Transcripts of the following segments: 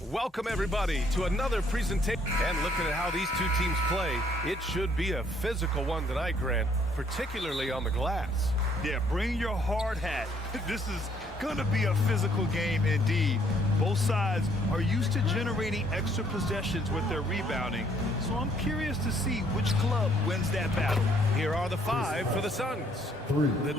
Welcome, everybody, to another presentation. And looking at how these two teams play, it should be a physical one tonight, Grant, particularly on the glass. Yeah, bring your hard hat. This is going to be a physical game indeed. Both sides are used to generating extra possessions with their rebounding, so I'm curious to see which club wins that battle. Here are the five for the Suns. The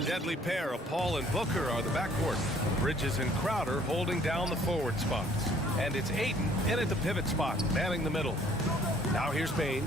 deadly pair of Paul and Booker are the backcourt. Bridges and Crowder holding down the forward spots. And it's Ayton in at the pivot spot, manning the middle. Now here's Bain.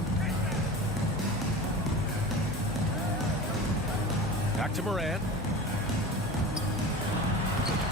Back to Morant.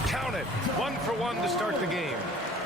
Count it. 1 for 1 to start the game.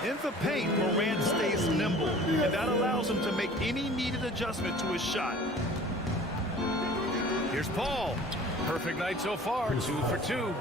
In the paint, Morant stays nimble, and that allows him to make any needed adjustment to his shot. Here's Paul. Perfect night so far, 2 for 2.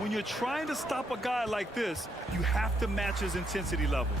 When you're trying to stop a guy like this, you have to match his intensity level.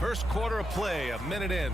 First quarter of play, a minute in.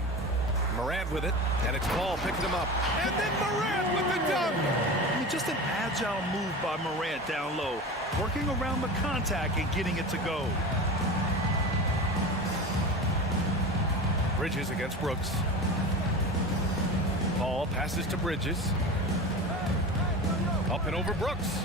Morant with it, and it's Paul picking him up. And then Morant with the dunk! I mean, just an agile move by Morant down low, working around the contact and getting it to go. Bridges against Brooks. Paul passes to Bridges. Up and over Brooks.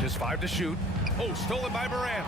Just 5 to shoot. Oh, stolen by Morant.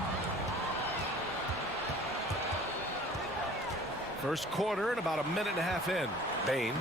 First quarter and about a minute and a half in. Bain,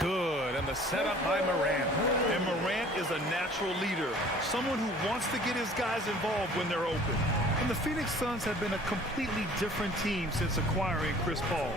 good, and the setup by Morant. And Morant is a natural leader, someone who wants to get his guys involved when they're open. And the Phoenix Suns have been a completely different team since acquiring Chris Paul.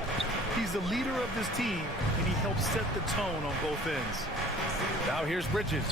He's the leader of this team, and he helps set the tone on both ends. Now here's Bridges.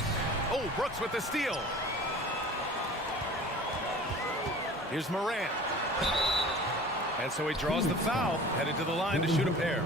Oh, Brooks with the steal. Here's Morant. And so he draws the foul, headed to the line to shoot a pair.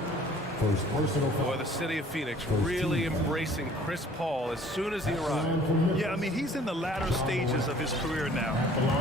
First personal foul. Boy, the city of Phoenix really embracing Chris Paul as soon as he arrived. Yeah, I mean, he's in the latter stages of his career now.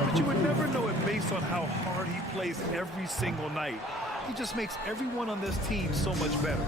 But you would never know it based on how hard he plays every single night. He just makes everyone on this team so much better.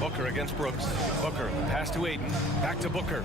Booker against Brooks. Booker, pass to Ayton. Back to Booker.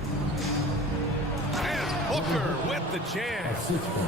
And Booker with the jam.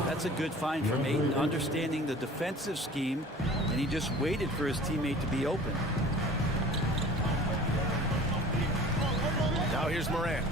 That's a good find from Ayton, understanding the defensive scheme, and he just waited for his teammate to be open. Now here's Morant.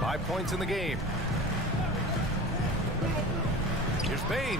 5 points in the game. Here's Bain.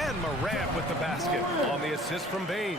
And Morant with the basket on the assist from Bain.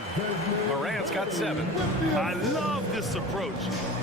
Morant's got 7. I love this approach.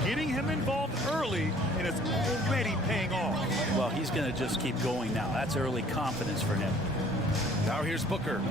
Getting him involved early, and it's already paying off. Well, he's going to just keep going now. That's early confidence for him. Now here's Booker.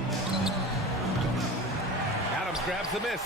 Adams grabs the miss.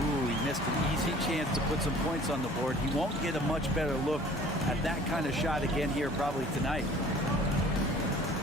Ooh, he missed an easy chance to put some points on the board. He won't get a much better look at that kind of shot again here probably tonight.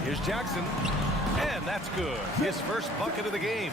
Here's Jackson. And that's good. His first bucket of the game.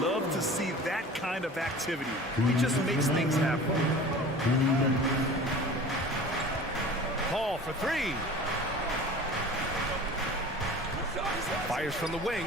Love to see that kind of activity. He just makes things happen. Paul for 3. Fires from the wing.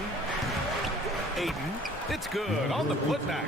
Ayton. It's good on the putback.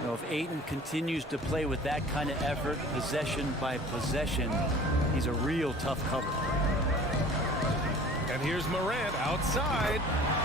You know, if Ayton continues to play with that kind of effort, possession by possession, he's a real tough cover. And here's Morant outside.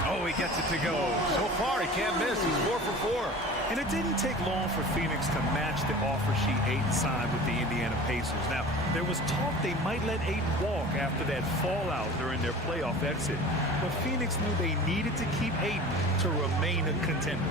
Oh, he gets it to go. So far, he can't miss. He's 4 for 4. And it didn't take long for Phoenix to match the offer sheet Ayton signed with the Indiana Pacers. Now, there was talk they might let Ayton walk after that fallout during their playoff exit. But Phoenix knew they needed to keep Ayton to remain a contender.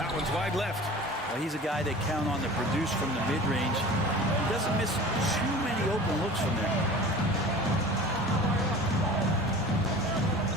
That one's wide left. Well, he's a guy they count on to produce from the mid-range. He doesn't miss too many open looks from there.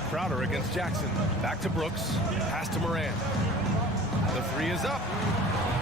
Crowder against Jackson. Back to Brooks. Pass to Morant. The 3 is up.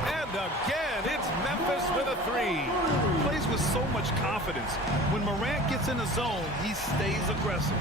And again, it's Memphis with a 3. Plays with so much confidence. When Morant gets in the zone, he stays aggressive.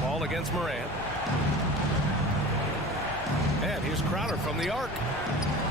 Paul against Morant. And here's Crowder from the arc.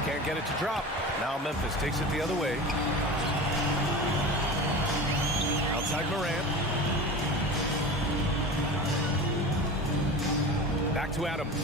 Can't get it to drop. Now Memphis takes it the other way. Outside Morant. Back to Adams.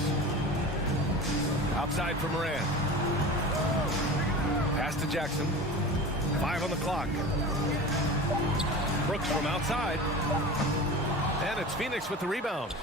Outside for Morant. to Jackson. 5 on the clock. Brooks from outside. And it's Phoenix with the rebound.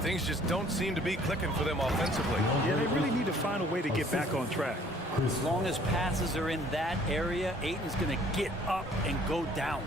Things just don't seem to be clicking for them offensively. Yeah, they really need to find a way to get back on track. As long as passes are in that area, Ayton's going to get up and go down.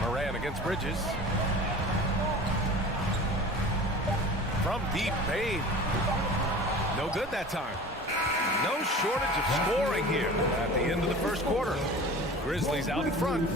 Moran against Bridges. From deep, Bane. No good that time. No shortage of scoring here at the end of the first quarter. Grizzlies out in front.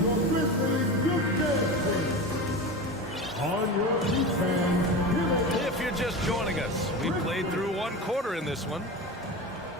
If you're just joining us, we played through one quarter in this one.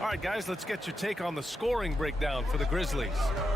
All right, guys, let's get your take on the scoring breakdown for the Grizzlies.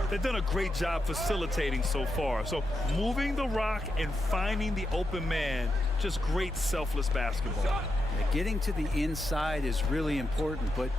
They've done a great job facilitating so far. So moving the rock and finding the open man, just great selfless basketball. Yeah, getting to the inside is really important, but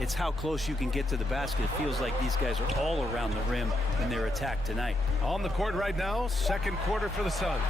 it's how close you can get to the basket. It feels like these guys are all around the rim in their attack tonight. On the court right now, second quarter for the Suns.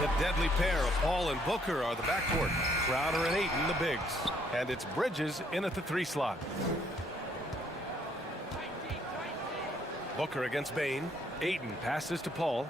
The deadly pair of Paul and Booker are the backcourt. Crowder and Ayton the bigs. And it's Bridges in at the 3 slot. Booker against Bane. Ayton passes to Paul.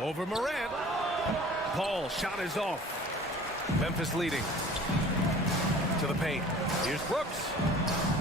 Over Morant. Paul shot is off. Memphis leading. To the paint. Here's Brooks.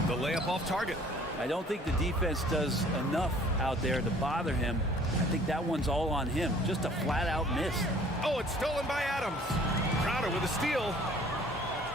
The layup off target. I don't think the defense does enough out there to bother him. I think that one's all on him. Just a flat-out miss. Oh, it's stolen by Adams. Crowder with a steal.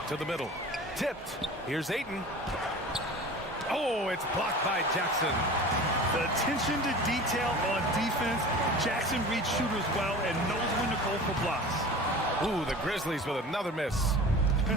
To the middle. Tipped. Here's Ayton. Oh, it's blocked by Jackson. The attention to detail on defense. Jackson reads shooters well and knows when to go for blocks. Ooh, the Grizzlies with another miss.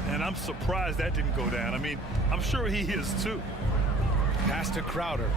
And I'm surprised that didn't go down. I mean, I'm sure he is too. Pass to Crowder.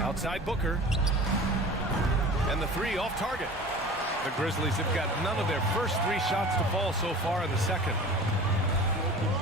Outside Booker. And the 3 off target. The Grizzlies have got none of their first 3 shots to fall so far in the second.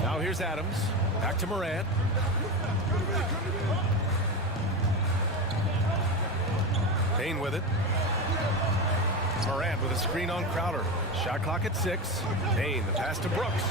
Now here's Adams. Back to Morant. Payne with it. Morant with a screen on Crowder. Shot clock at 6. Payne, the pass to Brooks.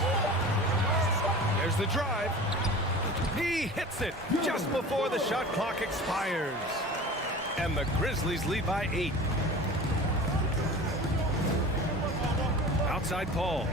There's the drive. He hits it just before the shot clock expires. And the Grizzlies lead by 8. Outside Paul.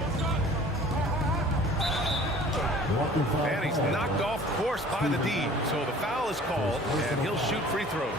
And he's knocked off course by the D. So the foul is called, and he'll shoot free throws.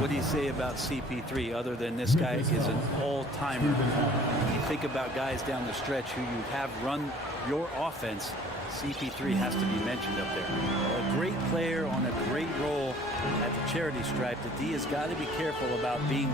What do you say about CP3 other than this guy is an all-timer? When you think about guys down the stretch who you have run your offense, CP3 has to be mentioned up there. A great player on a great role at the charity stripe. The D has got to be careful about being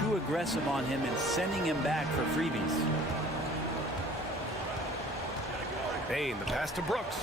too aggressive on him and sending him back for freebies. Payne, the pass to Brooks.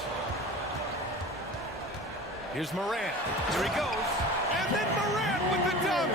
Here's Morant. Here he goes. And then Morant with the dunk.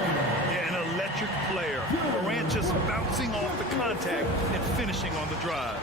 Yeah, an electric player. Morant just bouncing off the contact and finishing on the drive.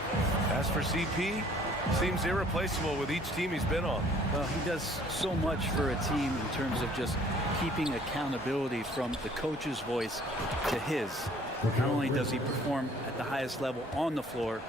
As for CP, seems irreplaceable with each team he's been on. Well, he does so much for a team in terms of just keeping accountability from the coach's voice to his. Not only does he perform at the highest level on the floor,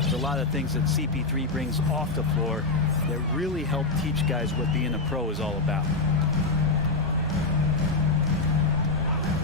there's a lot of things that CP3 brings off the floor that really help teach guys what being a pro is all about.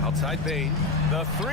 Outside Bane, the 3.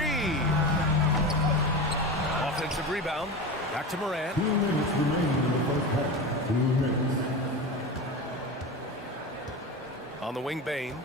Offensive rebound. Back to Morant. 2 minutes remaining in the first half. 2 minutes. On the wing, Bane.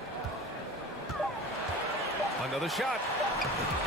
Another shot.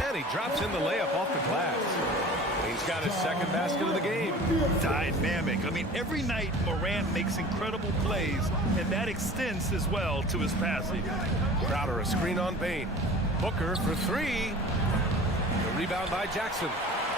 And he drops in the layup off the glass. He's got his second basket of the game. Dynamic. I mean, every night Morant makes incredible plays, and that extends as well to his passing. Crowder, a screen on Bane. Booker for 3. The rebound by Jackson.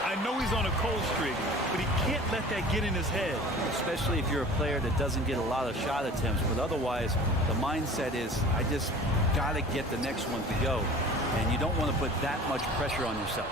I know he's on a cold streak, but he can't let that get in his head. Especially if you're a player that doesn't get a lot of shot attempts, but otherwise the mindset is, I just got to get the next one to go. And you don't want to put that much pressure on yourself.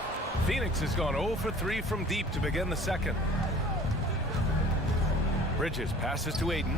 Phoenix has gone 0 for 3 from deep to begin the second. Bridges passes to Ayton.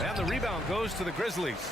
And the rebound goes to the Grizzlies.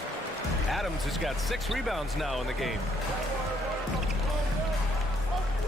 Adams has got 6 rebounds now in the game.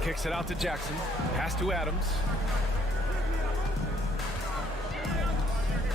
Kicks it out to Jackson. Pass to Adams.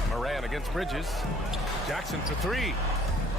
Moran against Bridges. Jackson for 3.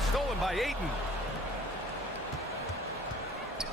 Stolen by Ayton.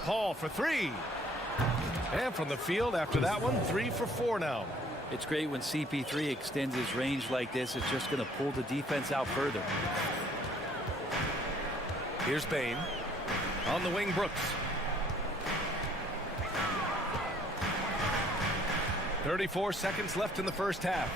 Paul for 3. And from the field after that one, 3 for 4 now. It's great when CP3 extends his range like this. It's just going to pull the defense out further. Here's Bain. On the wing, Brooks. 34 seconds left in the first half.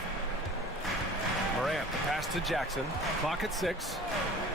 Morant, the pass to Jackson. Clock at 6.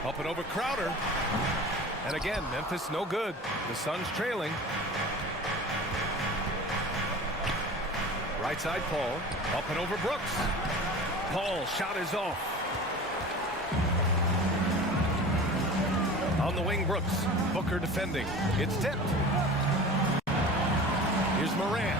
Up and over Crowder. And again, Memphis no good. The Suns trailing. Right side, Paul. Up and over Brooks. Paul, shot is off. On the wing, Brooks. Booker defending. It's tipped. Here's Morant.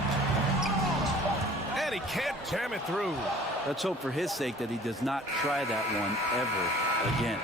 And he can't jam it through. Let's hope for his sake that he does not try that one ever again.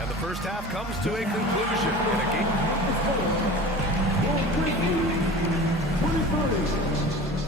And the first half comes to a conclusion in a game.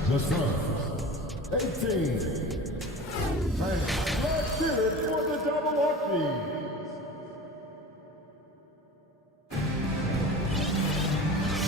The Suns, 18. And let's get it for the double Orkneys.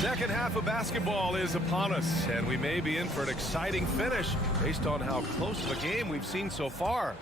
Second half of basketball is upon us, and we may be in for an exciting finish based on how close of a game we've seen so far.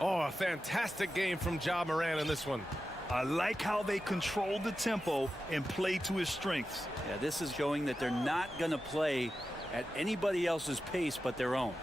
Oh, a fantastic game from Ja Morant in this one. I like how they control the tempo and play to his strengths. Yeah, this is showing that they're not going to play at anybody else's pace but their own.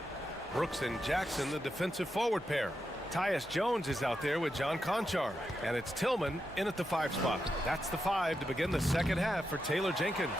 Brooks and Jackson, the defensive forward pair. Tyus Jones is out there with John Conchar, and it's Tillman in at the 5 spot. That's the 5 to begin the second half for Taylor Jenkins.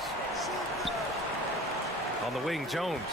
On the wing, Jones.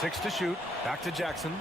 6 to shoot. Back to Jackson.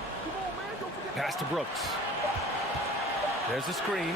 Pass to Brooks. There's a screen.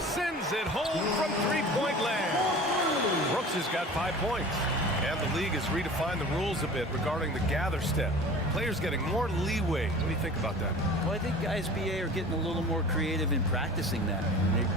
Sends it home from 3-point land. Brooks has got 5 points. And the league has redefined the rules a bit regarding the gather step. Players getting more leeway. What do you think about that? Well, I think guys BA are getting a little more creative in practicing that.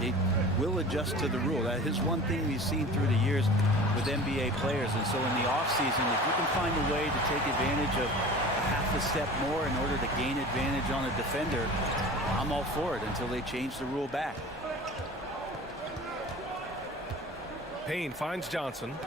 They will adjust to the rule. That is one thing we've seen through the years with NBA players. And so in the offseason, if you can find a way to take advantage of half a step more in order to gain advantage on a defender, I'm all for it until they change the rule back. Payne finds Johnson.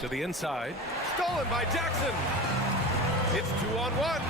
To the inside. Stolen by Jackson. It's 2-on-1.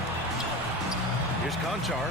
Here's Conchar.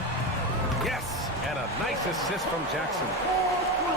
Yes, and a nice assist from Jackson.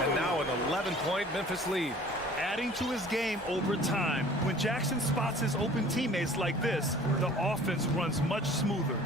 And now an 11-point Memphis lead. Adding to his game over time. When Jackson spots his open teammates like this, the offense runs much smoother.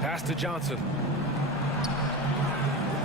Pass to Johnson.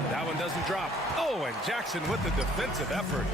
That one doesn't drop. Oh, and Jackson with the defensive effort.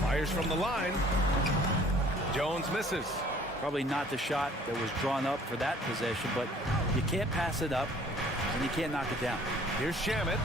Fires from the line. Jones misses. Probably not the shot that was drawn up for that possession, but you can't pass it up and you can't knock it down. Here's Shamet.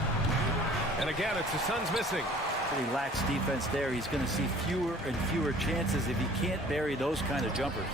And again, it's the Suns missing. Pretty lax defense there. He's going to see fewer and fewer chances if he can't bury those kind of jumpers.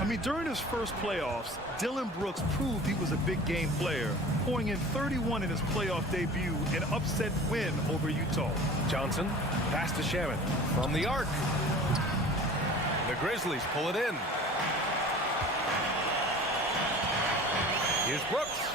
I mean, during his first playoffs, Dillon Brooks proved he was a big game player, pouring in 31 in his playoff debut, an upset win over Utah. Johnson, pass to Shamet. From the arc. The Grizzlies pull it in. Here's Brooks.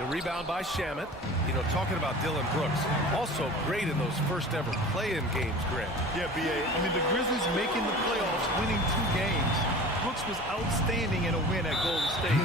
The rebound by Shamet. You know, talking about Dillon Brooks, also great in those first ever play-in games, Grant. Yeah, B.A. I mean, the Grizzlies making the playoffs, winning 2 games. Brooks was outstanding in a win at Golden State,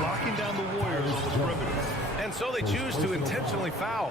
locking down the Warriors on the perimeter. And so they choose to intentionally foul.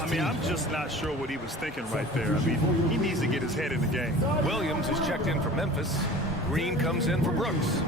I mean, I'm just not sure what he was thinking right there. I mean, he needs to get his head in the game. Williams is checked in for Memphis. Green comes in for Brooks.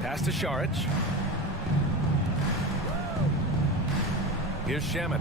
Pass to Šarić. Here's Shamet.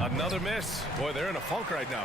Another miss. Boy, they're in a funk right now.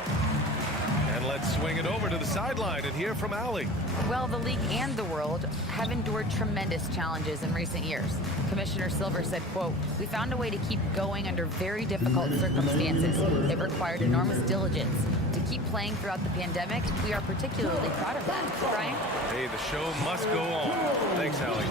And let's swing it over to the sideline and hear from Allie. Well, the league and the world have endured tremendous challenges in recent years. Commissioner Silver said, quote, "We found a way to keep going under very difficult circumstances. It required enormous diligence to keep playing throughout the pandemic, we are particularly proud of them. Brian? Hey, the show must go on. Thanks, Allie.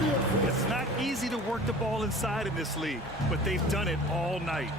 It's not easy to work the ball inside in this league, but they've done it all night.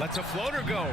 Lets a floater go.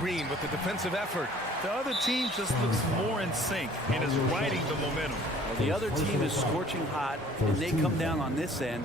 Green with the defensive effort. The other team just looks more in sync and is riding the momentum. Well, the other team is scorching hot, and they come down on this end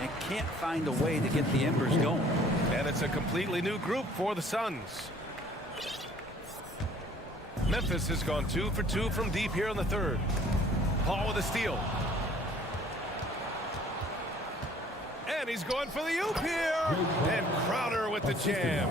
and can't find a way to get the embers going. And it's a completely new group for the Suns. Memphis has gone 2 for 2 from deep here in the third. Paul with a steal. And he's going for the oop here. And Crowder with the jam.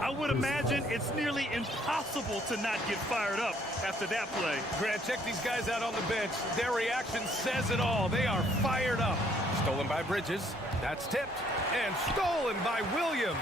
I would imagine it's nearly impossible to not get fired up after that play. Grant, check these guys out on the bench. Their reaction says it all. They are fired up. Stolen by Bridges. That's tipped. And stolen by Williams.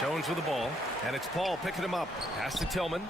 Jones with the ball. And it's Paul picking him up. Pass to Tillman.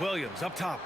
Williams up top.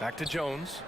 Back to Jones.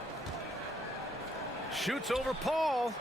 Shoots over Paul.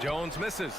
Jones misses.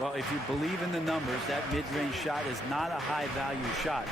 Well, if you believe in the numbers, that mid-range shot is not a high-value shot,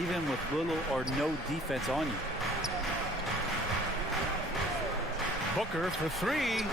even with little or no defense on you. Booker for three.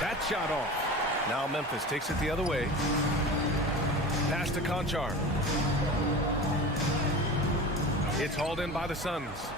That shot off. Now Memphis takes it the other way. Pass to Conchar. It's hauled in by the Suns.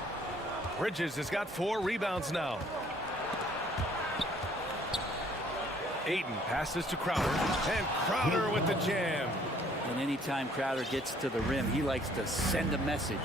Bridges has got 4 rebounds now. Ayton passes to Crowder, and Crowder with the jam. And anytime Crowder gets to the rim, he likes to send a message.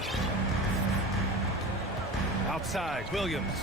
Outside, Williams.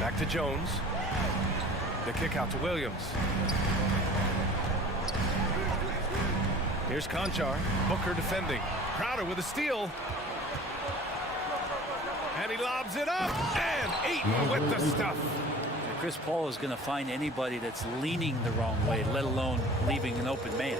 Back to Jones. The kick out to Williams. Here's Conchar. Booker defending. Crowder with a steal. And he lobs it up. And Ayton with the stuff. Chris Paul is going to find anybody that's leaning the wrong way, let alone leaving an open man.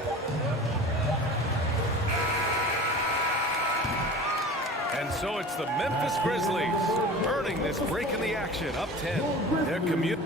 And so it's the Memphis Grizzlies earning this break in the action, up 10. Their commute.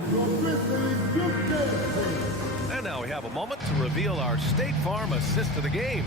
And now we have a moment to reveal our State Farm assist of the game.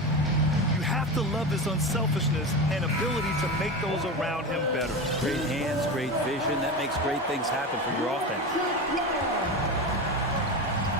You have to love his unselfishness and ability to make those around him better. Great hands, great vision. That makes great things happen for your offense.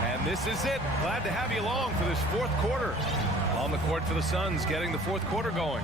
And this is it. Glad to have you along for this fourth quarter. On the court for the Suns, getting the fourth quarter going.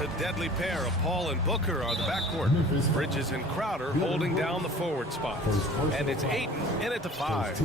The deadly pair of Paul and Booker are the backcourt. Bridges and Crowder holding down the forward spots. And it's Ayton in at the 5.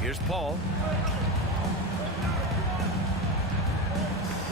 Here's Paul.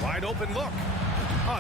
Wide open look.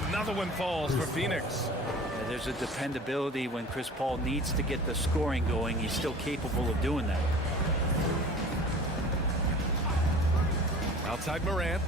Another one falls for Phoenix. There's a dependability when Chris Paul needs to get the scoring going. He's still capable of doing that. Outside Morant.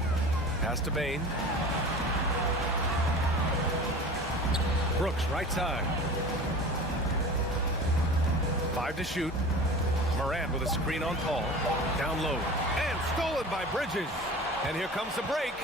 Pass to Bain. Brooks right side. 5 to shoot. Morant with a screen on Paul. Down low. And stolen by Bridges. And here comes the break.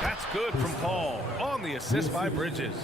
That's good from Paul on the assist by Bridges.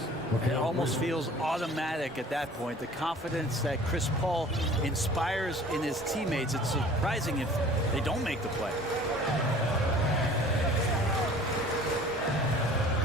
It almost feels automatic at that point. The confidence that Chris Paul inspires in his teammates, it's surprising if they don't make the play.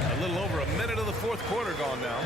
A little over a minute of the fourth quarter gone now.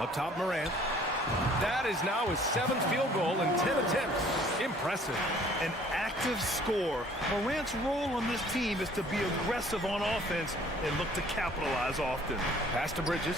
Up top, Morant. That is now his 7th field goal in 10 attempts. Impressive. An active scorer. Morant's role on this team is to be aggressive on offense and look to capitalize often. Pass to Bridges.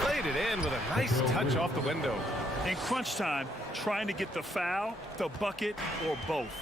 Played it in with a nice touch off the window. In crunch time, trying to get the foul, the bucket, or both.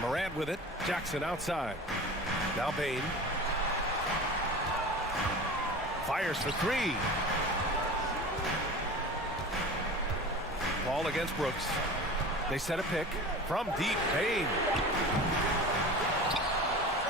Morant with it. Jackson outside. Now Bain. Fires for 3. Ball against Brooks. They set a pick from deep. Bain.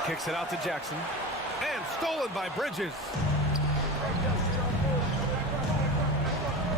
Kicks it out to Jackson. And stolen by Bridges.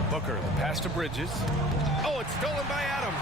Booker, the pass to Bridges. Oh, it's stolen by Adams.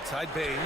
Outside Bain.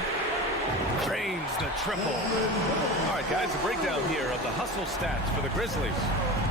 Drains the triple. All right, guys, a breakdown here of the hustle stats for the Grizzlies.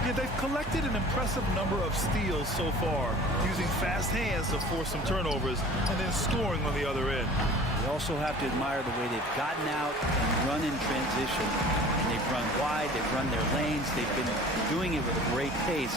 Yeah, they've collected an impressive number of steals so far, using fast hands to force some turnovers and then scoring on the other end. You also have to admire the way they've gotten out and run in transition. And they've run wide, they've run their lanes, they've been doing it with a great pace.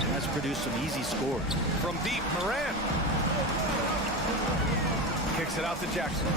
And that's produced some easy scores. From deep, Morant. Kicks it out to Jackson.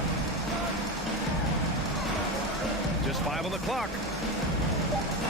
Just 5 on the clock.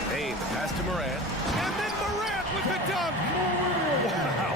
Bain, the pass to Morant. And then Morant with the dunk. Wow.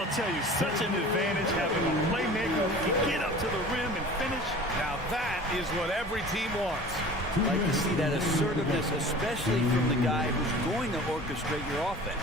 I'll tell you, such an advantage having a playmaker who can get up to the rim and finish. Now that is what every team wants. I like to see that assertiveness, especially from the guy who's going to orchestrate your offense.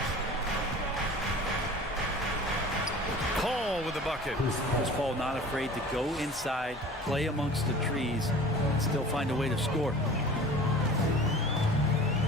Paul with the bucket. Chris Paul not afraid to go inside, play amongst the trees, and still find a way to score.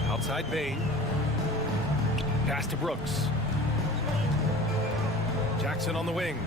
Outside Bain. Pass to Brooks. Jackson on the wing.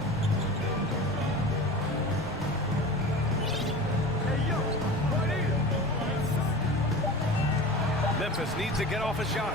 Memphis needs to get off a shot.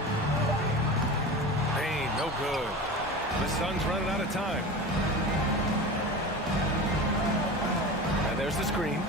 Bain, no good. The Suns running out of time. And there's the screen.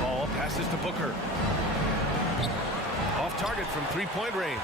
Ball passes to Booker. Off target from three-point range.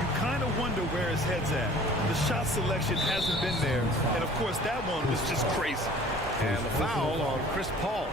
You kind of wonder where his head's at. The shot selection hasn't been there. And, of course, that one was just crazy. And the foul on Chris Paul.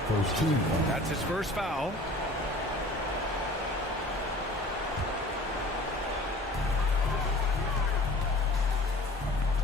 That's his first foul.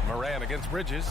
Morant against Bridges.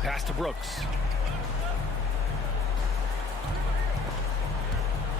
Pass to Brooks.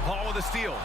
Paul with a steal.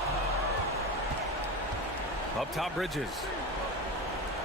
Up top, Bridges.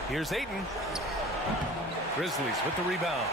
Here's Ayton. Grizzlies with the rebound.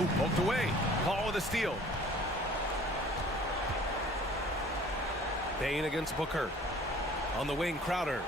Ooh, poked away. Paul with a steal. Bain against Booker. On the wing, Crowder.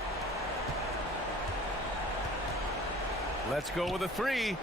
Let's go with a three.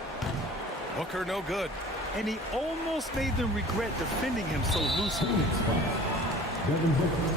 Booker no good. And he almost made them regret defending him so loosely. Devin Booker.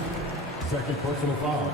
Second personal foul.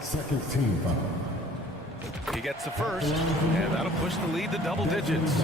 Second team foul. He gets the first, and that'll push the lead to double digits.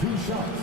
2 shots.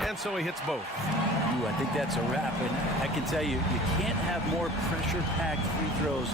And so he hits both. Ooh, I think that's a wrap. And I can tell you, you can't have more pressure-packed free throws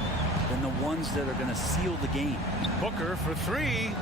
than the ones that are going to seal the game. Booker for three.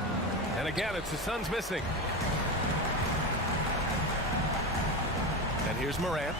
And again, it's the Suns missing. And here's Morant.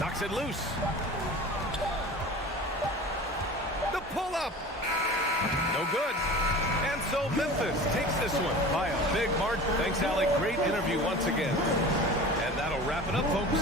Knocks it loose. The pull-up. No good. And so Memphis takes this one by a big margin. Thanks, Allie. Great interview once again. And that'll wrap it up, folks.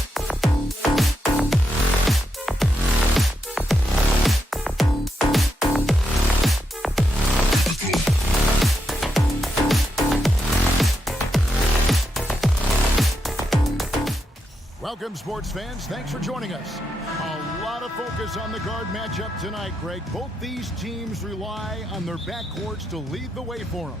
Welcome, sports fans. Thanks for joining us. A lot of focus on the guard matchup tonight, Greg. Both these teams rely on their backcourts to lead the way for them.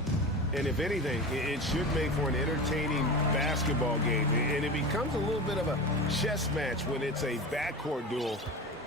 And if anything, it should make for an entertaining basketball game. And it becomes a little bit of a chess match when it's a backcourt duel.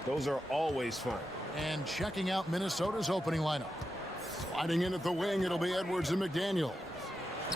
Those are always fun. And checking out Minnesota's opening lineup. Sliding in at the wing, it'll be Edwards and McDaniel.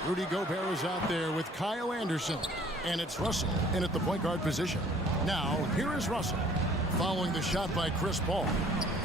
Rudy Gobert is out there with Kyle Anderson. And it's Russell in at the point guard position. Now, here is Russell, following the shot by Chris Paul.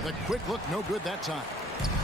The quick look, no good that time.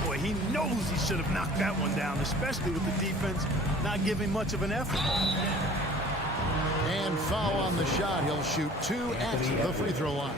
Boy, he knows he should have knocked that one down, especially with the defense not giving much of an effort. And foul on the shot. He'll shoot 2 at the free throw line.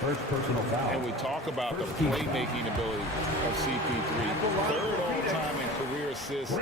First personal foul. And we talk about the playmaking ability of CP3. Third all-time in career assists,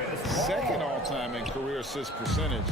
second all-time in career assist percentage,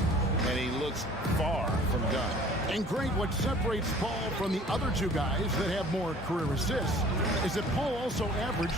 and he looks far from done. And Greg, what separates Paul from the other two guys that have more career assists is that Paul also averaged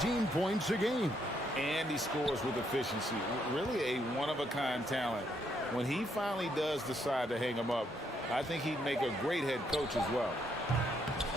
18 points a game. And he scores with efficiency. Really a one-of-a-kind talent. When he finally does decide to hang him up, I think he'd make a great head coach as well.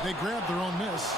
They grab their own miss.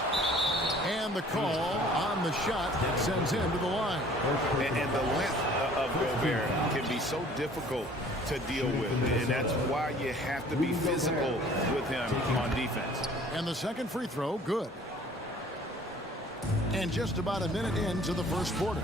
And the call on the shot sends him to the line. And the length of Gobert can be so difficult to deal with. And that's why you have to be physical with him on defense. And the second free throw, good. And just about a minute into the first quarter.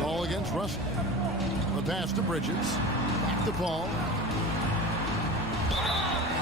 Ball against Russell. The pass to Bridges. Back to Paul.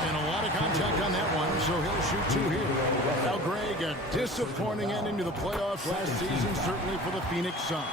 And a lot of contact on that one, so he'll shoot 2 here. Now, Greg, a disappointing ending to the playoffs last season, certainly for the Phoenix Suns.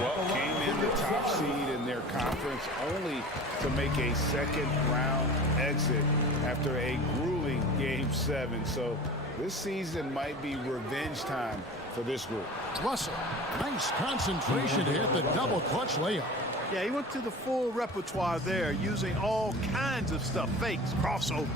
Well, came in the top seed in their conference only to make a second-round exit after a grueling Game 7. So this season might be revenge time for this group. Russell, nice concentration to hit the double clutch layup. Yeah, he went to the full repertoire there, using all kinds of stuff, fakes, crossovers.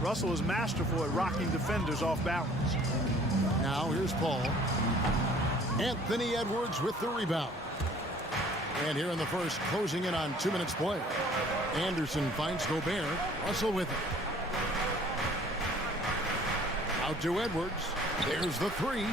Russell is masterful at rocking defenders off balance. Now here's Paul. Anthony Edwards with the rebound. And here in the first, closing in on 2 minutes play. Anderson finds Gobert. Russell with it. Out to Edwards. There's the 3.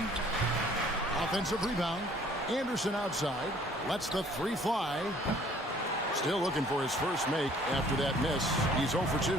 Offensive rebound. Anderson outside. Lets the 3 fly. Still looking for his first make after that miss. He's 0 for 2.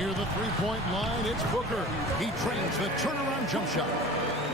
Near the three-point line, it's Booker. He trains the turnaround jump shot.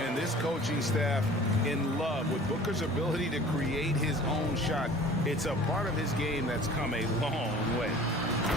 And this coaching staff in love with Booker's ability to create his own shot. It's a part of his game that's come a long way.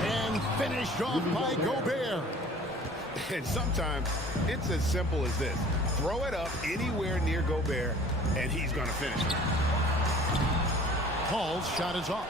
And finished off by Gobert. And sometimes it's as simple as this. Throw it up anywhere near Gobert, and he's going to finish it. Paul's shot is off.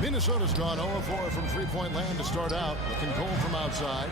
Minnesota's gone 0-4 from three-point land to start out. Looking cold from outside.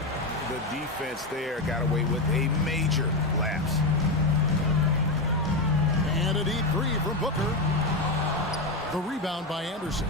The defense there got away with a major lapse. And a deep 3 from Booker. The rebound by Anderson.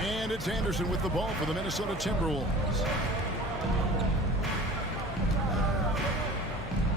And it's Anderson with the ball for the Minnesota Timberwolves.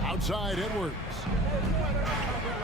Outside Edwards.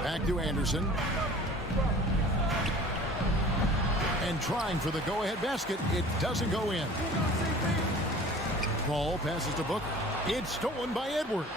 Back to Anderson. And trying for the go-ahead basket. It doesn't go in. Ball passes to Booker. It's stolen by Edwards.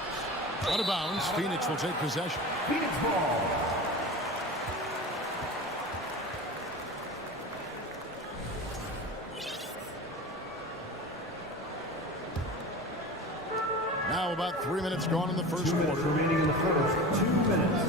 Out of bounds. Phoenix will take possession. Phoenix ball. Now about 3 minutes gone in the first quarter. Remaining in the first. 2 minutes.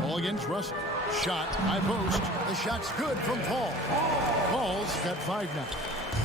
Ball against Russell. Shot, high post. The shot's good from Paul. Paul's got 5 now.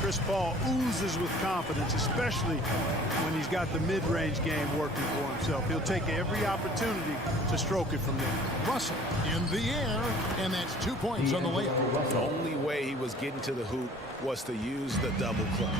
Chris Paul oozes with confidence, especially when he's got the mid-range game working for himself. He'll take every opportunity to stroke it from there. Russell in the air, and that's 2 points on the layup. The only way he was getting to the hoop was to use the double clutch.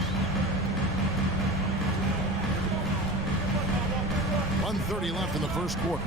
1:30 left in the first quarter.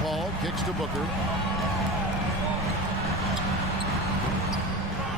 Paul kicks to Booker.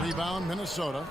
Rebound, Minnesota.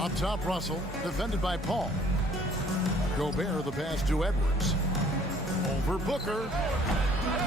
Up top, Russell, defended by Paul. Gobert, the pass to Edwards. Over Booker.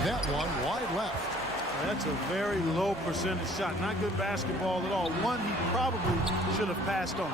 That one wide left. That's a very low percentage shot. Not good basketball at all. One he probably should have passed on.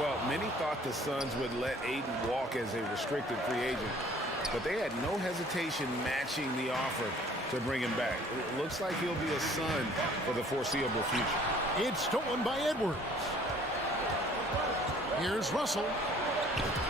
Well, many thought the Suns would let Ayton walk as a restricted free agent, but they had no hesitation matching the offer to bring him back. It looks like he'll be a Sun for the foreseeable future. It's stolen by Edwards. Here's Russell.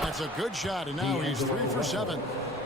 That's a good shot, and now he's 3 for 7.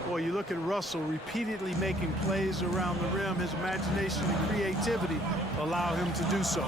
Boy, you look at Russell repeatedly making plays around the rim. His imagination and creativity allow him to do so.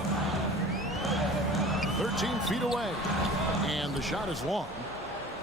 13 feet away, and the shot is long.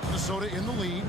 Minnesota in the lead.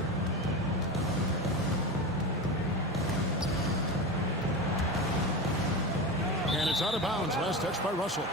And it's out of bounds. Last touch by Russell.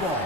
Ball.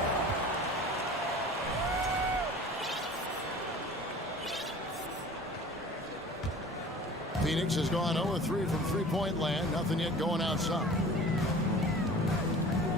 Phoenix has gone 0-3 from three-point land. Nothing yet going outside.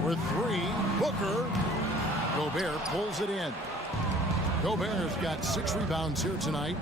With 3, Booker. Gobert pulls it in. Gobert's got 6 rebounds here tonight.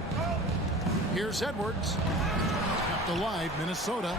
Here's Edwards. Kept alive, Minnesota.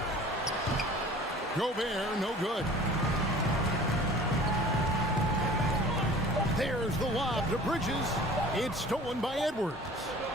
Gobert, no good. There's the lob to Bridges. It's stolen by Edwards.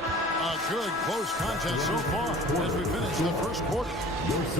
A good close contest so far as we finish the first quarter.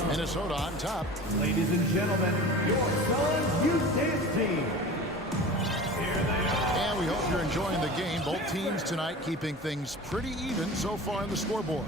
Minnesota on top. Ladies and gentlemen, your Suns Youth Dance Team. And we hope you're enjoying the game. Both teams tonight keeping things pretty even so far on the scoreboard.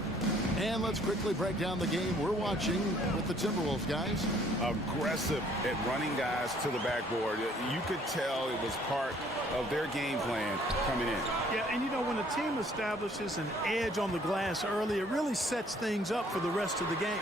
And let's quickly break down the game we're watching with the Timberwolves, guys. Aggressive at running guys to the backboard. You could tell it was part of their game plan coming in. Yeah, and you know, when a team establishes an edge on the glass early, it really sets things up for the rest of the game.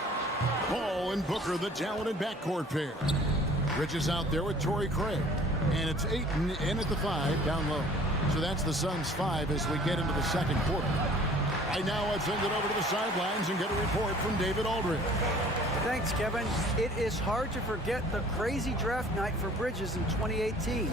Paul and Booker, the talented backcourt pair. Bridges out there with Torrey Craig. And it's Ayton in at the 5 down low. So that's the Suns' 5 as we get into the second quarter. Right now, I'd send it over to the sidelines and get a report from David Aldridge. Thanks, Kevin. It is hard to forget the crazy draft night for Bridges in 2018.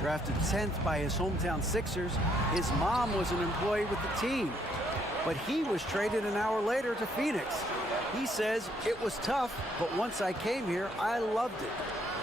Drafted 10th by his hometown Sixers, his mom was an employee with the team. But he was traded an hour later to Phoenix. He says, it was tough, but once I came here, I loved it.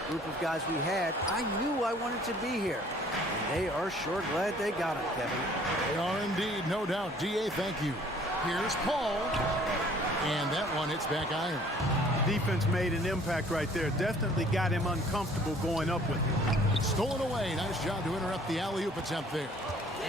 Group of guys we had, I knew I wanted to be here. And they are sure glad they got him, Kevin. They are indeed, no doubt. D.A., thank you. Here's Paul. And that one hits back iron. Defense made an impact right there. Definitely got him uncomfortable going up with it. Stolen away. Nice job to interrupt the alley-oop attempt there.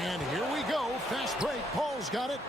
And here we go. Fast break. Paul's got it.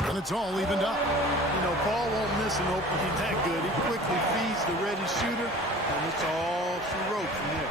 And it's all evened up. You know, Paul won't miss an opening that good. He quickly feeds the ready shooter, and it's all she wrote from there.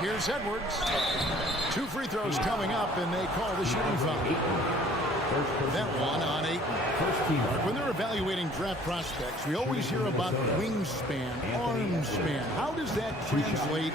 Here's Edwards. 2 free throws coming up, and they call the shooting foul. That one on Ayton. When they're evaluating draft prospects, we always hear about wingspan, arm span. How does that translate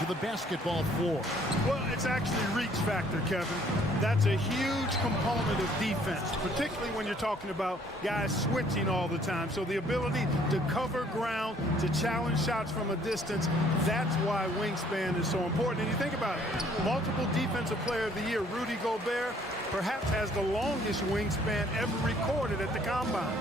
to the basketball floor? Well, it's actually reach factor, Kevin. That's a huge component of defense, particularly when you're talking about guys switching all the time. So the ability to cover ground, to challenge shots from a distance, that's why wingspan is so important. And you think about it, multiple defensive player of the year, Rudy Gobert, perhaps has the longest wingspan ever recorded at the combine.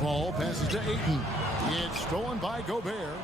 Paul passes to Ayton. It's stolen by Gobert.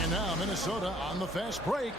And now Minnesota on the fast break.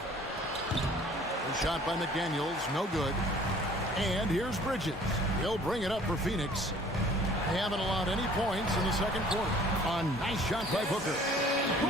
A shot by McDaniels, no good. And here's Bridges. He'll bring it up for Phoenix. They haven't allowed any points in the second quarter. A nice shot by Booker.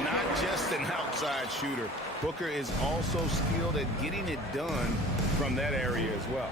Not just an outside shooter. Booker is also skilled at getting it done from that area as well.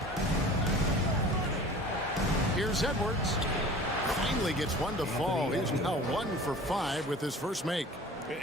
Here's Edwards. Finally gets one to fall. He's now 1 for 5 with his first make.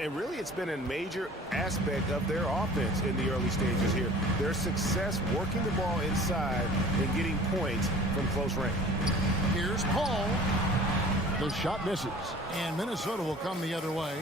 And really, it's been a major aspect of their offense in the early stages here. Their success working the ball inside and getting points from close range. Here's Paul. The shot misses. And Minnesota will come the other way.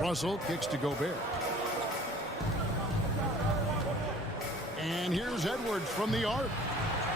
Russell kicks to Gobert. And here's Edwards from the arc.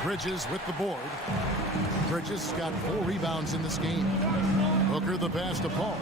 Bridges with the board. Bridges got 4 rebounds in this game. Booker the pass to Paul.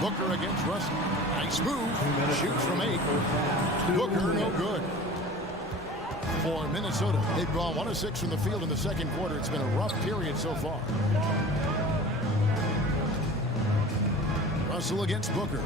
Booker against Russell. Nice move. Shoots from 8. Booker no good. For Minnesota, they've gone 1 of 6 from the field in the second quarter. It's been a rough period so far. Russell against Booker.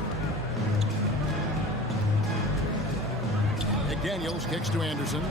McDaniels kicks to Anderson.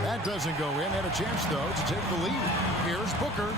That doesn't go in. Had a chance, though, to take the lead. Here's Booker.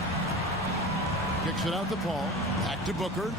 Kicks it out to Paul. Back to Booker.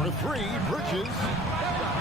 For three, Bridges.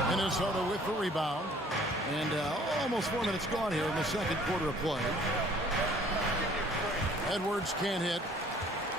Minnesota with the rebound. And almost 4 minutes gone here in the second quarter of play. Edwards can't hit.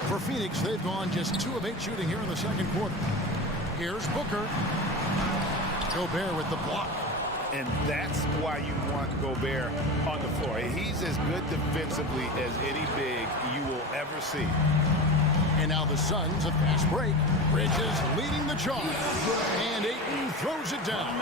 For Phoenix, they've gone just 2 of 8 shooting here in the second quarter. Here's Booker. Gobert with the block. And that's why you want Gobert on the floor. He's as good defensively as any big you will ever see. And now the Suns, a fast break. Bridges leading the charge. And Ayton throws it down.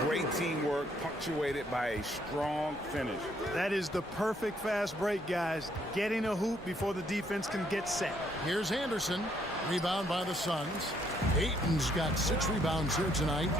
Great teamwork punctuated by a strong finish. That is the perfect fast break, guys. Getting a hoop before the defense can get set. Here's Anderson. Rebound by the Suns. Ayton's got 6 rebounds here tonight.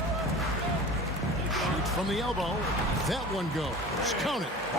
Shoots from the elbow. That one goes. Count it.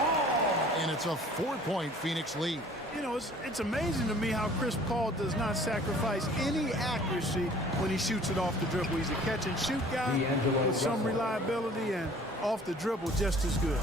And it's a 4-point Phoenix lead. You know, it's amazing to me how Chris Paul does not sacrifice any accuracy when he shoots it off the dribble. He's a catch-and-shoot guy with some reliability, and off the dribble just as good.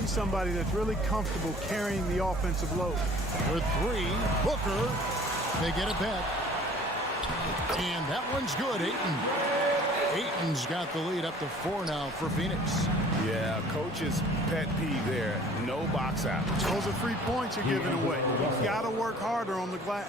He's somebody that's really comfortable carrying the offensive load. With 3, Booker. They get it back. And that one's good. Ayton's got the lead up to 4 now for Phoenix. Yeah, coach's pet peeve there. No box out. Those are 3 points you're giving away. You've got to work harder on the glass.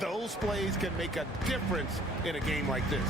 Those plays can make a difference in a game like this.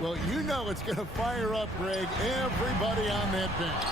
Well, you know it's going to fire up, Greg, everybody on that bench.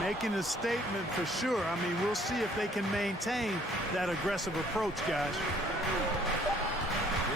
Making a statement for sure. I mean, we'll see if they can maintain that aggressive approach, guys.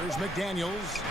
Here's McDaniels.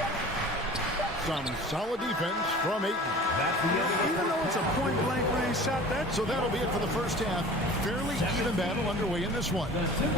Some solid defense from Ayton. Even though it's a point-blank range shot, so that'll be it for the first half. Fairly even battle underway in this one.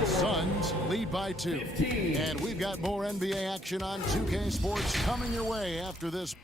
Suns lead by 2. And we've got more NBA action on 2K Sports coming your way after this.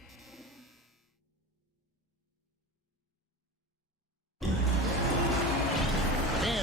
And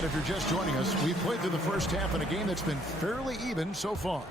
if you're just joining us, we've played through the first half in a game that's been fairly even so far.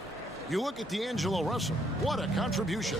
You look at D'Angelo Russell. What a contribution.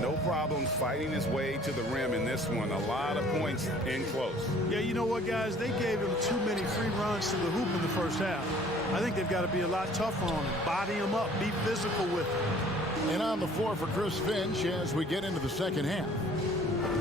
No problem fighting his way to the rim in this one. A lot of points in close. Yeah, you know what, guys? They gave him too many free runs to the hoop in the first half. I think they've got to be a lot tougher on him. Body him up. Be physical with him. And on the floor for Chris Finch as we get into the second half.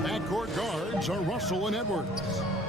Backcourt guards are Russell and Edwards.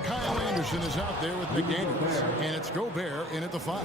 Kyle Anderson is out there with McDaniels. And it's Gobert in at the 5.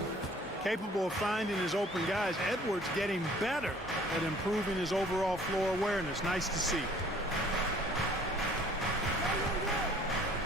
Capable of finding his open guys. Edwards getting better at improving his overall floor awareness. Nice to see.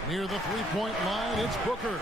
Near the 3-point line, it's Booker.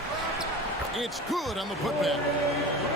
It's good on the putback.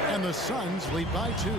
And the Suns lead by 2.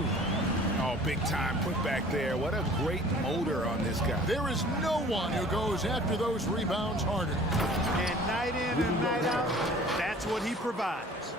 Oh, big time putback there. What a great motor on this guy. There is no one who goes after those rebounds harder. And night in and night out, that's what he provides.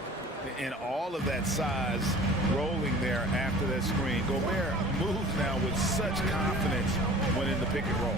And all of that size rolling there after that screen. Gobert moves now with such confidence when in the pick and roll.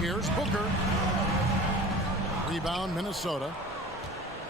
Here's Booker. Rebound, Minnesota.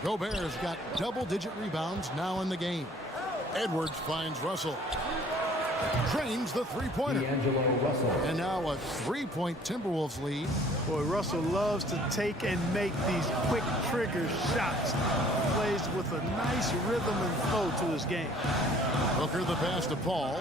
Gobert has got double-digit rebounds now in the game. Edwards finds Russell. Drains the 3-pointer. And now a 3-point Timberwolves lead. Boy, Russell loves to take and make these quick trigger shots. Plays with a nice rhythm and flow to his game. Booker the pass to Paul.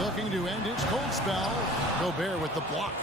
Looking to end his cold spell. Gobert with the block.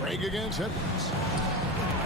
Craig against Edwards.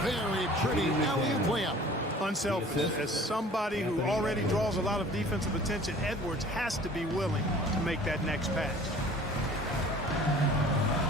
Very pretty alley-oop layup. Unselfish. As somebody who already draws a lot of defensive attention, Edwards has to be willing to make that next pass.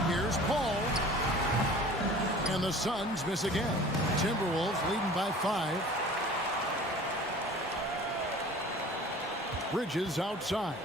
Here's Paul. And the Suns miss again. Timberwolves leading by 5. Bridges outside.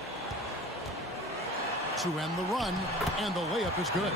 To end the run, and the layup is good.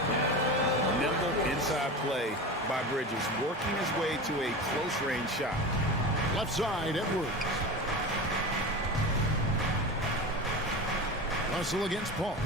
Nimble inside play by Bridges, working his way to a close-range shot. Left side, Edwards. Russell against Paul.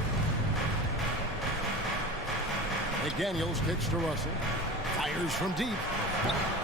McDaniels kicks to Russell. Fires from deep.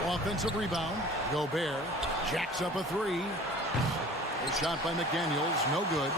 Offensive rebound. Gobert jacks up a 3. A shot by McDaniels, no good.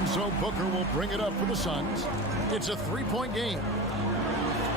And so Booker will bring it up for the Suns. It's a three-point game.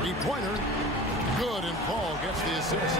Three-pointer. Good, and Paul gets the assist.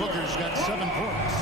Booker's got 7 points.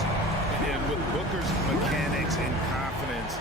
And with Booker's mechanics and confidence,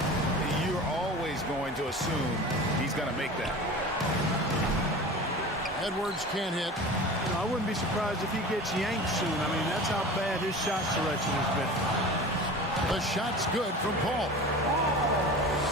you're always going to assume he's going to make that. Edwards can't hit. You know, I wouldn't be surprised if he gets yanked soon. I mean, that's how bad his shot selection has been. The shot's good from Paul.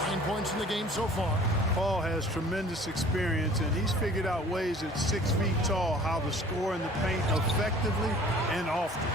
9 points in the game so far. Paul has tremendous experience, and he's figured out ways at 6 feet tall how to score in the paint effectively and often.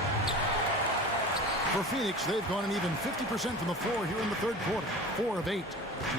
For Phoenix, they've gone an even 50% from the floor here in the third quarter. 4 of 8.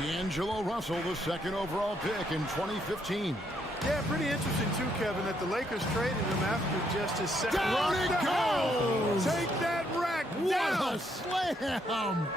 D'Angelo Russell, the second overall pick in 2015. Yeah, pretty interesting, too, Kevin, that the Lakers traded him after just his second. Down it goes! Take that rack down! What a slam!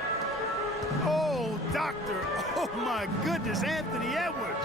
Oh, doctor. Oh, my goodness. Anthony Edwards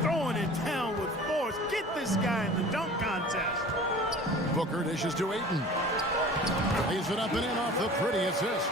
throwing it down with force. Get this guy in the dunk contest. Booker dishes to Ayton. Lays it up and in off the pretty assist.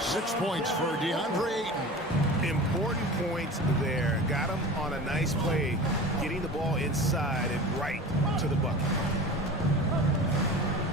6 points for DeAndre Ayton. Important points there. Got him on a nice play, getting the ball inside and right to the bucket.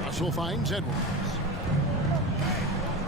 Russell finds Edwards.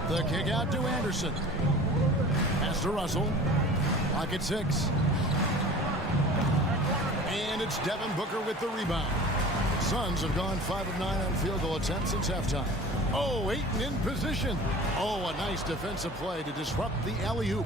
The kick out to Anderson. Pass to Russell. Clock at 6. And it's Devin Booker with the rebound. Suns have gone 5 of 9 on field goal attempts since halftime. Oh, Ayton in position. Oh, a nice defensive play to disrupt the alley-oop.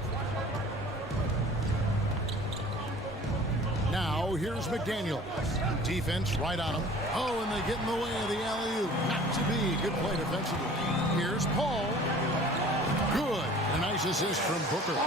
Now, here's McDaniel. Defense right on him. Oh, and they get in the way of the alley-oop. Not to be. Good play defensively. Here's Paul. Good. A nice assist from Booker.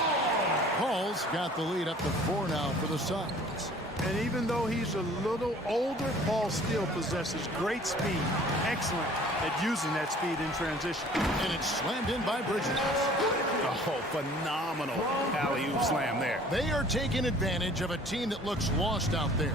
Paul's got the lead up to 4 now for the Suns. And even though he's a little older, Paul still possesses great speed. Excellent at using that speed in transition. And it's slammed in by Bridges. Oh, phenomenal alley-oop slam there. They are taking advantage of a team that looks lost out there.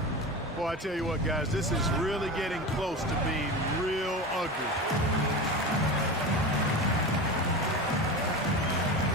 Boy, I tell you what, guys, this is really getting close to being real ugly.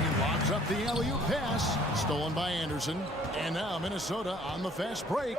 He locks up the alley-oop pass, stolen by Anderson. And now Minnesota on the fast break.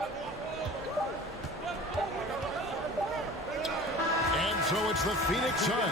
And so it's the Phoenix Suns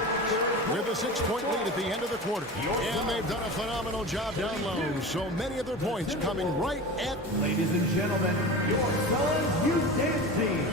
with a 6-point lead at the end of the quarter. And they've done a phenomenal job down low. So many of their points coming right at... Ladies and gentlemen, your Suns Youth Dance Team.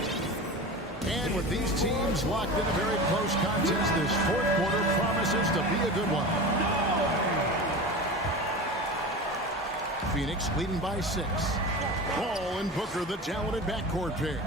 And with these teams locked in a very close contest, this fourth quarter promises to be a good one. Phoenix leading by 6. Paul and Booker, the talented backcourt pair.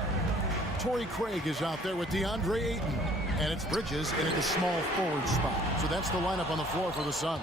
Torrey Craig is out there with DeAndre Ayton. And it's Bridges in at the small forward spot. So that's the lineup on the floor for the Suns.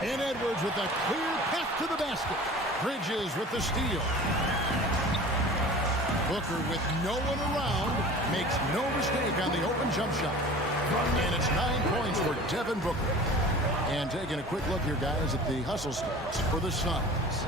And Edwards with a clear path to the basket. Bridges with the steal. Booker with no one around makes no mistake on the open jump shot. And it's 9 points for Devin Booker. And taking a quick look here, guys, at the hustle stats for the Suns.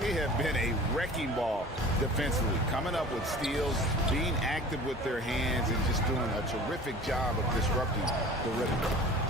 They have been a wrecking ball defensively, coming up with steals, being active with their hands, and just doing a terrific job of disrupting the rhythm.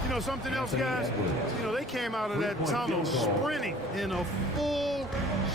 You know, something else, guys? You know, they came out of that tunnel sprinting in a full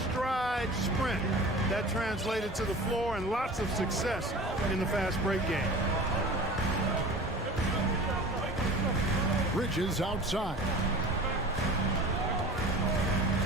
stride sprint. That translated to the floor and lots of success in the fast break game. Bridges outside.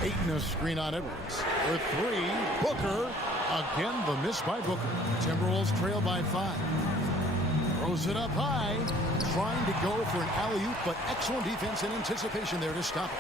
Ayton a screen on Edwards. For 3, Booker. Again, the miss by Booker. Timberwolves trail by 5. Throws it up high. Trying to go for an alley-oop, but excellent defense and anticipation there to stop it.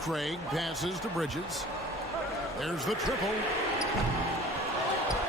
Craig passes to Bridges. There's the triple.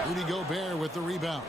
Rudy Gobert with the rebound.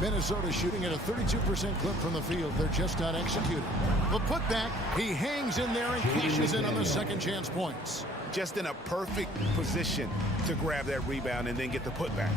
Minnesota shooting at a 32% clip from the field. They're just not executing. The putback, he hangs in there and cashes in on the second chance points. Just in a perfect position to grab that rebound and then get the putback.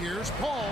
Here's Paul.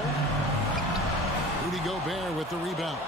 Rudy Gobert with the rebound.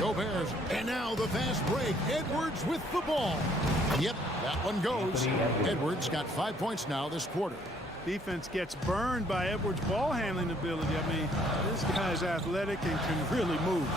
Gobert's, and now the fast break. Edwards with the ball. Yep, that one goes. Edwards got 5 points now this quarter. Defense gets burned by Edwards' ball handling ability. I mean, this guy's athletic and can really move.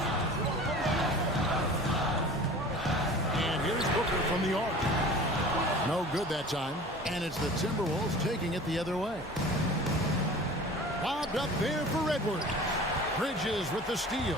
Booker from the arc. No good that time. And it's the Timberwolves taking it the other way. Lobbed up there for Edwards. Bridges with the steal.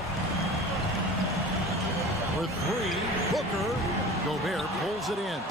For three, Booker. Gobert pulls it in.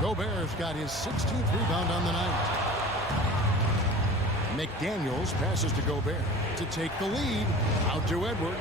Gobert's got his 16th rebound on the night. McDaniels passes to Gobert to take the lead. Out to Edwards.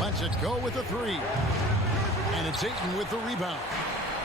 Lets it go with the three. And it's Ayton with the rebound.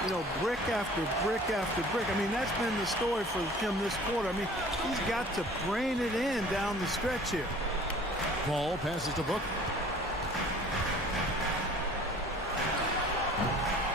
You know, brick after brick after brick. I mean, that's been the story for him this quarter. I mean, he's got to brain it in down the stretch here. Ball passes to Booker.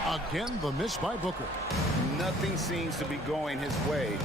Again, the miss by Booker. Nothing seems to be going his way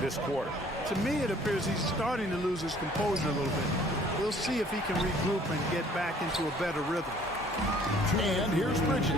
this quarter. To me, it appears he's starting to lose his composure a little bit. We'll see if he can regroup and get back into a better rhythm. And here's Bridges.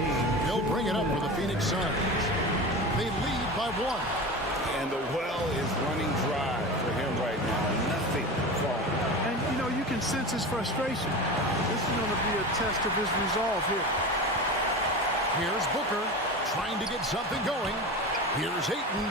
He'll bring it up for the Phoenix Suns. They lead by one. And the well is running dry for him right now. Nothing falling. And, you know, you can sense his frustration. This is going to be a test of his resolve here. Here's Booker trying to get something going. Here's Ayton.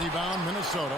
Rebound, Minnesota.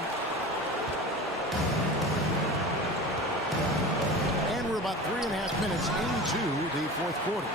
And we're about 3.5 minutes into the fourth quarter.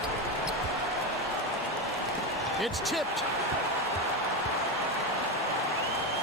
It's tipped.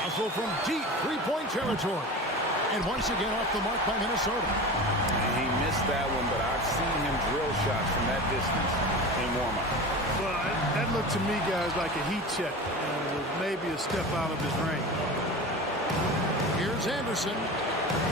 Also from deep three-point territory. And once again off the mark by Minnesota. He missed that one, but I've seen him drill shots from that distance in warm-up. Well, that looked to me, guys, like a heat check. Maybe a step out of his range. Here's Anderson.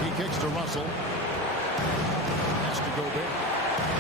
He kicks to Russell. Has to go there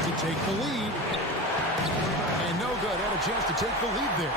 to take the lead. And no good. Had a chance to take the lead there.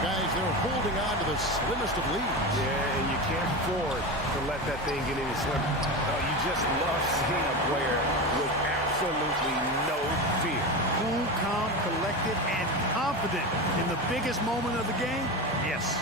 Guys, they're holding on to the slimmest of leads. Yeah, and you can't afford to let that thing get any slimmer. No, you just love seeing a player with absolutely no fear. Cool, calm, collected, and confident in the biggest moment of the game. Yes.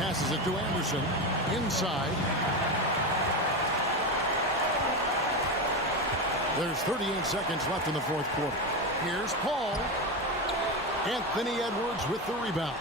Passes it to Anderson. Inside. There's 38 seconds left in the fourth quarter. Here's Paul. Anthony Edwards with the rebound.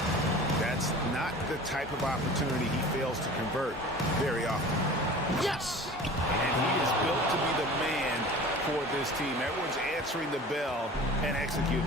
That's not the type of opportunity he fails to convert very often. Yes! And he is built to be the man for this team. Edwards answering the bell and executing.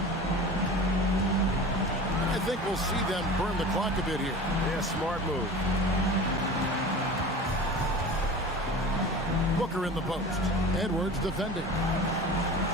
I think we'll see them burn the clock a bit here. Yeah, smart move. Booker in the post. Edwards defending.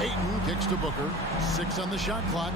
Ayton kicks to Booker. 6 on the shot clock.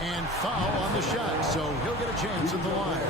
And foul on the shot, so he'll get a chance at the line.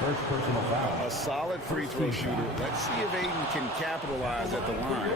First personal foul. A solid free throw shooter. Let's see if Ayton can capitalize at the line.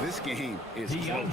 This game is close.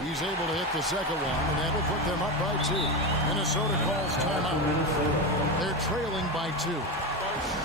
He's able to hit the second one, and that'll put them up by 2. Minnesota calls timeout. They're trailing by 2.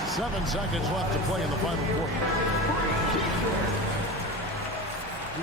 7 seconds left to play in the final quarter.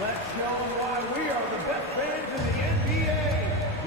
Let's show them why we are the best fans in the NBA.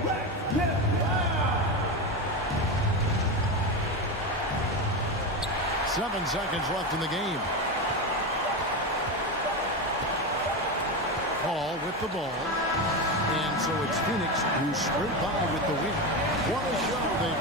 Let's get loud! 7 seconds left in the game. Paul with the ball. And so it's Phoenix who sprint by with the win. What a show they...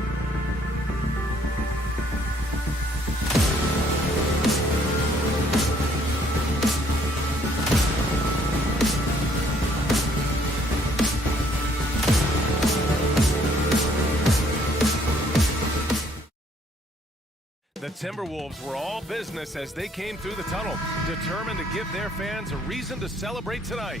The Timberwolves were all business as they came through the tunnel, determined to give their fans a reason to celebrate tonight.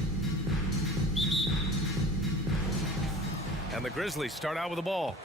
And the Grizzlies start out with the ball.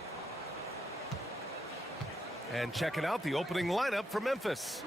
And checking out the opening lineup for Memphis.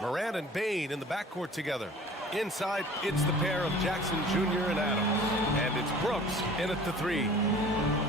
Morant and Bane in the backcourt together. Inside, it's the pair of Jackson Jr. and Adams. And it's Brooks in at the three.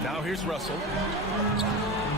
Now here's Russell.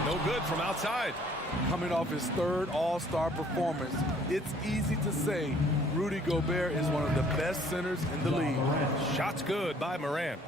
No good from outside. Coming off his third All-Star performance, it's easy to say Rudy Gobert is one of the best centers in the league. Shots good by Morant.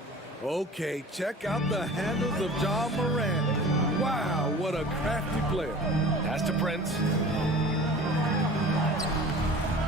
Okay, check out the handles of John Morant. Wow, what a crafty player. Pass to Prince.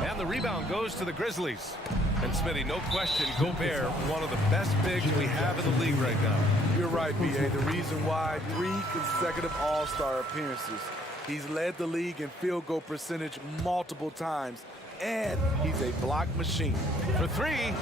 And the rebound goes to the Grizzlies. And Smitty, no question, Gobert, one of the best bigs we have in the league right now. You're right, B.A. The reason why 3 consecutive All-Star appearances. He's led the league in field goal percentage multiple times, and he's a block machine. For three,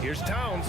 here's Towns.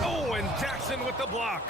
Oh, and Jackson with the block.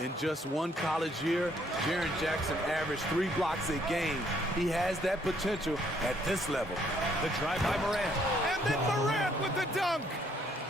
In just one college year, Jaren Jackson averaged 3 blocks a game. He has that potential at this level. The drive by Morant. And then Morant with the dunk.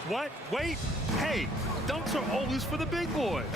What? Wait. Hey, dunks are always for the big boys.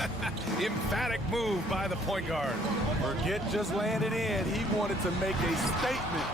Emphatic move by the point guard. Forget just laying it in. He wanted to make a statement.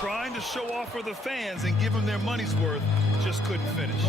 Trying to show off for the fans and give them their money's worth. Just couldn't finish.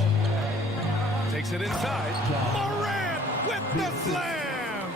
Takes it inside. Morant with the slam.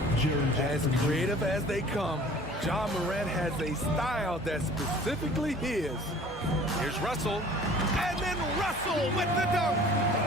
As creative as they come, John Morant has a style that's specifically his. Here's Russell. And then Russell with the dunk.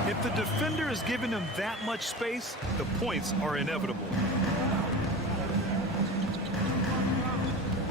If the defender is giving him that much space, the points are inevitable.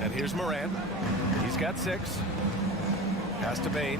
And here's Morant. He's got 6. Pass to Bane.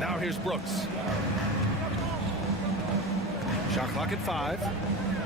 Now here's Brooks. Shot clock at 5.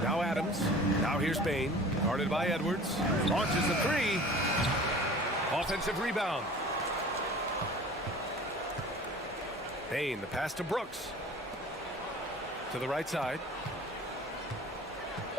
Now Adams. Now here's Bane. Guarded by Edwards. Launches a 3. Offensive rebound. Bane, the pass to Brooks. To the right side.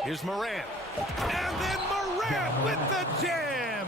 Here's Morant. And then Morant with the jam.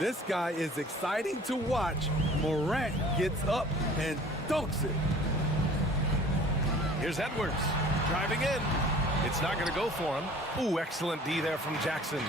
This guy is exciting to watch. Morant gets up and dunks it. Here's Edwards. Driving in. It's not going to go for him. Ooh, excellent D there from Jackson.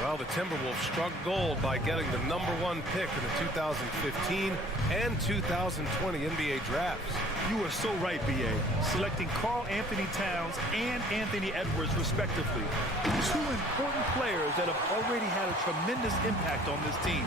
Well, the Timberwolves struck gold by getting the #1 pick in the 2015 and 2020 NBA drafts. You are so right, B.A. Selecting Karl Anthony Towns and Anthony Edwards, respectively. 2 important players that have already had a tremendous impact on this team.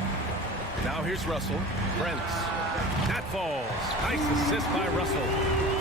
Now here's Russell. Prince. That falls. Nice assist by Russell.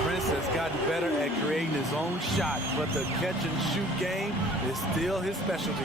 Prince has gotten better at creating his own shot, but the catch-and-shoot game is still his specialty.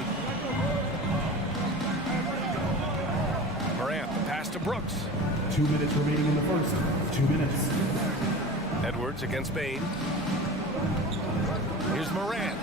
Morant, the pass to Brooks. 2 minutes remaining in the first. 2 minutes. Edwards against Bane. Here's Morant.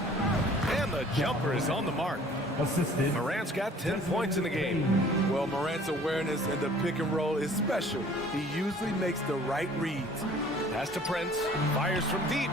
And the jumper is on the mark. Assisted. Morant's got 10 points in the game. Well, Morant's awareness in the pick and roll is special. He usually makes the right reads. Pass to Prince, fires from deep.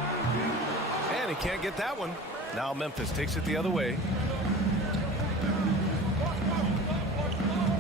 And he can't get that one. Now Memphis takes it the other way.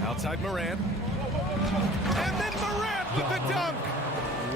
Outside Morant. And then Morant with the dunk.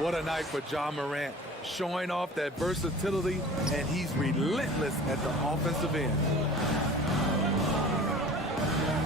What a night for Ja Morant, showing off that versatility, and he's relentless at the offensive end.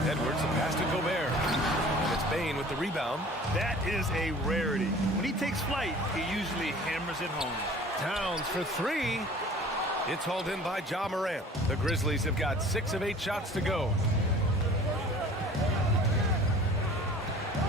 Edwards, a pass to Gobert. And it's Bane with the rebound. That is a rarity. When he takes flight, he usually hammers it home. Towns for three. It's hauled in by Ja Morant. The Grizzlies have got 6 of 8 shots to go.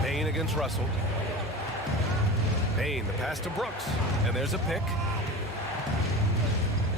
Bane against Russell. Bane, the pass to Brooks. And there's a pick.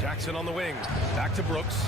Jackson on the wing. Back to Brooks.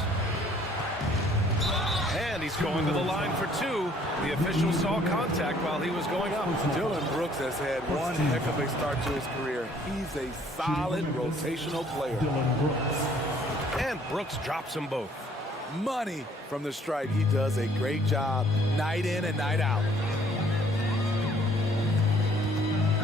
And he's going to the line for 2. The official saw contact while he was going up. Dylan Brooks has had one heck of a start to his career. He's a solid rotational player. And Brooks drops them both. Money from the stripe. He does a great job night in and night out.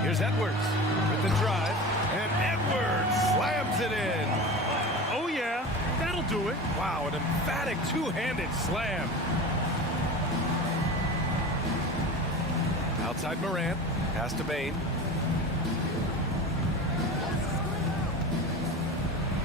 Here's Edwards with the drive. And Edwards slams it in. Oh, yeah, that'll do it. Wow, an emphatic two-handed slam. Outside Morant, pass to Bane.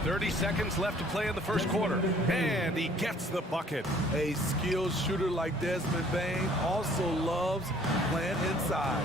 30 seconds left to play in the first quarter. And he gets the bucket. A skilled shooter like Desmond Bane also loves playing inside.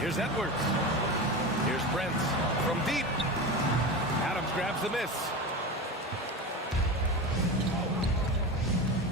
Here's Edwards. Here's Prince from deep. Adams grabs the miss.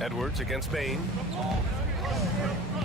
Edwards against Bane.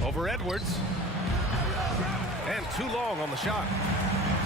Over Edwards. And too long on the shot.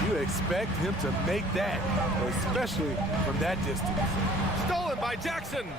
You expect him to make that, especially from that distance. Stolen by Jackson.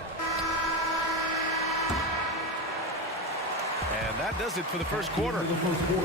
And that does it for the first quarter.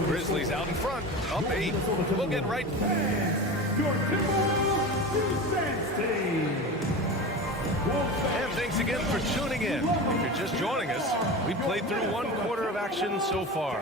Grizzlies out in front, up 8. We'll get right. Your And thanks again for tuning in. If you're just joining us, we played through 1 quarter of action so far.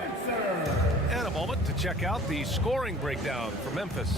And a moment to check out the scoring breakdown for Memphis.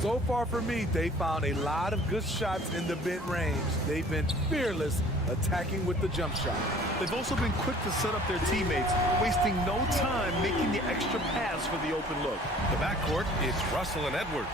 So far for me, they found a lot of good shots in the mid-range. They've been fearless attacking with the jump shot. They've also been quick to set up their teammates, wasting no time making the extra pass for the open look. The backcourt, it's Russell and Edwards.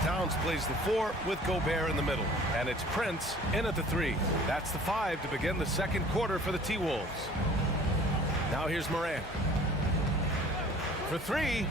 Towns plays the 4 with Gobert in the middle. And it's Prince in at the 3. That's the 5 to begin the second quarter for the T-Wolves. Now here's Morant. For 3,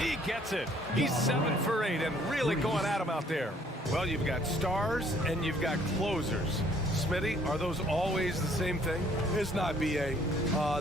he gets it. He's 7 for 8 and really going at him out there. Well, you've got stars and you've got closers. Smitty, are those always the same thing? It's not, B.A.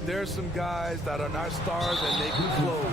There's some guys that are not stars and they can close.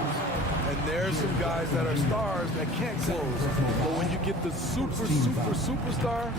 And there's some guys that are stars that can't close. But when you get the superstar,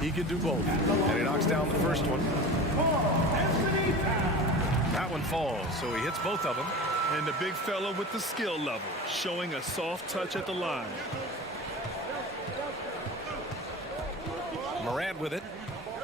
he can do both. And he knocks down the first one. That one falls, so he hits both of them. And the big fella with the skill level, showing a soft touch at the line. Morant with it.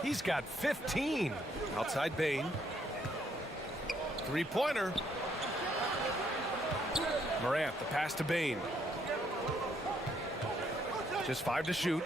He's got 15. Outside Bane. 3-pointer. Morant, the pass to Bane. Just 5 to shoot.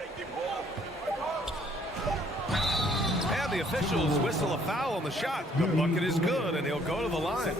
And the officials whistle a foul on the shot. The bucket is good, and he'll go to the line.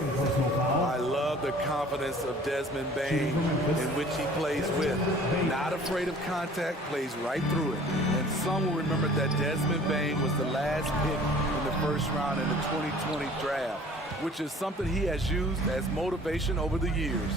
I love the confidence of Desmond Bane in which he plays with. Not afraid of contact, plays right through it. And some will remember that Desmond Bane was the last pick in the first round in the 2020 draft, which is something he has used as motivation over the years.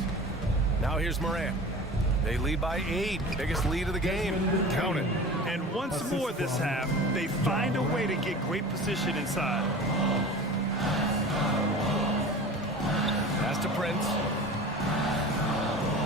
Now here's Morant. They lead by 8. Biggest lead of the game. Count it. And once more this half, they find a way to get great position inside. Pass to Prince.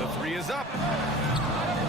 The 3 is up.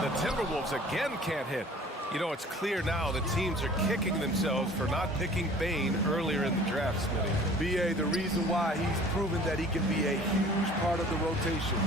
The Timberwolves again can't hit. You know, it's clear now that teams are kicking themselves for not picking Bane earlier in the draft, Smitty. B.A., the reason why he's proven that he can be a huge part of the rotation.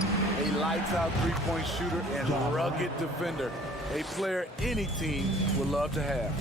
A lights-out three-point shooter and rugged defender. a player any team would love to have.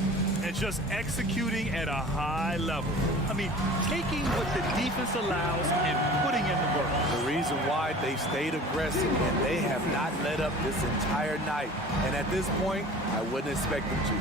And just executing at a high level. I mean, taking what the defense allows and putting in the work. The reason why they've stayed aggressive and they have not let up this entire night. And at this point, I wouldn't expect them to.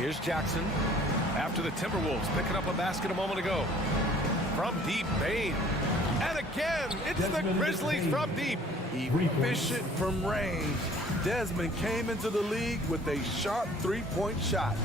Here's Jackson after the Timberwolves picking up a basket a moment ago. From deep, Bane. And again, it's the Grizzlies from deep. Efficient from range. Desmond came into the league with a sharp three-point shot.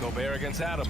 Gobert against Adams.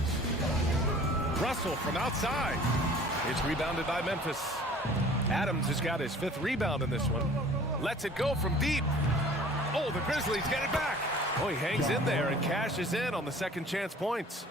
Russell from outside. It's rebounded by Memphis. Adams has got his 5th rebound in this one. Lets it go from deep. Oh, the Grizzlies get it back. Oh, he hangs in there and cashes in on the second chance points.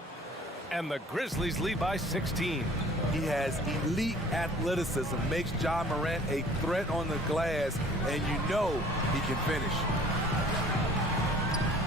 And the Grizzlies lead by 16. He has elite athleticism, makes Ja Morant a threat on the glass, and you know he can finish.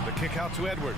The kick out to Edwards.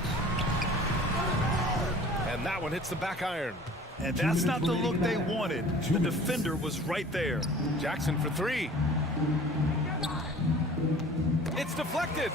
And that one hits the back iron. And that's not the look they wanted. The defender was right there. Jackson for 3. It's deflected.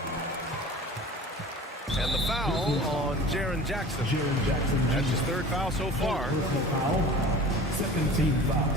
And the foul on Jaren Jackson. That's his 3rd foul so far. Second team foul.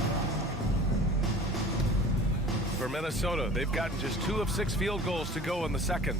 For Minnesota, they've gotten just 2 of 6 field goals to go in the second.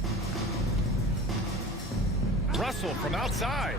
Russell from outside.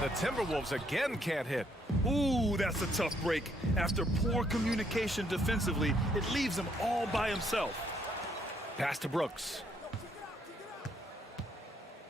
The Timberwolves again can't hit. Ooh, that's a tough break. After poor communication defensively, it leaves him all by himself. Pass to Brooks.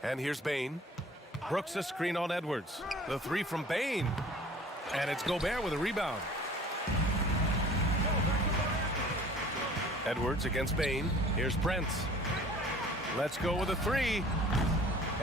And here's Bane. Brooks a screen on Edwards. The 3 from Bane. And it's Gobert with a rebound. Edwards against Bane. Here's Prince. Let's go with a 3.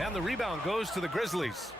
And the rebound goes to the Grizzlies.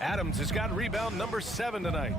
Adams has got rebound number 7 tonight.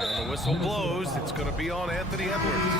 And the whistle blows. It's going to be on Anthony Edwards.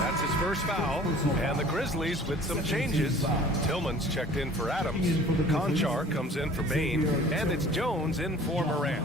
That's his 1st foul. And the Grizzlies with some changes. Tillman's checked in for Adams. Conchar comes in for Bane. And it's Jones in for Morant.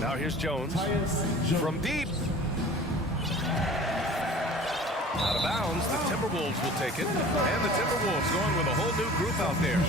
Now here's Jones. From deep. Out of bounds. The Timberwolves will take it. And the Timberwolves going with a whole new group out there.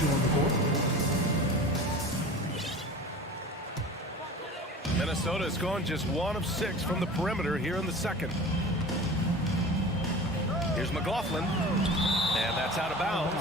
Minnesota has gone just 1 of 6 from the perimeter here in the second. Here's McLaughlin. And that's out of bounds.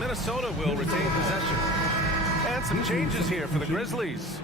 Minnesota will retain possession. And some changes here for the Grizzlies.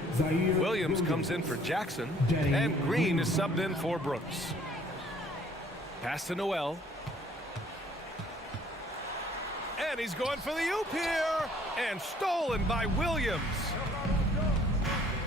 Williams comes in for Jackson. And Green is subbed in for Brooks. Pass to Noel. And he's going for the oop here. And stolen by Williams.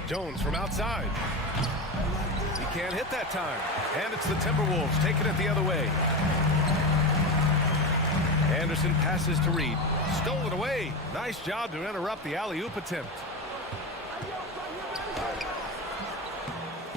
Jones from outside. He can't hit that time. And it's the Timberwolves taking it the other way. Anderson passes to Reed. Stolen away. Nice job to interrupt the alley-oop attempt.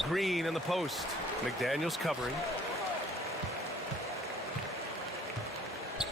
Green in the post. McDaniels covering.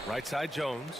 Right side Jones.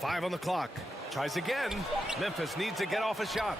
5 on the clock. Tries again. Memphis needs to get off a shot.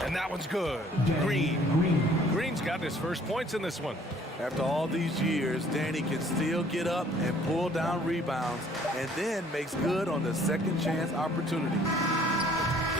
And that one's good. Green's got his 1st points in this one. After all these years, Danny can still get up and pull down rebounds and then makes good on the second chance opportunity.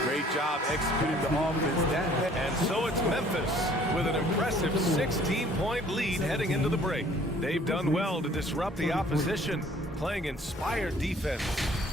Great job executing the offense. And so it's Memphis with an impressive 16-point lead heading into the break. They've done well to disrupt the opposition, playing inspired defense.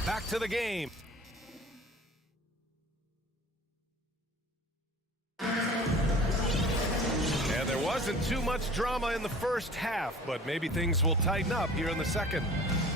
Back to the game. Wasn't too much drama in the first half, but maybe things will tighten up here in the second.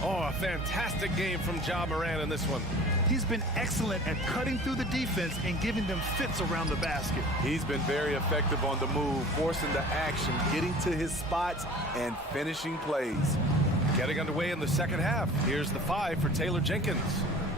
Oh, a fantastic game from Ja Morant in this one. He's been excellent at cutting through the defense and giving them fits around the basket. He's been very effective on the move, forcing the action, getting to his spots, and finishing plays. Getting underway in the second half. Here's the 5 for Taylor Jenkins.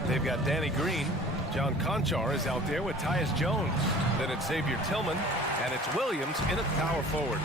They've got Danny Green. John Conchar is out there with Tyus Jones. Then it's Xavier Tillman, and it's Williams in at power forward.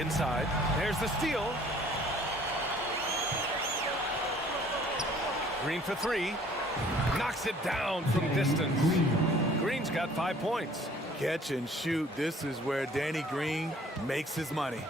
Inside, there's the steal. Green for 3. Knocks it down from distance. Green's got 5 points. Catch and shoot. This is where Danny Green makes his money.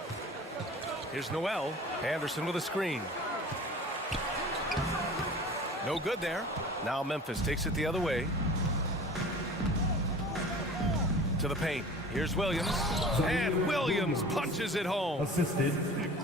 Here's Noel. Anderson with a screen. No good there. Now Memphis takes it the other way. To the paint. Here's Williams. And Williams punches it home. Assisted.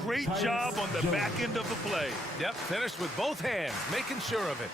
Great job on the back end of the play. Yep, finished with both hands, making sure of it.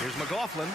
Here's McLaughlin.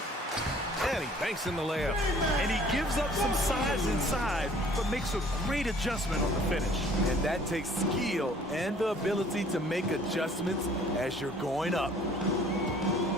And he banks in the layup. And he gives up some size inside, but makes a great adjustment on the finish. And that takes skill and the ability to make adjustments as you're going up.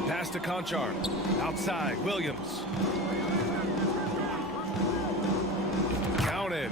Pass to Conchar. Outside, Williams. Counted.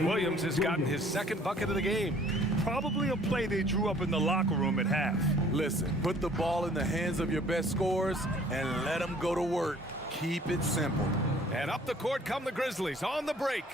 Williams has gotten his second bucket of the game. Probably a play they drew up in the locker room at half. Listen, put the ball in the hands of your best scorers and let them go to work. Keep it simple. And up the court come the Grizzlies on the break.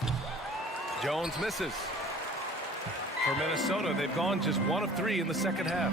Jones misses. For Minnesota, they've gone just 1 of 3 in the second half.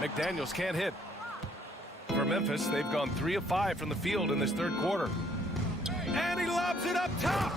McDaniels can't hit. For Memphis, they've gone 3 of 5 from the field in this third quarter. And he lobs it up top.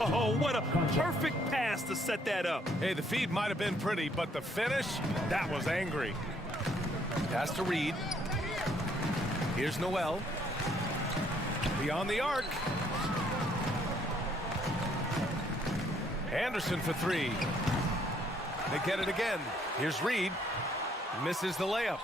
Oh, what a perfect pass to set that up. Hey, the feed might have been pretty, but the finish, that was angry. Pass to Reed. Here's Noel. Beyond the arc. Anderson for 3. They get it again. Here's Reed. Misses the layup.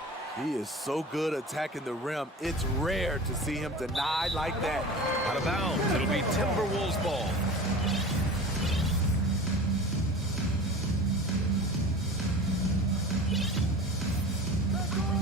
He is so good attacking the rim. It's rare to see him denied like that. Out of bounds. It'll be Timberwolves ball.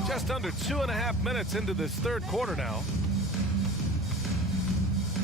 Just under 2.5 minutes into this third quarter now.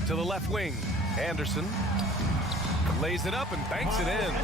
To the left wing. Anderson lays it up and banks it in.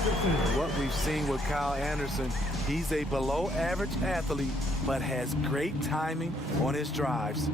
What we've seen with Kyle Anderson, he's a below average athlete, but has great timing on his drives.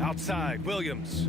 Outside, Williams.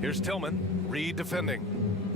Here's Tillman. Reed defending.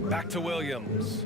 Back to Williams.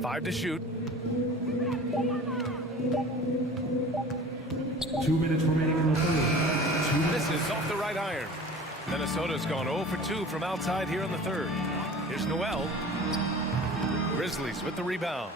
5 to shoot. 2 minutes remaining in the third. Misses off the right iron. Minnesota's gone 0 for 2 from outside here in the third. Here's Noel. Grizzlies with the rebound.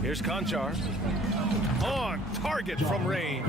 Here's Conchar. On target from range.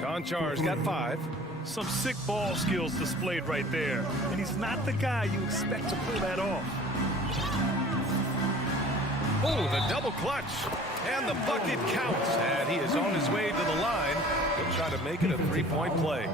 Conchar's got 5. Some sick ball skills displayed right there. And he's not the guy you expect to pull that off. Oh, the double clutch. And the bucket counts. And he is on his way to the line. He'll try to make it a 3-point play.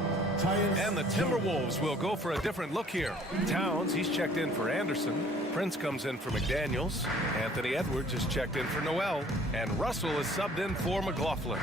And the Timberwolves will go for a different look here. Towns, he's checked in for Anderson. Prince comes in for McDaniels. Anthony Edwards is checked in for Noel. And Russell is subbed in for McLaughlin.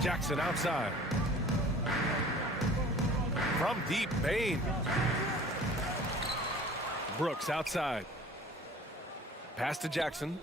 Jackson outside. From deep, Bain. Brooks outside. Pass to Jackson.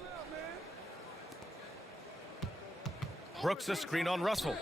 Brooks a screen on Russell.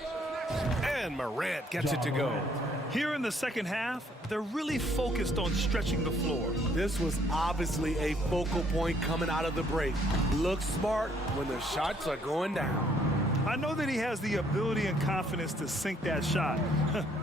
And Morant gets it to go. Here in the second half, they're really focused on stretching the floor. This was obviously a focal point coming out of the break. Look smart when the shots are going down. I know that he has the ability and confidence to sink that shot,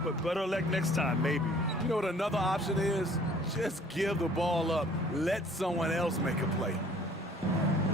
but better luck next time, maybe. You know what another option is? Just give the ball up. Let someone else make a play.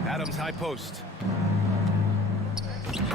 Adams high post.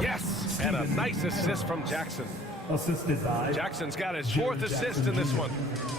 Yes, and a nice assist from Jackson. Assisted by Jackson's got his 4th assist in this one.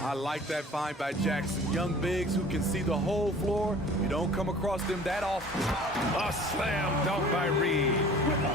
I like that find by Jackson. Young bigs who can see the whole floor. You don't come across them that often. A slam dunk by Reed.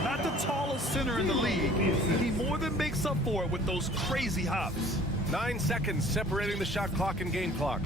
Not the tallest center in the league. He more than makes up for it with those crazy hops. 9 seconds separating the shot clock and game clock.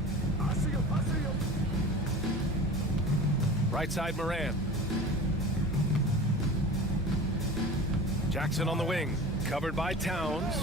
Right side, Morant. Jackson on the wing. Covered by Towns.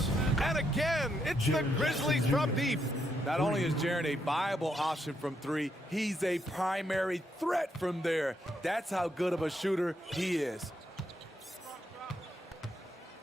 And again, it's the Grizzlies from deep. Not only is Jaren a viable option from 3, he's a primary threat from there. That's how good of a shooter he is.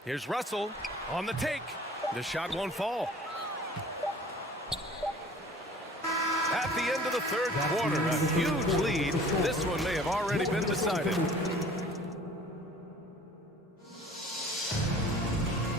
Here's Russell on the take. The shot won't fall. At the end of the third quarter, a huge lead. This one may have already been decided.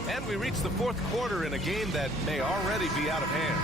And And we reach the fourth quarter in a game that may already be out of hand.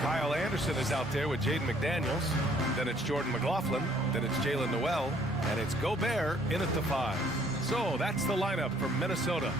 Kyle Anderson is out there with Jaden McDaniels. Then it's Jordan McLaughlin. Then it's Jalen Noel. And it's Gobert in at the 5. So that's the lineup from Minnesota.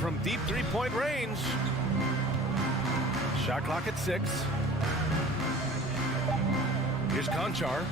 From deep three-point range. Shot clock at 6. Here's Conchar.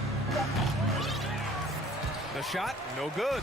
The shot, no good.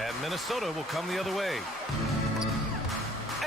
And Minnesota will come the other way.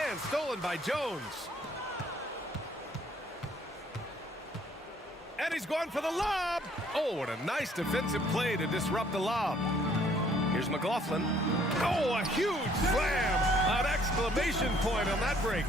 And stolen by Jones. And he's going for the lob. Oh, what a nice defensive play to disrupt the lob. Here's McLaughlin. Oh, a huge slam. An exclamation point on that break.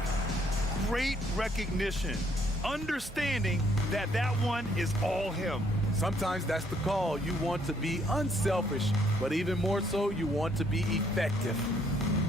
Great recognition. Understanding that that one is all him. Sometimes that's the call. You want to be unselfish, but even more so, you want to be effective.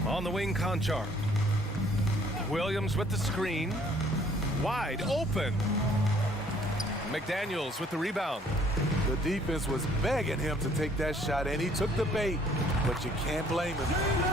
On the wing, Conchar. Williams with the screen. Wide open. McDaniels with the rebound. The defense was begging him to take that shot, and he took the bait, but you can't blame him.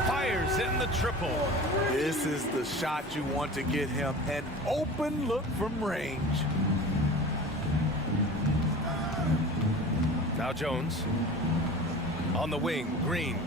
Fires in the triple. This is the shot you want to get him, an open look from range. Now Jones. On the wing, Green.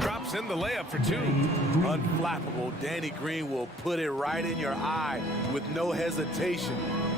Drops in the layup for 2. Unflappable. Danny Green will put it right in your eye with no hesitation,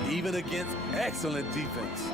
even against excellent defense.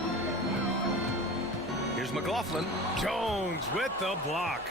Here's McLaughlin. Jones with the block.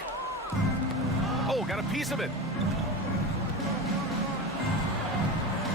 Oh, got a piece of it.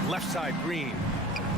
Left side, Green.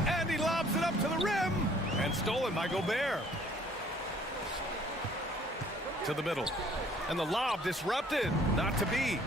And he lobs it up to the rim. And stolen by Gobert. To the middle. And the lob disrupted. Not to be.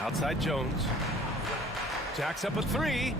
Outside Jones. Jacks up a 3.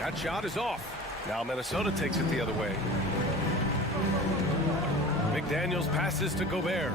That shot is off. Now Minnesota takes it the other way. McDaniels passes to Gobert.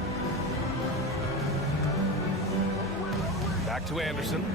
Back to Anderson.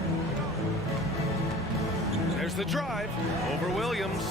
There's the drive over Williams.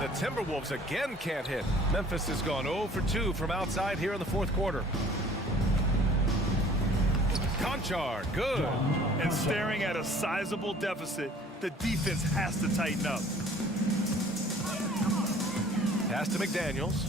The Timberwolves again can't hit. Memphis has gone 0 for 2 from outside here in the fourth quarter. Conchar, good. And staring at a sizable deficit, the defense has to tighten up. Pass to McDaniels.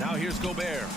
Now here's Gobert.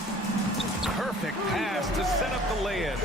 Perfect pass to set up the lay-in.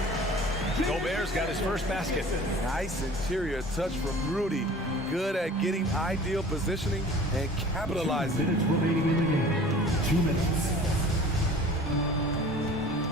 Gobert's got his first basket. Nice interior touch from Rudy. Good at getting ideal positioning and capitalizing. 2 minutes remaining in the game. 2 minutes.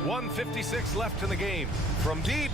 1:56 left in the game. From deep.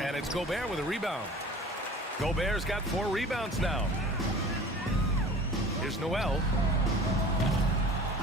And it's Gobert with a rebound. Gobert's got 4 rebounds now. Here's Noel.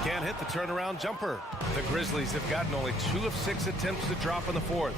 Can't hit the turnaround jumper. The Grizzlies have gotten only 2 of 6 attempts to drop in the fourth.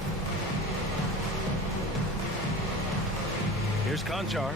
Here's Conchar.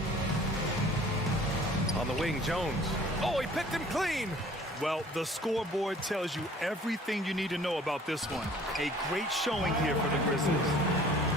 On the wing, Jones. Oh, he picked him clean. Well, the scoreboard tells you everything you need to know about this one. A great showing here for the Grizzlies.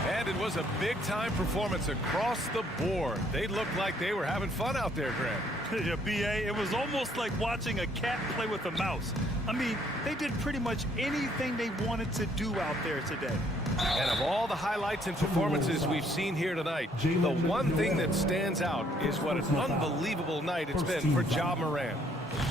And it was a big-time performance across the board. They looked like they were having fun out there, Grant. Yeah, B.A., it was almost like watching a cat play with a mouse. I mean, they did pretty much anything they wanted to do out there today. And of all the highlights and performances we've seen here tonight, the one thing that stands out is what an unbelievable night it's been for Ja Morant.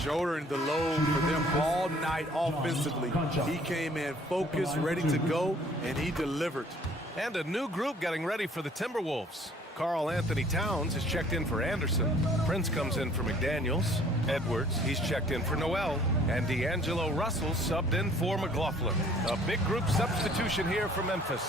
Shouldering the load for them all night offensively. He came in focused, ready to go, and he delivered. And a new group getting ready for the Timberwolves. Karl Anthony Towns has checked in for Anderson. Prince comes in for McDaniels. Edwards, he's checked in for Noel. And D'Angelo Russell subbed in for McLaughlin. A big group substitution here for Memphis.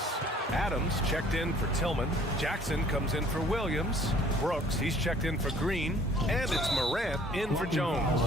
Adams checked in for Tillman. Jackson comes in for Williams. Brooks, he's checked in for Green. And it's Morant in for Jones.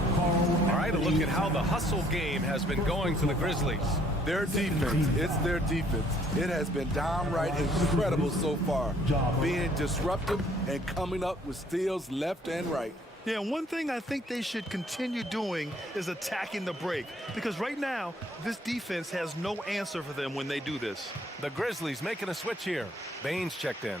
All right, a look at how the hustle game has been going for the Grizzlies. Their defense, it's their defense. It has been downright incredible so far, being disruptive and coming up with steals left and right. Yeah, and one thing I think they should continue doing is attacking the break, because right now this defense has no answer for them when they do this. The Grizzlies making a switch here. Baines checked in.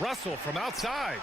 Russell from outside.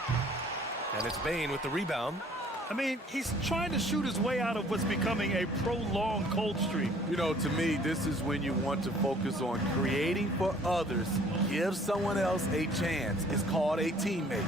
And it's Bane with the rebound. I mean, he's trying to shoot his way out of what's becoming a prolonged cold streak. You know, to me, this is when you want to focus on creating for others. Give someone else a chance. It's called a teammate.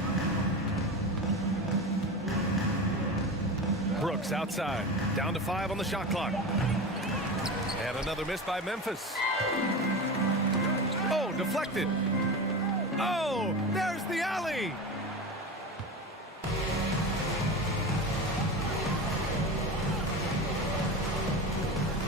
Brooks outside. Down to 5 on the shot clock. And another miss by Memphis. Oh, deflected. Oh, there's the alley.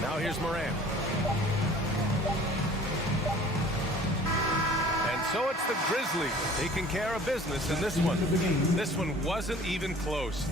Now here's Morant. And so it's the Grizzlies taking care of business in this one. This one wasn't even close.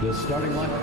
The starting lineup.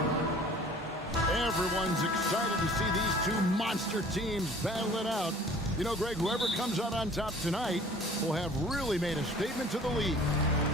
Everyone's excited to see these two monster teams battle it out. You know, Greg, whoever comes out on top tonight will have really made a statement to the league.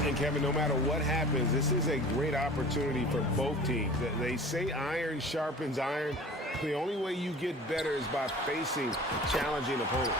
And Kevin, no matter what happens, this is a great opportunity for both teams. They say iron sharpens iron. The only way you get better is by facing challenging opponents.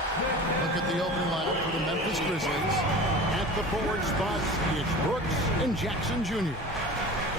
Look at the opening lineup for the Memphis Grizzlies. At the forward spots, it's Brooks and Jackson Jr.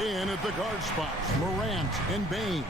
In at the guard spots, Morant and Bain.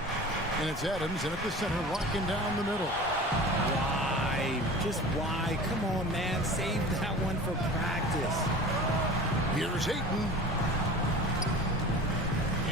And it's Adams in at the center, locking down the middle. Why? Just why? Come on, man. Save that one for practice. Here's Ayton.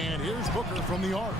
And here's Booker from the arc.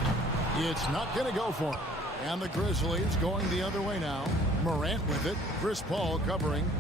It's not going to go for him. And the Grizzlies going the other way now. Morant with it. Chris Paul covering.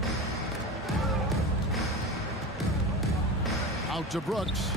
Out to Brooks.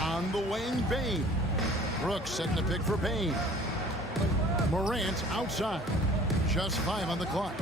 On the wing, Bain. Brooks setting the pick for Bain. Morant outside. Just 5 on the clock.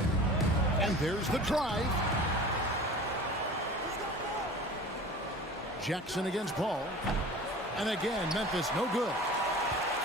And there's the drive. Jackson against Paul. And again, Memphis no good.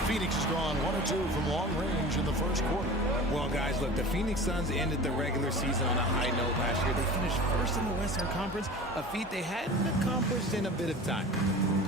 Phoenix has gone 1 or 2 from long range in the first quarter. Well, guys, look, the Phoenix Suns ended the regular season on a high note last year. They finished first in the Western Conference, a feat they hadn't accomplished in a bit of time.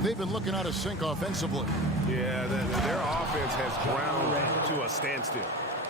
They've been looking out of sync offensively. Yeah, their offense has ground to a standstill.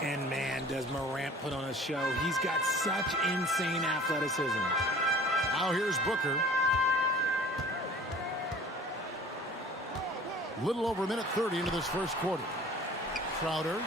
And, man, does Morant put on a show. He's got such insane athleticism. Now here's Booker. Little over a minute 30 into this first quarter. Crowder.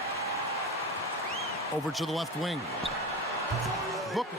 Over to the left wing. Booker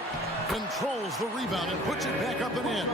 controls the rebound and puts it back up and in.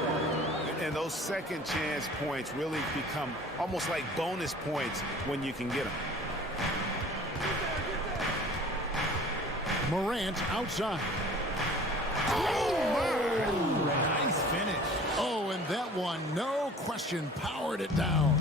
And those second chance points really become almost like bonus points when you can get them. Morant outside. Oh, nice finish. Oh, and that one, no question, powered it down.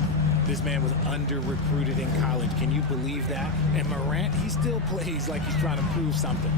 This man was under-recruited in college. Can you believe that? And Morant, he still plays like he's trying to prove something.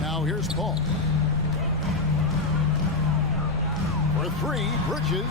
Now here's Paul. For 3, Bridges.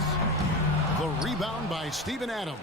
The rebound by Steven Adams.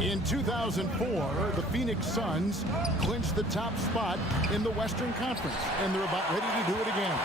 In 2004, the Phoenix Suns clinched the top spot in the Western Conference, and they're about ready to do it again.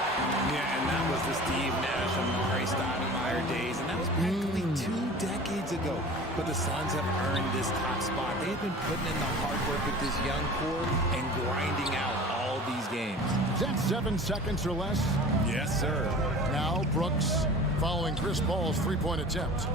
Yeah, and that was the Steve Nash, Amari Stoudemire days, and that was practically 2 decades ago. But the Suns have earned this top spot. They've been putting in the hard work with this young core and grinding out all these games. Is that 7 seconds or less? Yes, sir. Now Brooks following Chris Paul's 3-point attempt.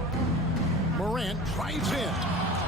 Morant drives in,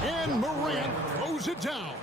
and Morant throws it down.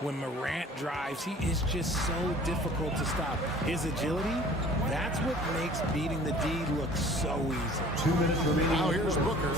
When Morant drives, he is just so difficult to stop. His agility, that's what makes beating the D look so easy. 2 minutes remaining. Now here's Booker.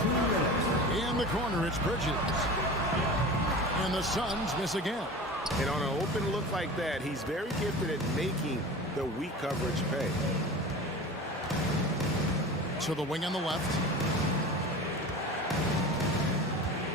In the corner, it's Bridges. And the Suns miss again. And on an open look like that, he's very gifted at making the weak coverage pay. To the wing on the left.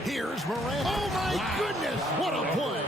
Here's Morant. Oh, my goodness. What a play.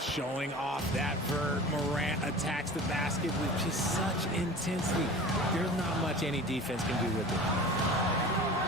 Showing off that vert. Morant attacks the basket with just such intensity. There's not much any defense can do with it.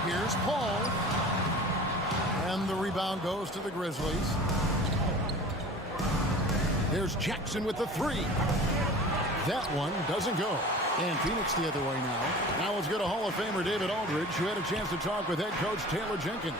Here's Paul. And the rebound goes to the Grizzlies. There's Jackson with the 3. That one doesn't go. And Phoenix the other way now. Now let's go to Hall of Famer David Aldridge, who had a chance to talk with head coach Taylor Jenkins.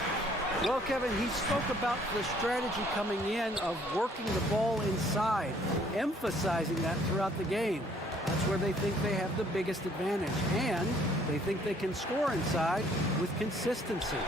Well, Kevin, he spoke about the strategy coming in of working the ball inside, emphasizing that throughout the game. That's where they think they have the biggest advantage, and they think they can score inside with consistency.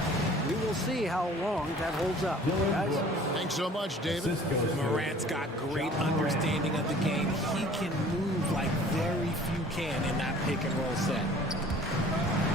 We will see how long that holds up. Guys? Thanks so much, David. Morant's got great understanding of the game. He can move like very few can in that pick and roll set.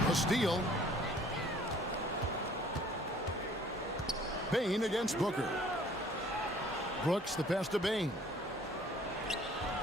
A steal. Bain against Booker. Brooks the pass to Bain.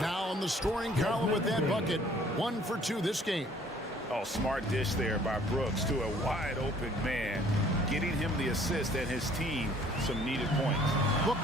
Now on the scoring column with that bucket. 1 for 2 this game. Oh, smart dish there by Brooks to a wide open man, getting him the assist and his team some needed points. Booker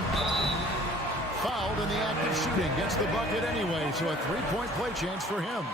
fouled in the act of shooting. Gets the bucket anyway, so a 3-point play chance for him.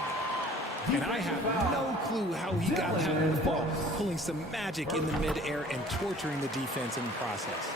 And I have no clue how he got that ball, pulling some magic in the midair and torturing the defense in the process.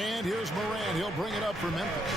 And here's Morant. He'll bring it up for Memphis.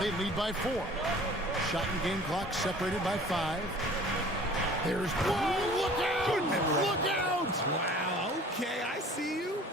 They lead by 4. Shot and game clock separated by 5. There's... Whoa, look out! Look out! Wow, okay, I see you.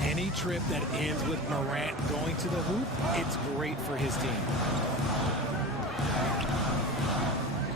Any trip that ends with Morant going to the hoop, it's great for his team.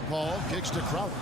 Paul kicks to Crowder.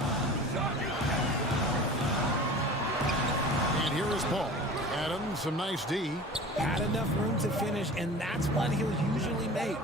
And here is Paul. Adams, some nice D. Had enough room to finish, and that's what he'll usually make.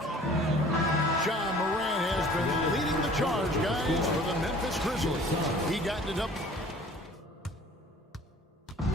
John Morant has been leading the charge, guys, for the Memphis Grizzlies. He got it up.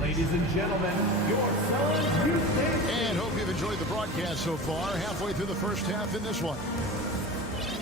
Ladies and gentlemen, your Suns Houston. And hope you've enjoyed the broadcast so far. Halfway through the first half in this one.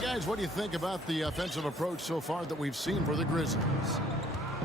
Guys, what do you think about the offensive approach so far that we've seen for the Grizzlies?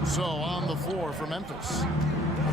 So on the floor for Memphis.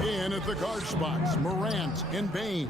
In at the guard spots, Morant and Bane.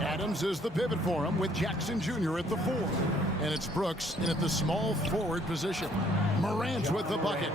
Adams is the pivot for him with Jackson Jr. at the 4. And it's Brooks in at the small forward position. Morant with the bucket.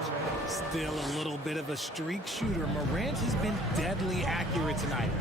Still a little bit of a streak shooter. Morant has been deadly accurate tonight.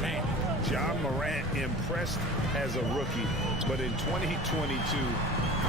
Man. John Morant impressed as a rookie, but in 2022,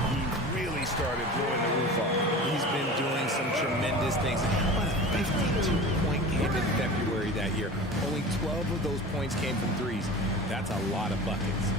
he really started blowing the roof off. He's been doing some tremendous things. How about a 52-point game in February that year? Only 12 of those points came from threes. That's a lot of buckets.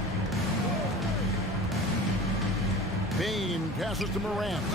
Bane passes to Morant.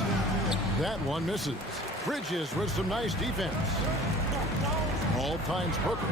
That one misses. Bridges with some nice defense. All finds Booker.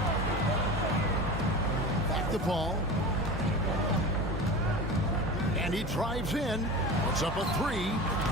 Back to Paul. And he drives in. It's up a 3.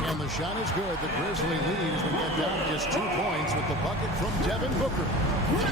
And the shot is good. The Grizzly lead as we get down to just 2 points with the bucket from Devin Booker.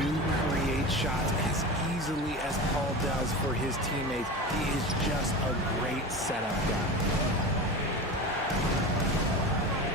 You create shots as easily as Paul does for his teammates. He is just a great setup guy.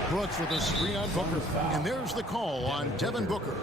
Brooks with a screen on Booker. And there's the call on Devin Booker.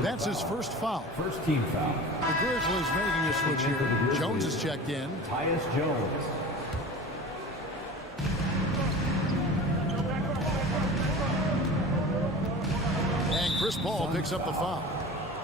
That's his first foul. First team foul. The Grizzlies making a switch here. Jones is checked in. Tyus Jones. And Chris Paul picks up the foul.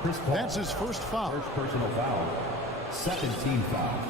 Chris Paul. That's his first foul. First personal foul. Second team foul.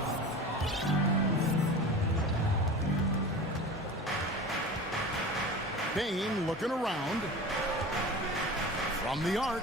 Bane looking around. From the arc.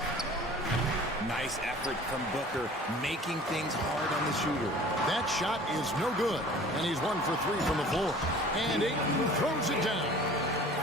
Nice effort from Booker, making things hard on the shooter. That shot is no good. And he's 1 for 3 from the floor. And Ayton throws it down.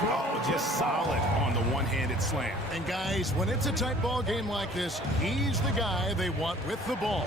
Oh, just solid on the one-handed slam. And guys, when it's a tight ball game like this, he's the guy they want with the ball.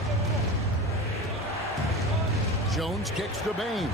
Jones kicks to Bane.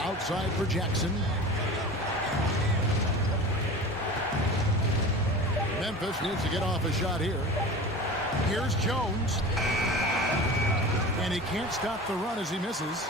Outside for Jackson. Memphis needs to get off a shot here. Here's Jones. And he can't stop the run as he misses.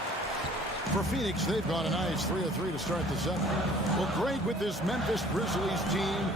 For Phoenix, they've got a nice 3 of 3 to start the 7th. Well, Greg, with this Memphis Grizzlies team,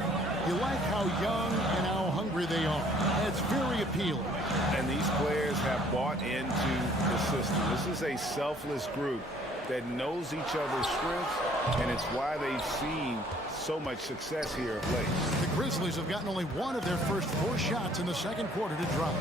you like how young and how hungry they are. It's very appealing. And these players have bought into the system. This is a selfless group that knows each other's strengths, and it's why they've seen so much success here of late. The Grizzlies have gotten only 1 of their first 4 shots in the second quarter to drop.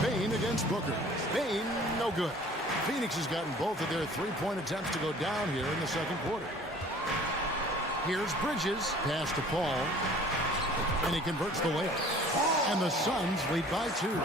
Bane against Booker. Bane, no good. Phoenix has gotten both of their 3-point attempts to go down here in the second quarter. Here's Bridges. Pass to Paul. And he converts the layup. And the Suns lead by 2. The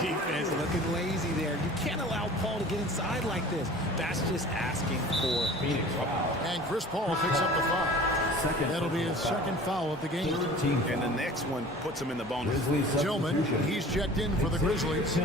defense looking lazy there. You can't allow Paul to get inside like this. That's just asking for Phoenix. And Chris Paul picks up the foul. That'll be his second foul of the game. And the next one puts him in the bonus. Tillman, he's checked in for the Grizzlies.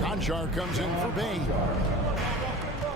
Conchar comes in for Bane.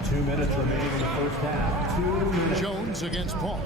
2 minutes remaining in the first half. 2 minutes. Jones against Paul.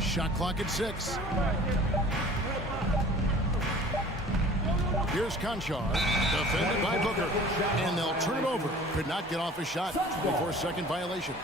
Shot clock at 6. Here's Conchar, defended by Booker. And they'll turn it over. Could not get off a shot before second violation.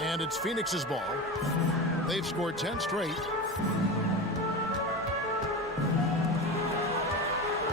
And it's Phoenix's ball. They've scored 10 straight.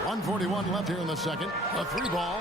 1:41 left here in the second. A 3 ball.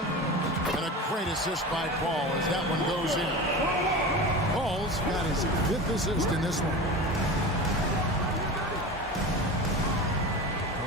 And a great assist by Paul as that one goes in. Paul's got his 5th assist in this one.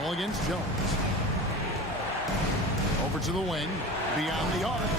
Roll against Jones. Over to the wing. Beyond the arc.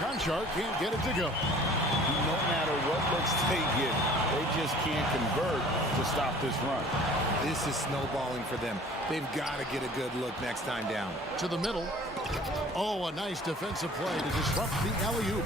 Conchar can't get it to go. No matter what looks they get, they just can't convert to stop this run. This is snowballing for them. They've got to get a good look next time down. To the middle. Oh, a nice defensive play to disrupt the alley-oop.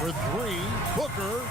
For 3, Booker.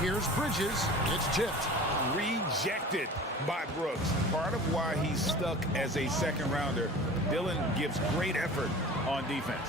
Here's Bridges. It's tipped. Rejected by Brooks. Part of why he's stuck as a second rounder. Dillon gives great effort on defense.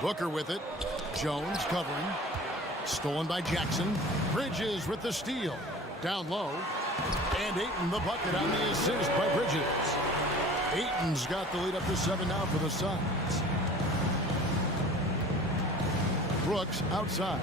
Booker with it. Jones covering. Stolen by Jackson. Bridges with the steal. Down low. And Ayton the bucket on the assist by Bridges. Ayton's got the lead up to 7 now for the Suns. Brooks outside.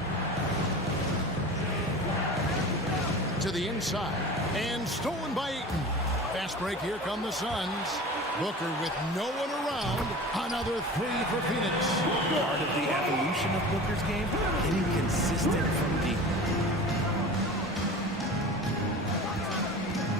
To the inside. And stolen by Ayton. Fast break. Here come the Suns. Booker with no one around. Another 3 for Phoenix. Part of the evolution of Booker's game, getting consistent from deep.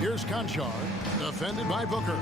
Here's Conchar, defended by Booker.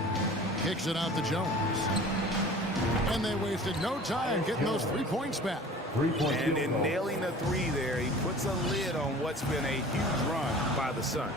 Kicks it out to Jones. And they wasted no time getting those 3 points back. And in nailing the 3 there, he puts a lid on what's been a huge run by the Suns.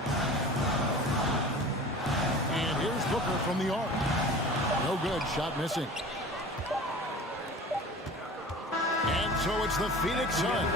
And here's Booker from the arc. No good, shot missing. And so it's the Phoenix Suns.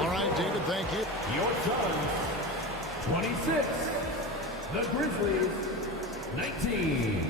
All right, David, thank you. Your Suns, 26. The Grizzlies, 19.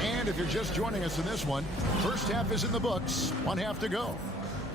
And if you're just joining us in this one, first half is in the books, 1 half to go.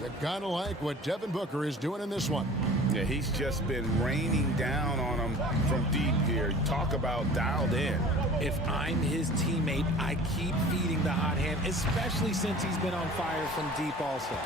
You gotta like what Devin Booker is doing in this one. Yeah, he's just been raining down on him from deep here. Talk about dialed in. If I'm his teammate, I keep feeding the hot hand, especially since he's been on fire from deep also.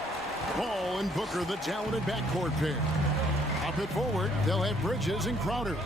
Paul and Booker, the talented backcourt pair. Up it forward, they'll have Bridges and Crowder.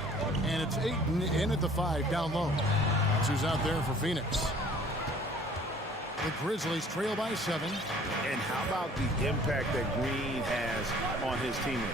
And it's Ayton in at the 5 down low. That's who's out there for Phoenix. The Grizzlies trail by 7. And how about the impact that Green has on his teammates?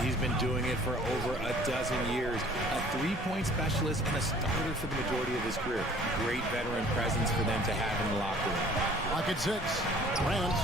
He's been doing it for over a dozen years. A 3-point specialist and a starter for the majority of his career. Great veteran presence for them to have in the locker room. Lock at 6. Grant,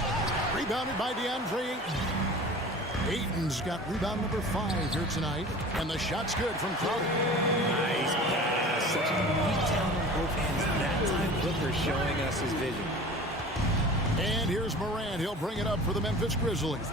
rebounded by DeAndre Ayton. Ayton's got rebound number 5 here tonight. And the shot's good from Crowder. Nice pass. Such a neat talent on both ends. That time Booker showing us his vision. And here's Moran. He'll bring it up for the Memphis Grizzlies.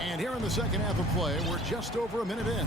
And here in the second half of play, we're just over a minute in.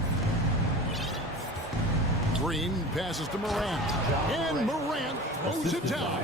Green passes to Morant. And Morant throws it down.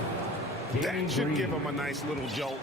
That should give him a nice little jolt.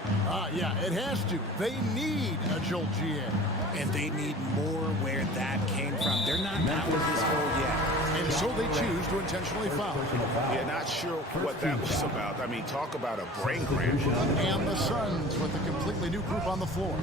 Yeah, it has to. They need a jolt, GA. And they need more where that came from. They're not out of this hole yet. And so they choose to intentionally foul. Yeah, not sure what that was about. I mean, talk about a brain cramp. And the Suns with a completely new group on the floor.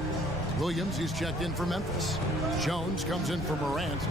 Williams, he's checked in for Memphis. Jones comes in for Morant.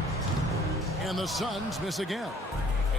And the Suns miss again.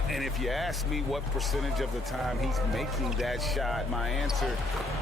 And if you ask me what percentage of the time he's making that shot, my answer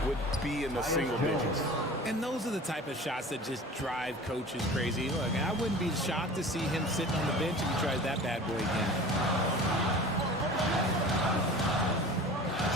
would be in the single digits. And those are the type of shots that just drive coaches crazy. Look, I wouldn't be shocked to see him sitting on the bench if he tries that bad boy again.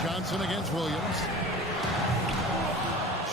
Johnson against Williams.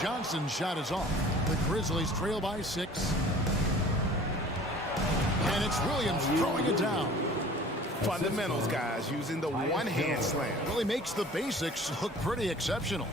Johnson's shot is off. The Grizzlies trail by 6. And it's Williams throwing it down. Fundamentals, guys, using the one-hand slam. Well, he makes the basics look pretty exceptional.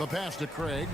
The pass to Craig.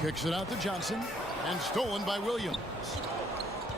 Kicks it out to Johnson. And stolen by Williams.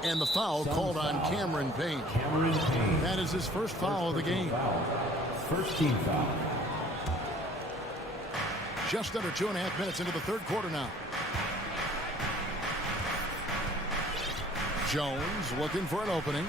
And the foul called on Cameron Payne. That is his first foul of the game. First team foul. Just under 2.5 minutes into the third quarter now. Jones looking for an opening.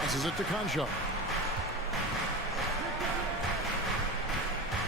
Passes it to Concho.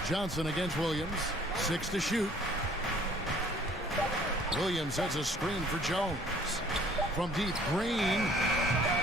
Johnson against Williams. 6 to shoot. Williams has a screen for Jones. From deep, Green.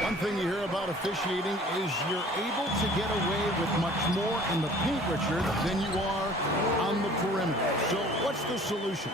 One thing you hear about officiating is you're able to get away with much more in the paint, Richard, than you are on the perimeter. So what's the solution?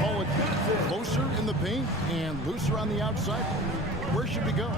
Call it closer in the paint and looser on the outside? Where should we go?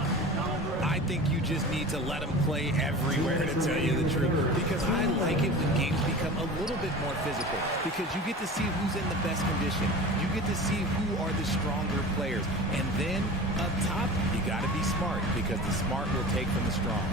I think you just need to let them play everywhere, to tell you the truth. Because I like it when games become a little bit more physical. Because you get to see who's in the best condition. You get to see who are the stronger players. And then up top, you got to be smart. Because the smart will take from the strong.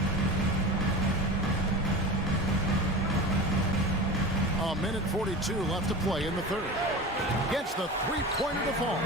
A minute 42 left to play in the third. Gets the three-pointer to fall.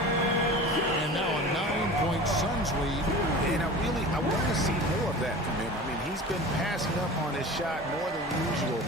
And now a 9-point Suns lead. And I want to see more of that from him. I mean, he's been passing up on his shot more than usual,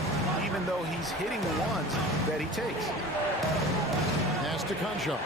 even though he's hitting the ones that he takes. Pass to Concho.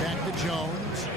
Back to Jones.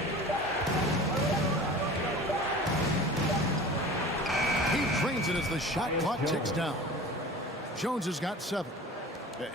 He drains it as the shot clock ticks down. Jones has got 7.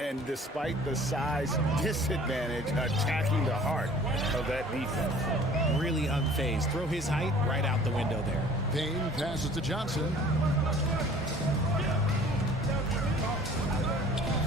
And despite the size disadvantage, attacking the heart of that defense. Really unfazed. Throw his height right out the window there. Payne passes to Johnson.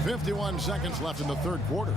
51 seconds left in the third quarter.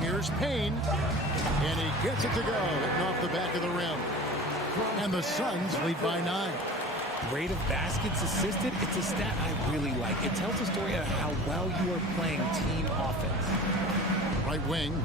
Here's Payne. And he gets it to go, hitting off the back of the rim. And the Suns lead by 9. Rate of baskets assisted, it's a stat I really like. It tells a story of how well you are playing team offense. Right wing.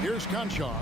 Here's Conchar.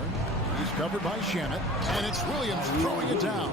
He's covered by Shamet. And it's Williams throwing it down.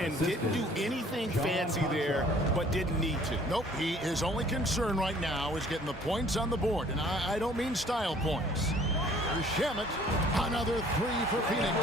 And didn't do anything fancy there, but didn't need to. Nope, his only concern right now is getting the points on the board. And I don't mean style points. Shamet, another 3 for Phoenix.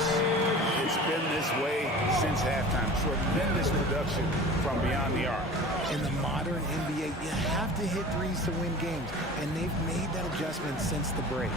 It's been this way since halftime. Tremendous production from beyond the arc. In the modern NBA, you have to hit threes to win games, and they've made that adjustment since the break.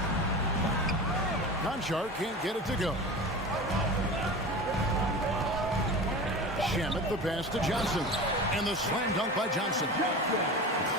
Conchar can't get it to go. Shamet, the pass to Johnson. And the slam dunk by Johnson.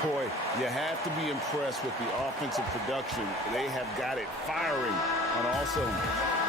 Boy, you have to be impressed with the offensive production. They have got it firing on all cylinders.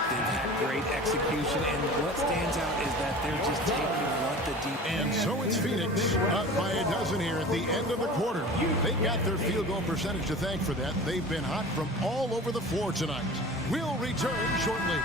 They've had great execution, and what stands out is that they're just taking what the defense. And so it's Phoenix up by a dozen here at the end of the quarter. They got their field goal percentage to thank for that. They've been hot from all over the floor tonight. We'll return shortly.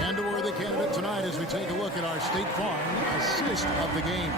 And a worthy candidate tonight as we take a look at our State Farm assist of the game.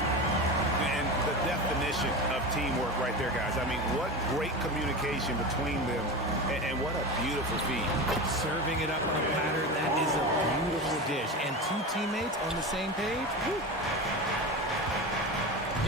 And the definition of teamwork right there, guys. I mean, what great communication between them, and what a beautiful feed. Serving it up on a pattern, that is a beautiful dish. And 2 teammates on the same page. Woo.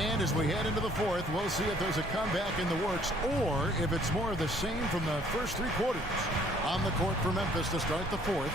And as we head into the fourth, we'll see if there's a comeback in the works or if it's more of the same from the first 3 quarters. On the court for Memphis to start the fourth,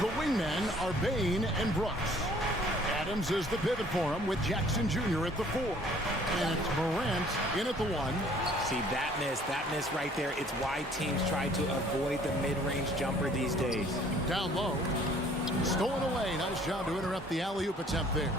the wingmen are Bain and Brooks. Adams is the pivot for him with Jackson Jr. at the 4. And it's Morant in at the 1. See, that miss right there. It's why teams try to avoid the mid-range jumper these days. Down low. Stolen away. Nice job to interrupt the alley-oop attempt there.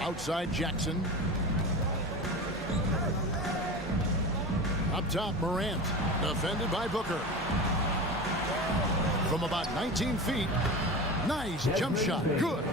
Outside Jackson. Up top, Morant. Defended by Booker. From about 19 feet. Nice jump shot. Good.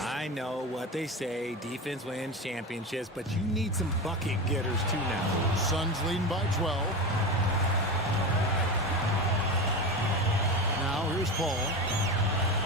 I know what they say. Defense wins championships, but you need some bucket getters too now. Suns leading by 12. Now here's Paul.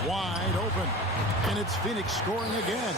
Wide open. And it's Phoenix scoring again.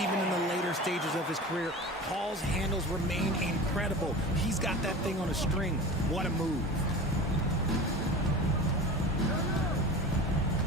Even in the later stages of his career, Paul's handles remain incredible. He's got that thing on a string. What a move.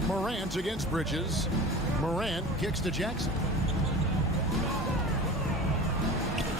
Morant against Bridges. Morant kicks to Jackson.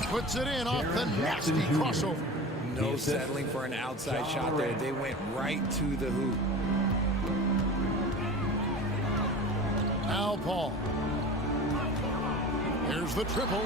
Puts it in off the nasty crossover. No settling for an outside shot there. They went right to the hoop. Al Paul. Here's the triple.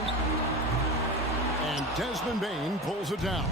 And Desmond Bain pulls it down.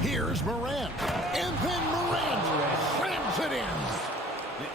Here's Morant. And then Morant slams it in.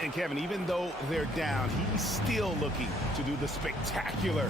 And Kevin, even though they're down, he's still looking to do the spectacular,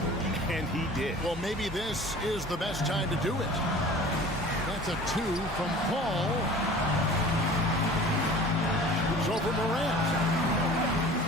and he did. Well, maybe this is the best time to do it. That's a 2 from Paul. Shoots over Morant.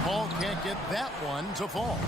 Paul can't get that one to fall.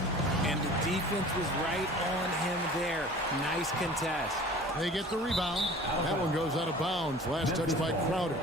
And the defense was right on him there. Nice contest. They get the rebound. That one goes out of bounds. Last touch by Crowder.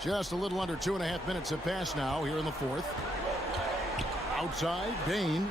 Just a little under 2.5 minutes have passed now here in the fourth. Outside, Bain.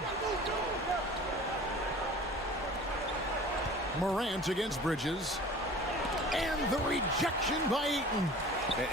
Morant against Bridges. And the rejection by Ayton.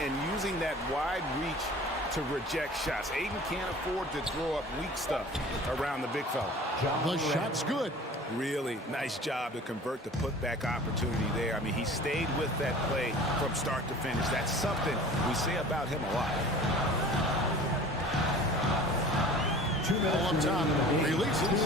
And using that wide reach to reject shots. Ayton can't afford to throw up weak stuff around the big fella. The shot's good. Really nice job to convert the putback opportunity there. I mean, he stayed with that play from start to finish. That's something we say about him a lot. Ball up top. Releases.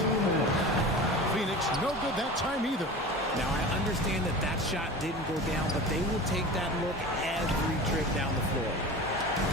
Phoenix, no good that time either. Now, I understand that that shot didn't go down, but they will take that look every trip down the floor.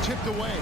Tipped away.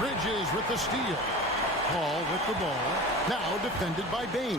Bridges with the steal. Paul with the ball. Now defended by Bain.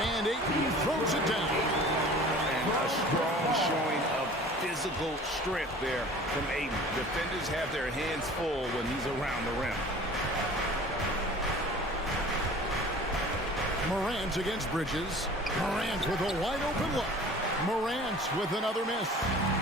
And Ayton throws it down. And a strong showing of physical strength there from Ayton. Defenders have their hands full when he's around the rim. Morant against Bridges. Morant with a wide open look. Morant with another miss.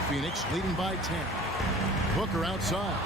Phoenix leading by 10. Booker outside.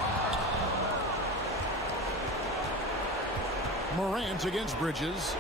Morant against Bridges.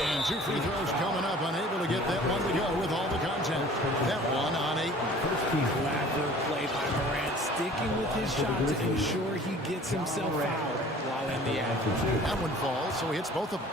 And 2 free throws coming up. Unable to get that one to go with all the contact. That one on 8. Clever play by Morant, sticking with his shot to ensure he gets himself out while in the act. That one falls, so he hits both of them.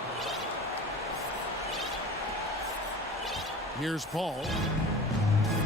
Here's Paul.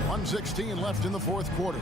1:16 left in the fourth quarter.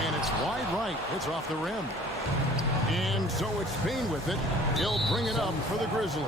And it's wide right. It's off the rim. And so it's Bain with it. He'll bring it up for the Grizzlies.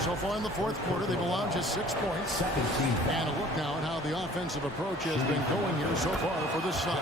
So far in the fourth quarter, they've allowed just 6 points. And a look now at how the offensive approach has been going here so far for the Suns.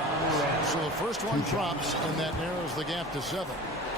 So the first one drops, and that narrows the gap to 7.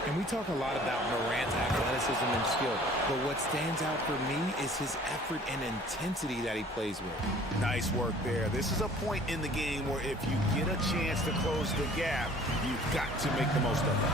And we talk a lot about Morant's athleticism and skill, but what stands out for me is his effort and intensity that he plays with. Nice work there. This is a point in the game where if you get a chance to close the gap, you've got to make the most of it.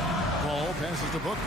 Paul passes to Booker.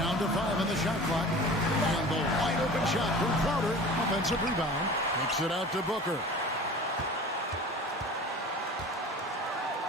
Down to 5 on the shot clock. And the wide open shot from Crowder. Offensive rebound. Kicks it out to Booker.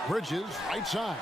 Bridges, right side.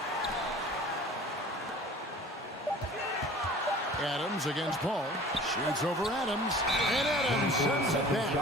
Adams against Paul. Shoots over Adams. And Adams sends it back.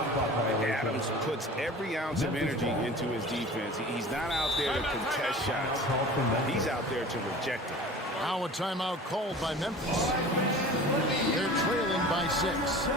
Adams puts every ounce of energy into his defense. He's not out there to contest shots. He's out there to reject it. Now a timeout called by Memphis. They're trailing by 6.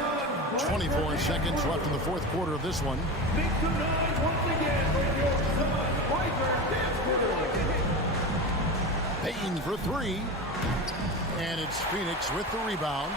24 seconds left in the fourth quarter of this one. Payton for 3. And it's Phoenix with the rebound.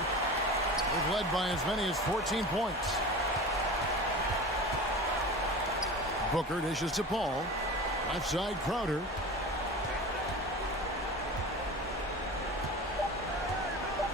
They've led by as many as 14 points. Booker dishes to Paul. Left side, Crowder.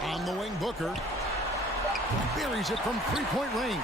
On the wing, Booker. Buries it from 3-point range.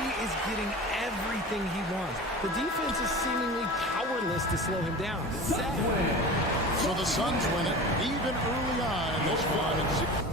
He is getting everything he wants. The defense is seemingly powerless to slow him down. So the Suns win it even early on in this one.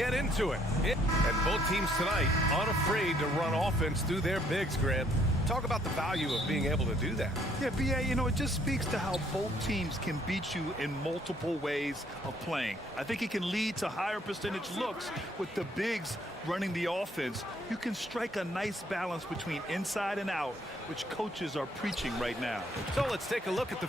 get into it. And both teams tonight unafraid to run offense through their bigs, Grant. Talk about the value of being able to do that. Yeah, B.A., you know, it just speaks to how both teams can beat you in multiple ways of playing. I think it can lead to higher percentage looks with the bigs running the offense. You can strike a nice balance between inside and out, which coaches are preaching right now. So let's take a look at the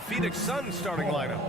Phoenix Suns starting lineup.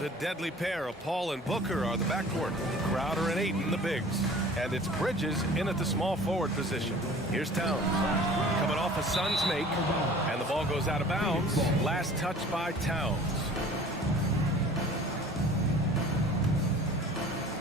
The deadly pair of Paul and Booker are the backcourt. Crowder and Ayton the bigs. And it's Bridges in at the small forward position. Here's Towns. Coming off a Suns make. And the ball goes out of bounds. Last touch by Towns.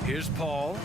Here's Paul.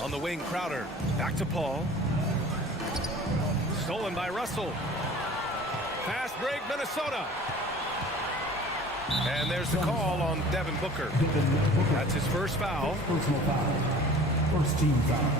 On the wing, Crowder. Back to Paul. Stolen by Russell. Fast break, Minnesota. And there's the call on Devin Booker. That's his first foul. Personal foul. First team foul.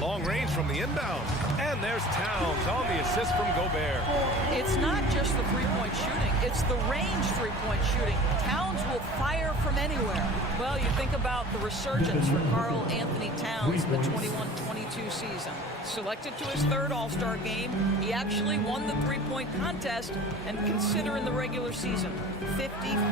Long range from the inbound. And there's Towns on the assist from Gobert. It's not just the three-point shooting. It's the range three-point shooting. Towns will fire from anywhere. Well, you think about the resurgence for Karl Anthony Towns in the 21-22 season. Selected to his third All-Star game, he actually won the three-point contest, and consider in the regular season, 50,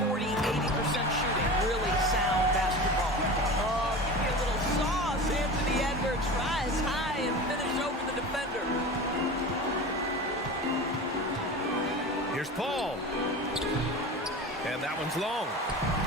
40, 80% shooting. Really sound basketball. Oh, give me a little sauce. Anthony Edwards rise high and finish over the defender. Here's Paul. And that one's long.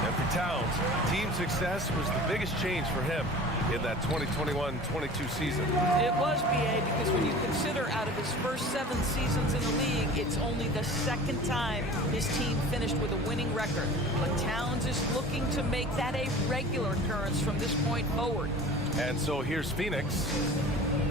And for Towns, team success was the biggest change for him in that 2021-22 season. It was, B.A., because when you consider out of his first 7 seasons in the league, it's only the second time his team finished with a winning record. But Towns is looking to make that a regular occurrence from this point forward. And so here's Phoenix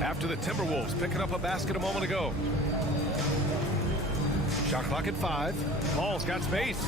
after the Timberwolves picking up a basket a moment ago. Shot clock at 5. Paul's got space.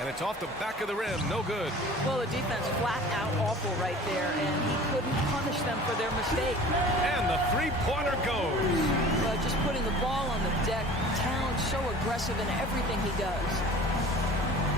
And it's off the back of the rim. No good. Well, the defense flat out awful right there, and he couldn't punish them for their mistake. And the three-pointer goes. Just putting the ball on the deck. Towns so aggressive in everything he does.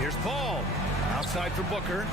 Here's Paul. Outside for Booker.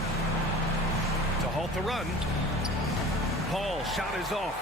To halt the run. Paul shot is off.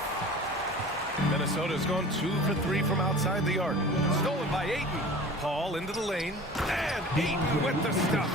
Minnesota's gone 2 for 3 from outside the arc. Stolen by Ayton. Paul into the lane. And Ayton with the stuff.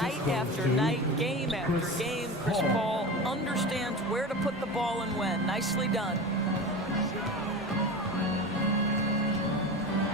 Night after night, game after game, Chris Paul understands where to put the ball and when. Nicely done.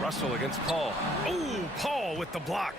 Russell against Paul. Oh, Paul with the block.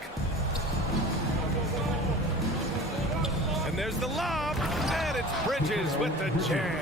And there's the lob. And it's Bridges with the jam.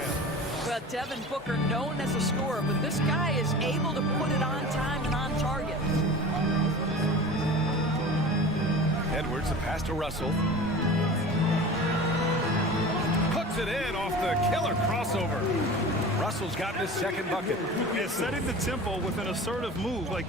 Well, Devin Booker, known as a scorer, but this guy is able to put it on time and on target. Edwards, the pass to Russell. Puts it in off the killer crossover. Russell's gotten his second bucket. Yeah, setting the tempo with an assertive move. Like,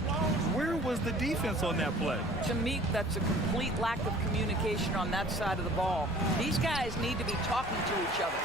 where was the defense on that play? To me, that's a complete lack of communication on that side of the ball. These guys need to be talking to each other.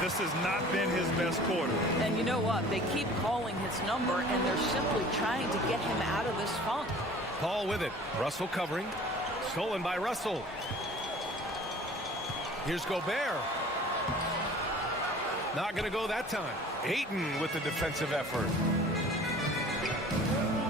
This has not been his best quarter. And you know what? They keep calling his number, and they're simply trying to get him out of this funk. Paul with it. Russell covering. Stolen by Russell. Here's Gobert. Not going to go that time. Ayton with the defensive effort.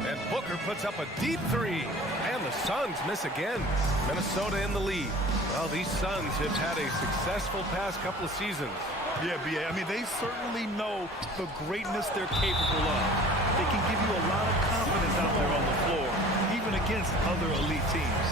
And Booker puts up a deep 3. And the Suns miss again. Minnesota in the lead. Well, these Suns have had a successful past couple of seasons. Yeah, B.A. I mean, they certainly know the greatness they're capable of. They can give you a lot of confidence out there on the floor, even against other elite teams.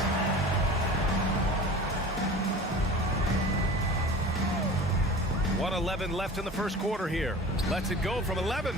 .11 left in the first quarter here. Lets it go from 11.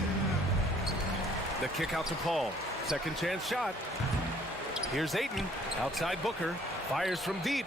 The kick out to Paul. Second chance shot. Here's Ayton. Outside Booker. Fires from deep.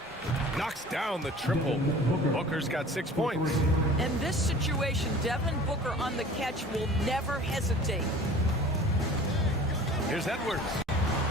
Knocks down the triple. Booker's got 6 points. In this situation, Devin Booker on the catch will never hesitate. Here's Edwards.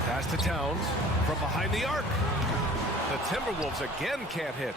Pass to Towns from behind the arc. The Timberwolves again can't hit.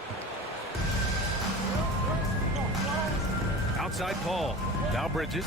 Outside Paul. Now Bridges.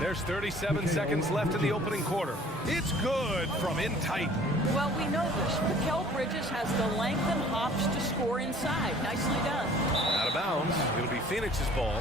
There's 37 seconds left in the opening quarter. It's good from in tight. Well, we know this. Mikal Bridges has the length and hops to score inside. Nicely done. Out of bounds. It'll be Phoenix's ball.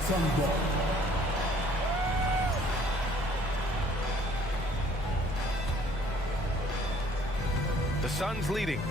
The Suns leading.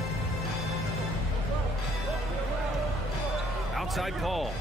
Outside Paul.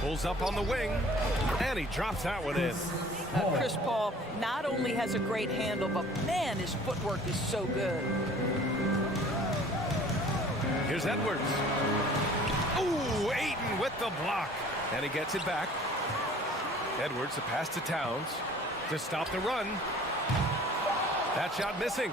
Pulls up on the wing, and he drops that one in. Chris Paul not only has a great handle, but man, his footwork is so good. Here's Edwards. Ooh, Ayton with the block. And he gets it back. Edwards, the pass to Towns to stop the run. That shot missing.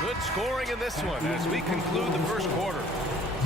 Good scoring in this one as we conclude the first quarter.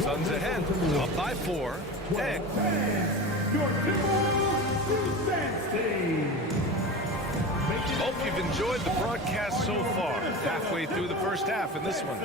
Suns ahead, up by 4. Egg. Hope you've enjoyed the broadcast so far. Halfway through the first half in this one.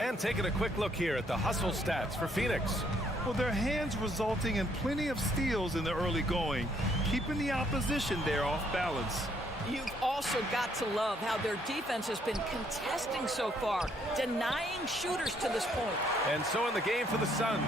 And taking a quick look here at the hustle stats for Phoenix. Well, their hands resulting in plenty of steals in the early going, keeping the opposition there off balance. You've also got to love how their defense has been contesting so far, denying shooters to this point. And so in the game for the Suns,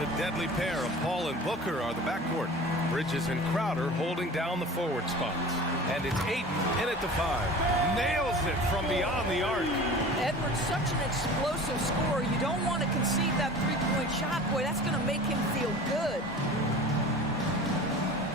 the deadly pair of Paul and Booker are the backcourt. Bridges and Crowder holding down the forward spots. And it's Ayton in at the 5. Nails it from beyond the arc. Edwards, such an explosive scorer. You don't want to concede that three-point shot. Boy, that's going to make him feel good.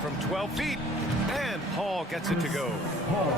From 12 feet, and Paul gets it to go.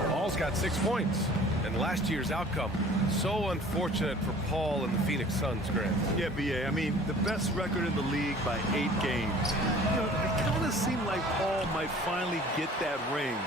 Paul's got 6 points, and last year's outcome, so unfortunate for Paul and the Phoenix Suns, Grant. Yeah, BA, I mean, the best record in the league by 8 games. You know, it kind of seemed like Paul might finally get that ring.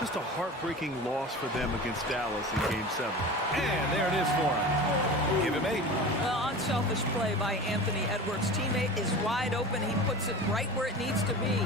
Just a heartbreaking loss for them against Dallas in Game 7. And there it is for him. Give him 8. Well, unselfish play by Anthony Edwards' teammate is wide open. He puts it right where it needs to be.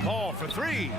Paul for 3.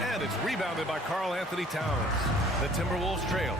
And it's rebounded by Karl Anthony Towns. The Timberwolves trail.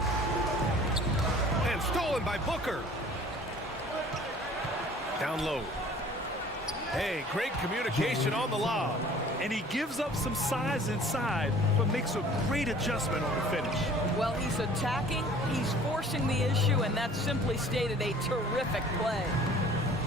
And stolen by Booker. Down low. Hey, great communication on the lob. And he gives up some size inside, but makes a great adjustment on the finish. Well, he's attacking, he's forcing the issue, and that's simply stated a terrific play.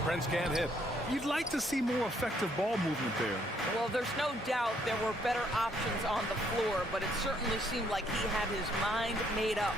Prince can't hit. You'd like to see more effective ball movement there. Well, there's no doubt there were better options on the floor, but it certainly seemed like he had his mind made up.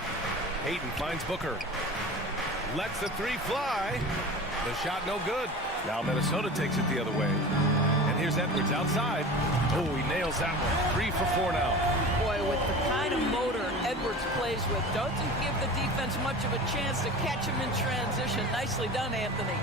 Ayton finds Booker. Lets the 3 fly. The shot no good. Now Minnesota takes it the other way. And here's Edwards outside. Oh, he nails that one. 3 for 4 now. Boy, with the kind of motor Edwards plays with, doesn't give the defense much of a chance to catch him in transition. Nicely done, Anthony.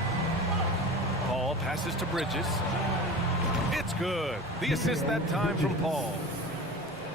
Paul passes to Bridges. It's good. The assist that time from Paul.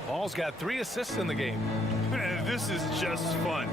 Paul's got 3 assists in the game. This is just fun.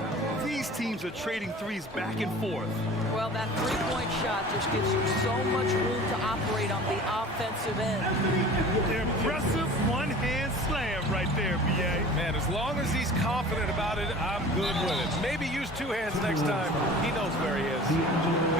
These teams are trading threes back and forth. Well, that three-point shot just gives you so much room to operate on the offensive end. Impressive one-hand slam right there, BA. Man, as long as he's confident about it, I'm good with it. Maybe use 2 hands next time. He knows where he is.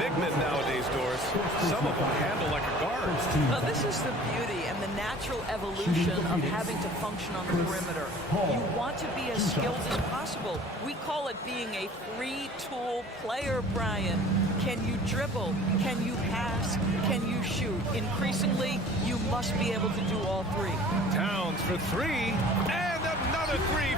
Big men nowadays, Doris, some of them handle like a guard. Now, this is the beauty and the natural evolution of having to function on the perimeter. You want to be as skilled as possible. We call it being a free-tool player, Brian. Can you dribble? Can you pass? Can you shoot? Increasingly, you must be able to do all 3. Towns for 3, and another 3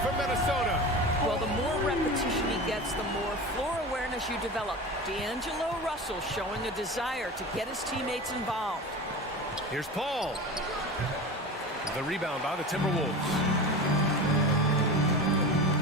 for Minnesota. Well, the more repetition he gets, the more floor awareness you develop. D'Angelo Russell showing a desire to get his teammates involved. Here's Paul. The rebound by the Timberwolves.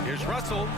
Here's Russell.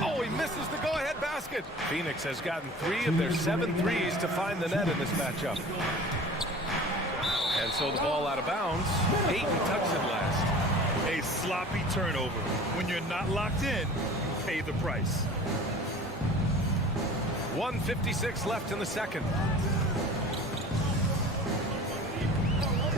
Oh, he misses the go-ahead basket. Phoenix has gotten 3 of their 7 threes to find the net in this matchup. And so the ball out of bounds. Ayton tucks it last. A sloppy turnover. When you're not locked in, pay the price. 1:56 left in the second.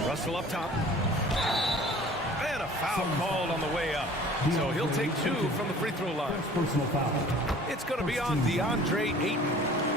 Russell up top. And a Foul called on the way up. So he'll take 2 from the free throw line. It's going to be on DeAndre Ayton.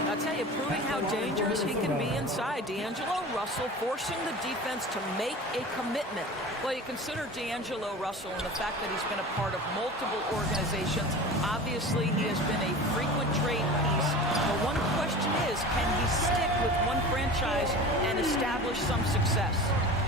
I'll tell you, proving how dangerous he can be inside. D'Angelo Russell forcing the defense to make a commitment. Well, you consider D'Angelo Russell and the fact that he's been a part of multiple organizations. Obviously, he has been a frequent trade piece. The one question is, can he stick with one franchise and establish some success?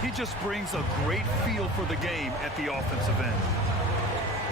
He just brings a great feel for the game at the offensive end.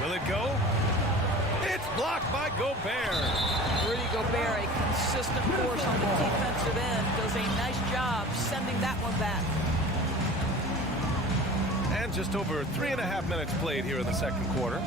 Will it go? It's blocked by Gobert. Rudy Gobert, a consistent force on the defensive end, does a nice job sending that one back. And just over 3.5 minutes played here in the second quarter.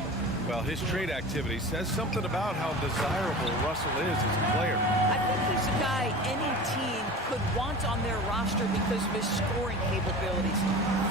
Well, his trade activity says something about how desirable Russell is as a player. I think he's a guy any team could want on their roster because of his scoring capabilities.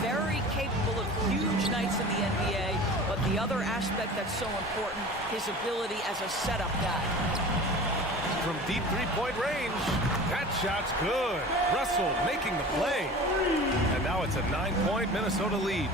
Very capable of huge nights in the NBA, but the other aspect that's so important, his ability as a setup guy. From deep three-point range, that shot's good. Russell making the play. And now it's a 9-point Minnesota lead.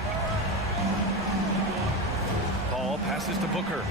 Paul passes to Booker.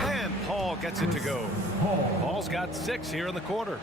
And Paul gets it to go. Paul's got 6 here in the quarter.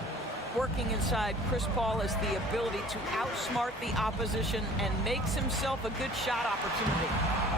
Working inside, Chris Paul has the ability to outsmart the opposition and makes himself a good shot opportunity.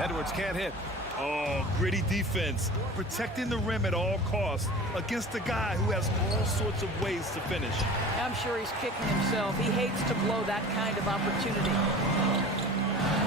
Edwards can't hit. Oh, gritty defense. Protecting the rim at all costs against a guy who has all sorts of ways to finish. I'm sure he's kicking himself. He hates to blow that kind of opportunity.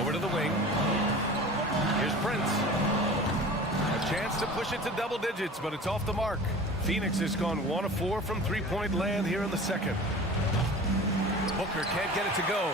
Over to the wing. Here's Prince. A chance to push it to double digits, but it's off the mark. Phoenix has gone 1 of 4 from three-point land here in the second. Booker can't get it to go.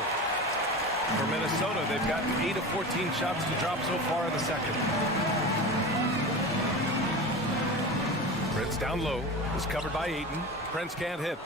For Minnesota, they've gotten 8 of 14 shots to drop so far in the second. Prince down low, is covered by Ayton. Prince can't hit.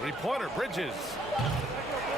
Three-pointer, Bridges.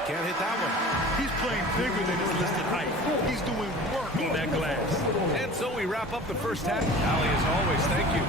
Can't hit that one. He's playing bigger than his listed height. He's doing work on that glass. And so we wrap up the first half. Allie, as always, thank you.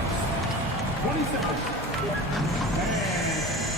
20 seconds. And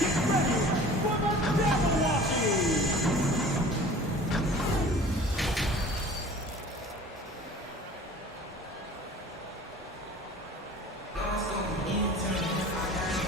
get ready for the devil watching.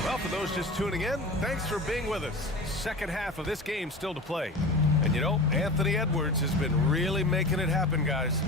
Well, for those just tuning in, thanks for being with us. Second half of this game still to play. And you know, Anthony Edwards has been really making it happen, guys.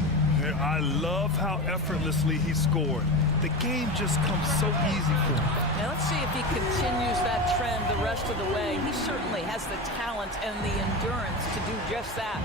I love how effortlessly he scored. The game just comes so easy for him. Now let's see if he continues that trend the rest of the way. He certainly has the talent and the endurance to do just that.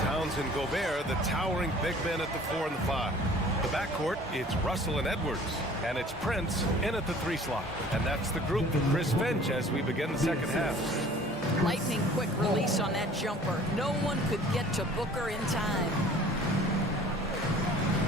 Towns and Gobert, the towering big men at the 4 and the 5. The backcourt, it's Russell and Edwards. And it's Prince in at the 3 slot. And that's the group for Chris Finch as we begin the second half. Lightning quick release on that jumper. No one could get to Booker in time.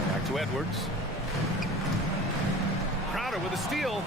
Back to Edwards. Crowder with a steal.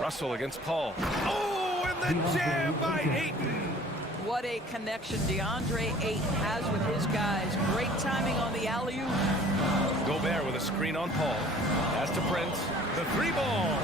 Russell against Paul. Oh, and the jam by Ayton. What a connection DeAndre Ayton has with his guys. Great timing on the alley-oop. Gobert with a screen on Paul. Pass to Prince. The 3-ball.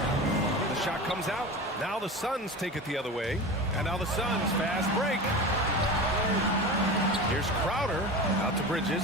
The shot comes out. Now the Suns take it the other way. And now the Suns fast break. Here's Crowder out to Bridges.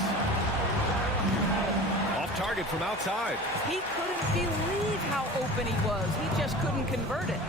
Off target from outside. He couldn't believe how open he was. He just couldn't convert it.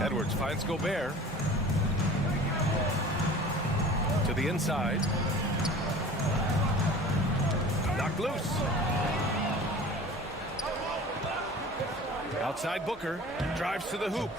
Edwards finds Gobert. To the inside. Knocked loose. Outside Booker. Drives to the hoop.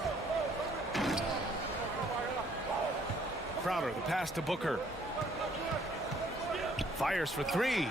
Crowder, the pass to Booker. Fires for 3.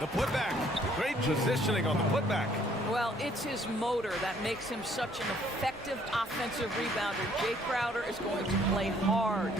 The putback. Great positioning on the putback. Well, it's his motor that makes him such an effective offensive rebounder. Jay Crowder is going to play hard.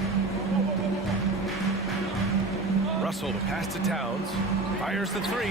Russell, the pass to Towns. Fires the 3.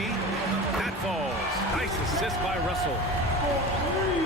That falls. Nice assist by Russell.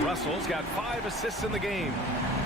Russell's got 5 assists in the game.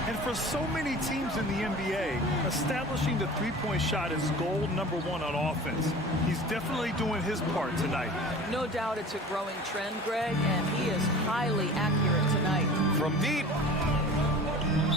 And for so many teams in the NBA, establishing the three-point shot is goal number 1 on offense. He's definitely doing his part tonight. No doubt it's a growing trend, Greg, and he is highly accurate tonight. From deep.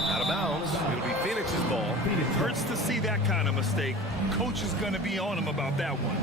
Out of bounds. It'll be Phoenix's ball. Hurts to see that kind of mistake. Coach is going to be on him about that one.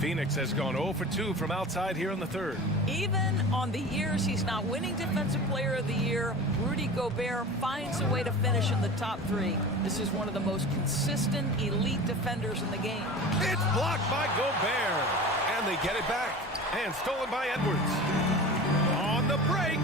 Phoenix has gone 0 for 2 from outside here in the third. Even on the years he's not winning Defensive Player of the Year, Rudy Gobert finds a way to finish in the top 3. This is one of the most consistent elite defenders in the game. It's blocked by Gobert, and they get it back. And stolen by Edwards. On the break.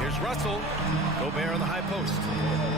Here's Russell. Gobert on the high post.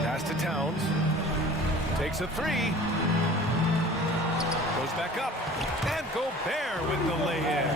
Pass to Towns. Takes a 3. Goes back up. And Gobert with the lay-in.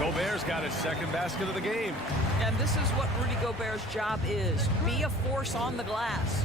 Gobert's got his second basket of the game. And this is what Rudy Gobert's job is. Be a force on the glass.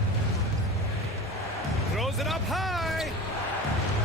Throws it up high.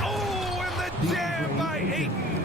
Oh, and the jam by Ayton.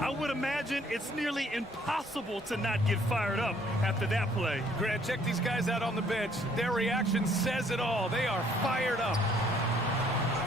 I would imagine it's nearly impossible to not get fired up after that play. Grant, check these guys out on the bench. Their reaction says it all. They are fired up.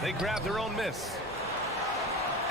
They grab their own miss.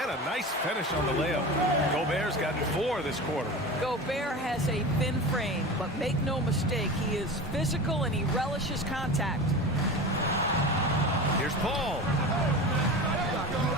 And a nice finish on the layup. Gobert's gotten 4 this quarter. Gobert has a thin frame, but make no mistake, he is physical and he relishes contact. Here's Paul.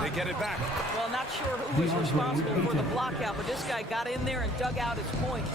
They get it back. Well, not sure who was responsible for the block out, but this guy got in there and dug out his points.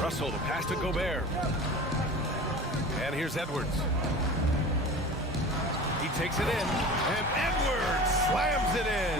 Russell, the pass to Gobert. And here's Edwards. He takes it in, and Edwards slams it in.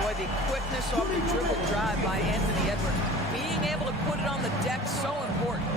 Boy, the quickness off the dribble drive by Anthony Edwards. Being able to put it on the deck, so important.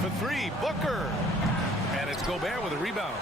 For 3, Booker. And it's Gobert with a rebound.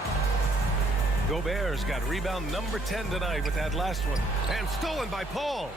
Gobert's got rebound number 10 tonight with that last one. And stolen by Paul.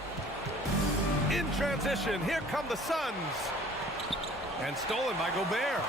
In transition, here come the Suns. And stolen by Gobert.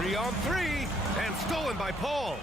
3 on 3. And stolen by Paul.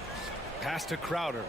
Pass to Crowder.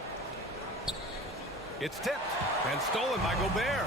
It's tipped. And stolen by Gobert.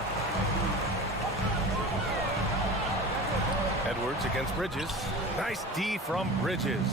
Edwards against Bridges. Nice D from Bridges.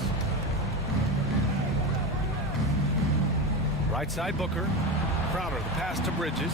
Right side Booker. Crowder, the pass to Bridges.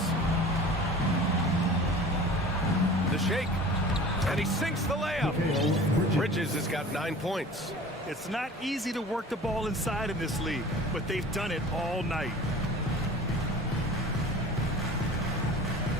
The shake. And he sinks the layup. Bridges has got 9 points. It's not easy to work the ball inside in this league, but they've done it all night.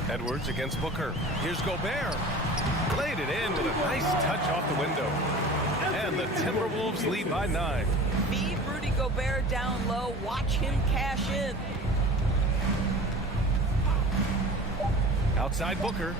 Edwards against Booker. Here's Gobert. Laid it in with a nice touch off the window. And the Timberwolves lead by 9. Feed Rudy Gobert down low. Watch him cash in. Outside Booker.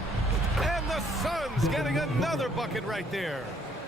And the Suns getting another bucket right there.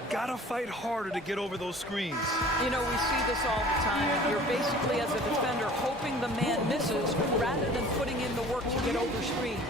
Gotta fight harder to get over those screens. You know, we see this all the time. You're basically, as a defender, hoping the man misses rather than putting in the work to get over screens.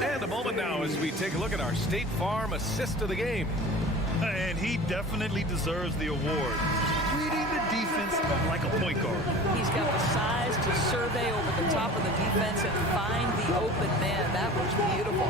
And a moment now as we take a look at our State Farm assist of the game. And he definitely deserves the award. Reading the defense like a point guard. He's got the size to survey over the top of the defense and find the open man. That was beautiful.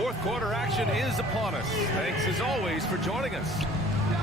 Fourth quarter action is upon us. Thanks as always for joining us.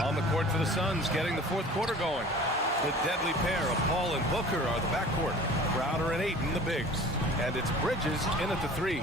On the court for the Suns, getting the fourth quarter going. The deadly pair of Paul and Booker are the backcourt. Crowder and Ayton, the bigs. And it's Bridges in at the 3.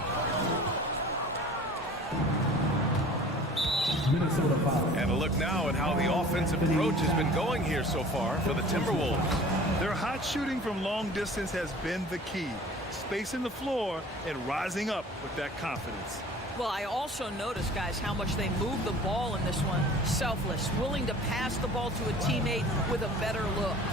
And a look now at how the offensive approach has been going here so far for the Timberwolves. Their hot shooting from long distance has been the key. Spacing the floor and rising up with that confidence. Well, I also noticed, guys, how much they move the ball in this one. Selfless, willing to pass the ball to a teammate with a better look.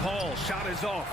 Paul, shot is off.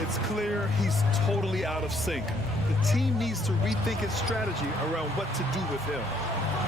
It's clear he's totally out of sync. The team needs to rethink its strategy around what to do with him.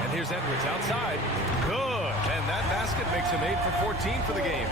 And here's Edwards outside. Good. And that basket makes him 8 for 14 for the game.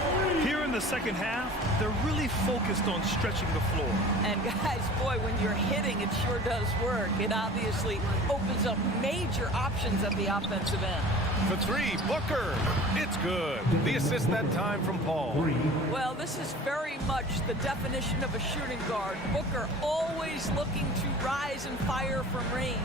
Here in the second half, they're really focused on stretching the floor. And guys, boy, when you're hitting, it sure does work. It obviously opens up major options at the offensive end. For 3, Booker. It's good. The assist that time from Paul. Well, this is very much the definition of a shooting guard. Booker always looking to rise and fire from range.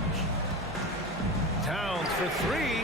Towns for 3.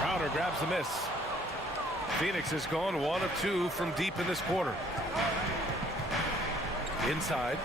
Crowder grabs the miss. Phoenix has gone 1 of 2 from deep in this quarter. Inside.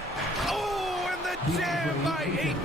Oh, and the jam by Ayton.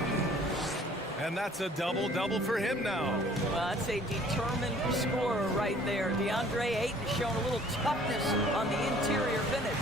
And that's a double-double for him now. Well, that's a determined scorer right there. DeAndre Ayton showing a little toughness on the interior finish.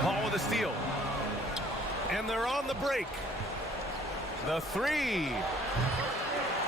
Paul with a steal. And they're on the break. The three.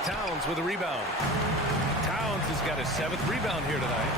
Towns with a rebound. Towns has got his 7th rebound here tonight.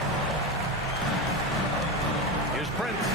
Here's Prince.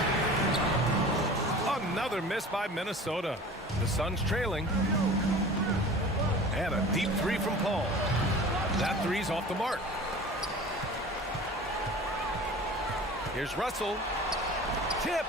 Another miss by Minnesota. The Suns trailing. And a deep three from Paul. That three's off the mark. Here's Russell. Tipped.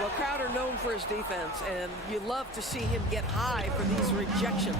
Well, Crowder known for his defense, and you love to see him get high for these rejections.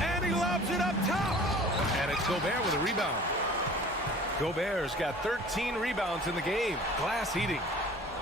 And he lobs it up top. And it's Gobert with a rebound. Gobert's got 13 rebounds in the game. Glass eating.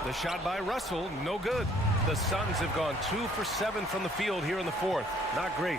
The shot by Russell, no good. The Suns have gone 2 for 7 from the field here in the 4th. Not great.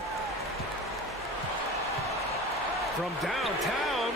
From downtown,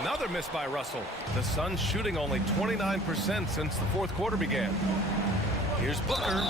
another miss by Russell. The Suns shooting only 29% since the 4th quarter began. Here's Booker.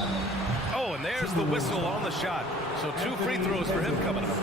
Oh, and there's the whistle on the shot. So 2 free throws for him coming up.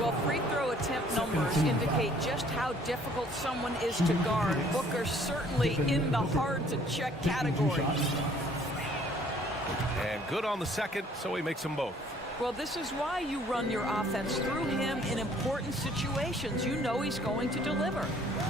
Well, free throw attempt numbers indicate just how difficult someone is to guard. Booker certainly in the hard-to-check category. And good on the second, so he makes them both. Well, this is why you run your offense through him in important situations. You know he's going to deliver.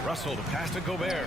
Russell to pass to Gobert.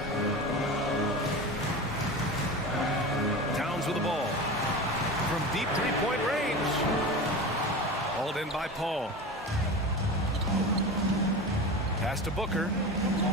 Towns with the ball. From deep three-point range. Hauled in by Paul. Pass to Booker.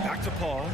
Back to Paul.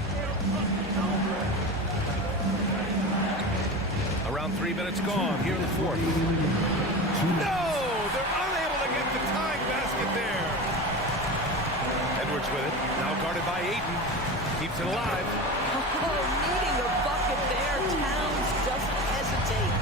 Around 3 minutes gone here in the 4th. No! They're unable to get the tying basket there. Edwards with it. Now guarded by Ayton. Keeps it alive. Oh, needing a bucket there. Towns doesn't hesitate.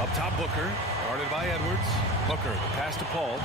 Up top, Booker. Guarded by Edwards. Booker, the pass to Paul.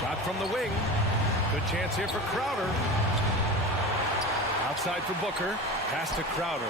Shot from the wing. Good chance here for Crowder. Outside for Booker. Pass to Crowder.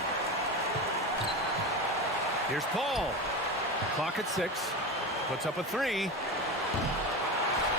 Here's Paul. Clock at 6. Puts up a 3.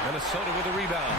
Minnesota with a rebound.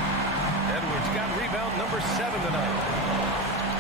Edwards got rebound number 7 tonight.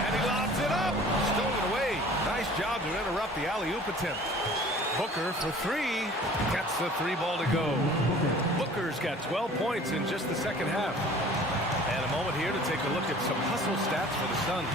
And he lobs it up. Stolen away. Nice job to interrupt the alley-oop attempt. Booker for 3. Gets the 3 ball to go. Booker's got 12 points in just the second half. And a moment here to take a look at some hustle stats for the Suns.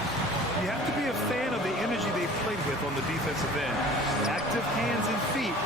You have to be a fan of the energy they played with on the defensive end. Active hands and feet,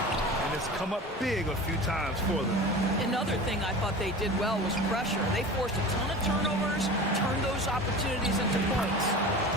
and it's come up big a few times for them. Another thing I thought they did well was pressure. They forced a ton of turnovers, turned those opportunities into points.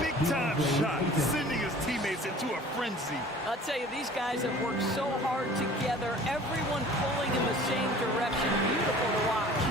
Big-time shot, sending his teammates into a frenzy. I'll tell you, these guys have worked so hard together, everyone pulling in the same direction. Beautiful to watch.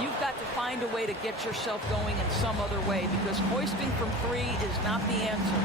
You've got to find a way to get yourself going in some other way, because hoisting from 3 is not the answer.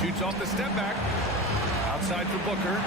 Shoots off the step back. Outside for Booker.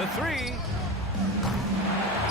The 3.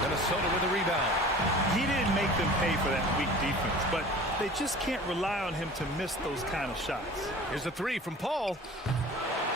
Minnesota with a rebound. He didn't make them pay for that weak defense, but they just can't rely on him to miss those kind of shots. Here's a 3 from Paul.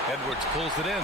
Edwards pulls it in.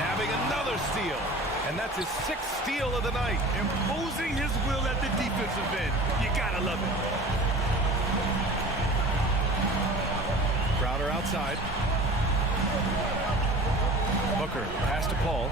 Nabbing another steal. And that's his 6th steal of the night. Imposing his will at the defensive end. You gotta love it. Crowder outside. Booker, pass to Paul.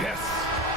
Yes.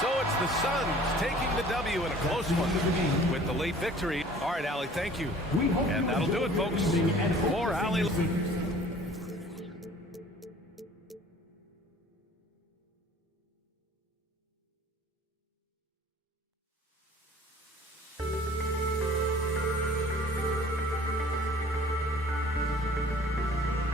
So it's the Suns taking the W in a close one with the late victory. All right, Allie, thank you. And that'll do it, folks. For Allie.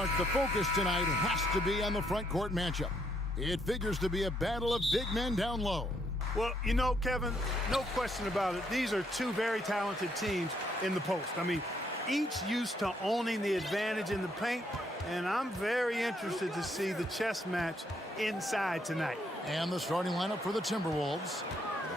Clark, the focus tonight has to be on the front court matchup. It figures to be a battle of big men down low. Well, you know, Kevin, no question about it. These are two very talented teams in the post. I mean, each used to owning the advantage in the paint, and I'm very interested to see the chess match inside tonight. And the starting lineup for the Timberwolves.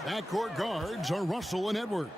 The backcourt guards are Russell and Edwards.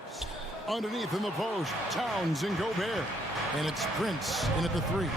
Underneath in the post, Towns and Gobert. And it's Prince in at the 3.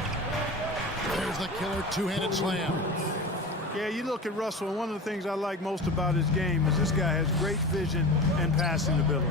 There's the killer two-handed slam. Yeah, you look at Russell, and one of the things I like most about his game is this guy has great vision and passing ability.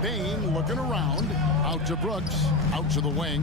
Bane looking around. Out to Brooks. Out to the wing.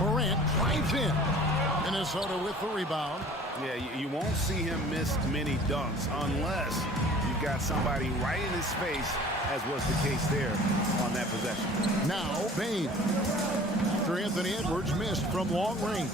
Morant drives in. Minnesota with the rebound. Yeah, you won't see him miss many dunks unless you've got somebody right in his face, as was the case there on that possession. Now Bane. After Anthony Edwards missed from long range.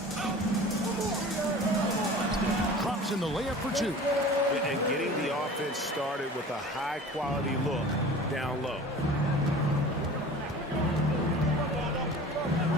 Drops in the layup for 2. And getting the offense started with a high-quality look down low.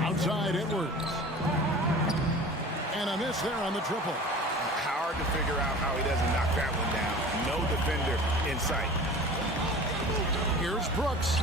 Outside Edwards. And a miss there on the triple. Hard to figure out how he doesn't knock that one down. No defender in sight. Here's Brooks.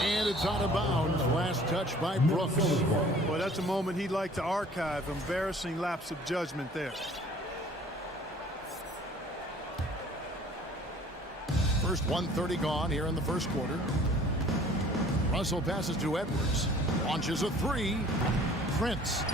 And it's out of bounds. Last touch by Brooks. Well, that's a moment he'd like to archive. Embarrassing lapse of judgment there. First 1:30 gone here in the first quarter. Russell passes to Edwards. Launches a 3. Prince.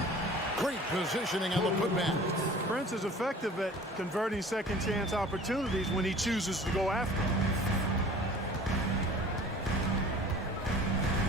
Great positioning on the putback. Prince is effective at converting second chance opportunities when he chooses to go after them.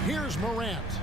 Here's Morant.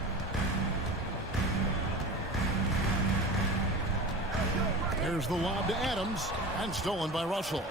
Here's the lob to Adams, and stolen by Russell.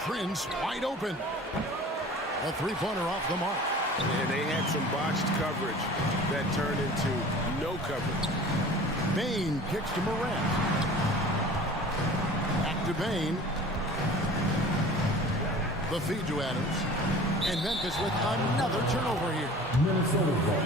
Prince wide open. A three-pointer off the mark. And they had some botched coverage that turned into no coverage. Bane kicks to Morant. Back to Bane. The feed to Adams. And Memphis with another turnover here. Minnesota ball.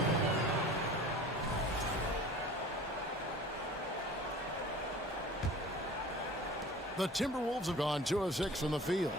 The Timberwolves have gone 2 of 6 from the field.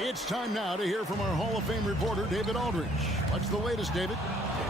It's time now to hear from our Hall of Fame reporter, David Aldridge. What's the latest, David?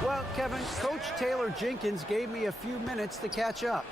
Well, Kevin, Coach Taylor Jenkins gave me a few minutes to catch up.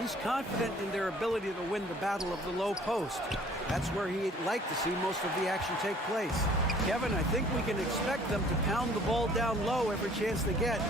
He's confident in their ability to win the battle of the low post. That's where he'd like to see most of the action take place. Kevin, I think we can expect them to pound the ball down low every chance they get.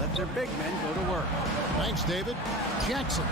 Let their big men go to work. Thanks, David. Jackson.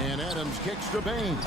And Adams kicks to Bane.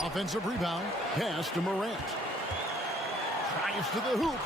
Offensive rebound. Pass to Morant. Drives to the hoop.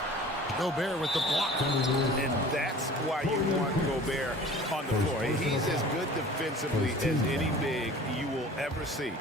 Gobert with the block. And that's why you want Gobert on the floor. He's as good defensively as any big you will ever see.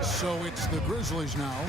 So it's the Grizzlies now,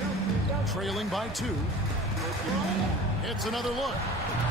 trailing by 2. It's another look.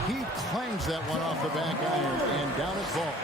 He clangs that one off the back iron, and down it falls.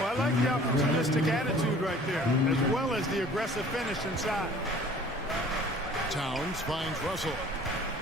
Well, I like the opportunistic attitude right there, as well as the aggressive finish inside. Towns finds Russell.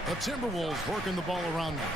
The Timberwolves working the ball around now.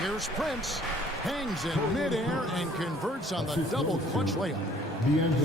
Here's Prince. Hangs in midair and converts on the double clutch layup.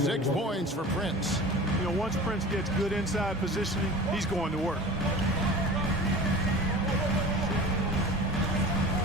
6 points for Prince. You know, once Prince gets good inside positioning, he's going to work.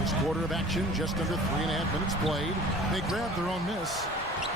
This quarter of action, just under 3.5 minutes played. They grab their own miss.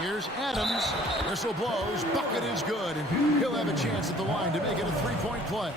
Here's Adams. Whistle blows. Bucket is good. And he'll have a chance at the line to make it a 3-point play.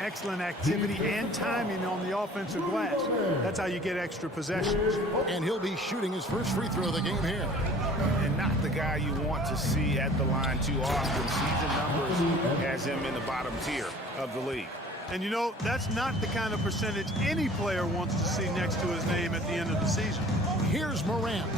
Excellent activity and timing on the offensive glass. That's how you get extra possessions. And he'll be shooting his first free throw of the game here. And not the guy you want to see at the line too often. Season numbers has him in the bottom tier of the league. And you know, that's not the kind of percentage any player wants to see next to his name at the end of the season. Here's Morant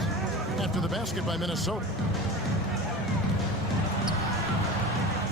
after the basket by Minnesota.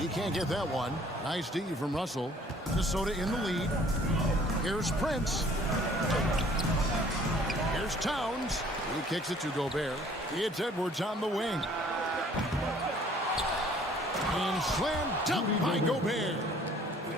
He can't get that one. Nice D from Russell. Minnesota in the lead. Here's Prince. Here's Towns. He kicks it to Gobert. It's Edwards on the wing. And slam dunk by Gobert.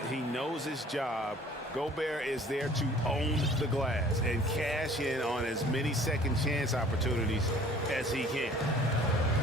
He knows his job Gobert is there to own the glass and cash in on as many second chance opportunities as he can.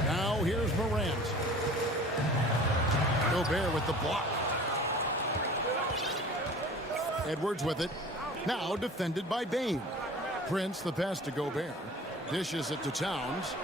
Now here's Morant. Gobert with the block. Edwards with it. Now defended by Bane. Prince the pass to Gobert. Dishes it to Towns.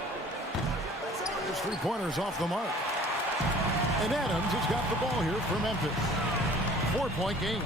His three-pointers off the mark. And Adams has got the ball here for Memphis. 4-point game.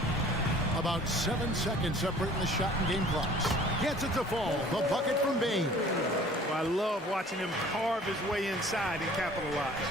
About 7 seconds separating the shot and game clocks. Gets it to fall. The bucket from Bane. I love watching him carve his way inside and capitalize.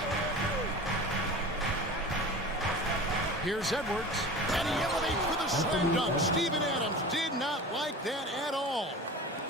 Here's Edwards. And he elevates for the slam dunk. Steven Adams did not like that at all.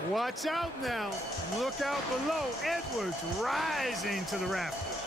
Watch out now. Look out below. Edwards rising to the rafters.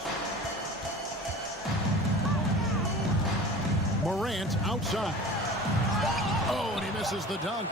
Morant outside. Oh, and he misses the dunk.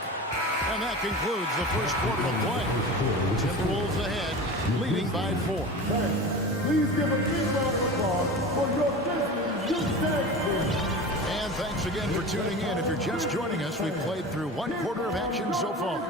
And that concludes the first quarter of play. Timberwolves ahead, leading by 4. Please give a big round of applause for your Grizzlies. And thanks again for tuning in. If you're just joining us, we've played through 1 quarter of action so far.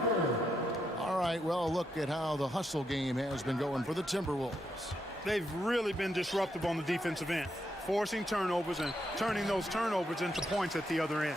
All right, well, look at how the hustle game has been going for the Timberwolves. They've really been disruptive on the defensive end, forcing turnovers and turning those turnovers into points at the other end.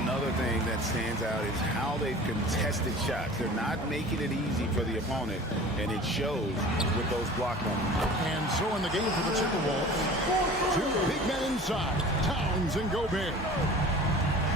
Another thing that stands out is how they've contested shots. They're not making it easy for the opponent, and it shows with those block numbers. And so in the game for the Timberwolves, 2 big men inside, Towns and Gobert.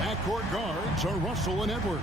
Backcourt guards are Russell and Edwards.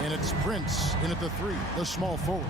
And it's Prince in at the 3, the small forward.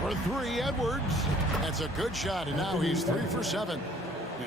For 3, Edwards. That's a good shot, and now he's 3 for 7.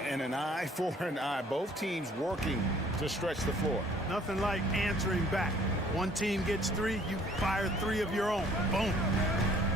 And an eye for an eye. Both teams working to stretch the floor. Nothing like answering back. One team gets 3, you fire 3 of your own. Boom.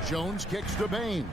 Jones kicks to Bane.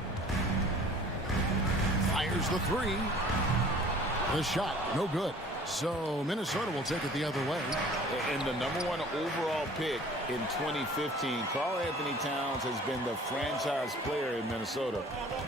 Fires the 3. The shot, no good. So Minnesota will take it the other way. And the #1 overall pick in 2015, Karl Anthony Towns has been the franchise player in Minnesota,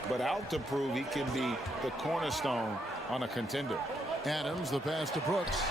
but out to prove he can be the cornerstone on a contender. Adams, the pass to Brooks.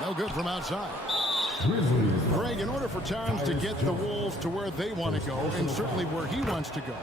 No good from outside. Greg, in order for Towns to get the Wolves to where they want to go, and certainly where he wants to go,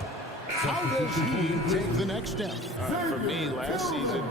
how does he take the next step? For me, last season,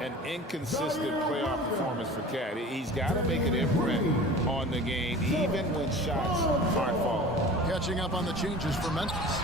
an inconsistent playoff performance for Cat. He's got to make an imprint on the game, even when shots aren't falling. Catching up on the changes for Memphis.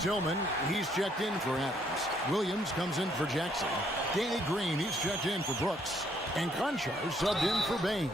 Tillman, he's checked in for Adams. Williams comes in for Jackson. Danny Green, he's checked in for Brooks. And Conchar subbed in for Bane.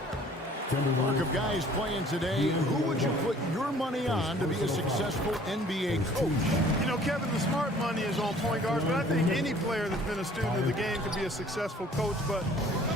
Mark of guys playing today, who would you put your money on to be a successful NBA coach? You know, Kevin, the smart money is on point guards, but I think any player that's been a student of the game could be a successful coach, but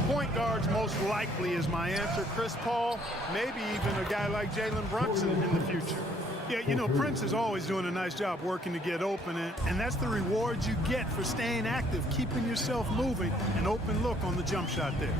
point guards most likely is my answer. Chris Paul, maybe even a guy like Jalen Brunson in the future. Yeah, you know, Prince is always doing a nice job working to get open, and that's the reward you get for staying active, keeping yourself moving, an open look on the jump shot there.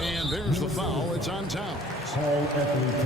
And there's the foul. It's on Towns.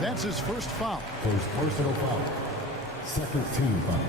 That's his first foul. First personal foul. Second team foul.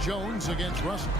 Jones against Russell.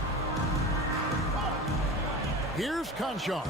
Here's Conchar.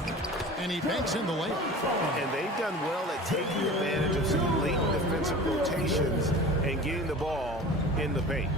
And he banks in the layup. And they've done well at taking advantage of some late defensive rotations and getting the ball in the paint.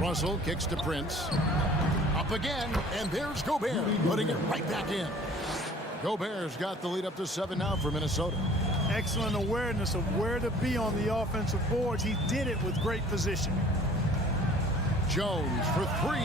Russell kicks to Prince. Up again, and there's Gobert, putting it right back in. Gobert's got the lead up to 7 now for Minnesota. Excellent awareness of where to be on the offensive boards. He did it with great position. Jones for 3.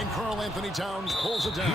And Karl Anthony Towns pulls it down.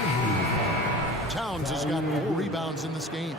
Towns has got 4 rebounds in this game.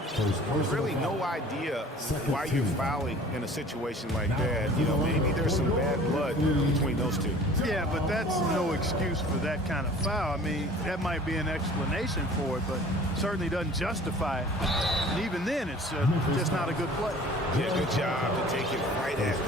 Really no idea why you're fouling in a situation like that. You know, maybe there's some bad blood between those two. Yeah, but that's no excuse for that kind of foul. I mean, that might be an explanation for it, but certainly doesn't justify it. And even then, it's just not a good play. Yeah, good job to take it right at him.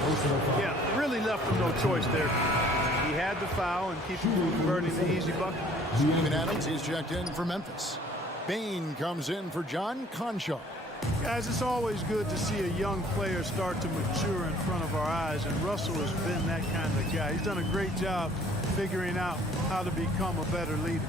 Yeah, really left him no choice there. He had the foul and keep him from converting the easy bucket. Steven Adams, he's checked in for Memphis. Bane comes in for John Conchar. Guys, it's always good to see a young player start to mature in front of our eyes, and Russell has been that kind of guy. He's done a great job figuring out how to become a better leader.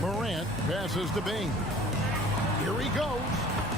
Morant passes to Bain. Here he goes.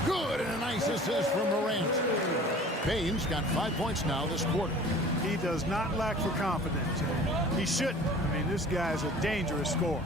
Good, and a nice assist from Morant. Bain's got 5 points now this quarter. He does not lack for confidence. He shouldn't. I mean, this guy's a dangerous scorer.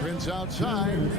Prince outside.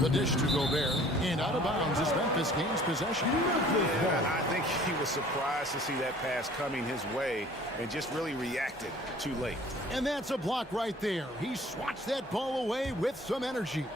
The dish to Gobert, and out of bounds as Memphis gains possession. Yeah, I think he was surprised to see that pass coming his way and just really reacted too late. And that's a block right there. He swats that ball away with some energy.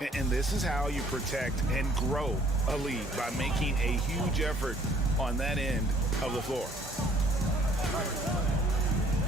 And this is how you protect and grow a lead, by making a huge effort on that end of the floor.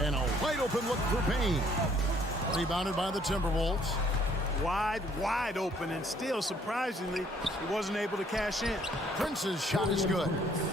And a wide open look for Payne. Rebounded by the Timberwolves. Wide open, and still, surprisingly, he wasn't able to cash in. Prince's shot is good.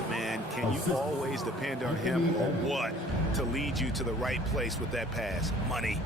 Man, can you always depend on him or what to lead you to the right place with that pass? Money.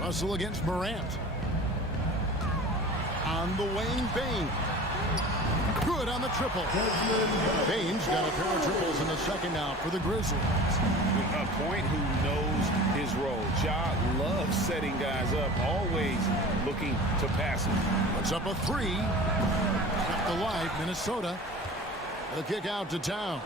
Russell against Morant. On the wing, Bain. Good on the triple. Bain's got a pair of triples in the second now for the Grizzlies. A point who knows his role. Ja loves setting guys up, always looking to pass him. Puts up a three. Kept alive, Minnesota. The kick out to Towns.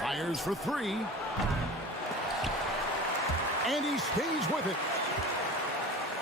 Fires for three. And he stays with it.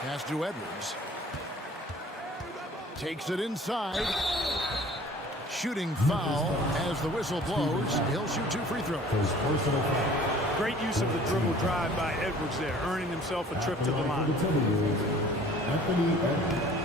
Pass to Edwards. Takes it inside. Shooting foul as the whistle blows. He'll shoot 2 free throws. Great use of the dribble drive by Edwards there, earning himself a trip to the line.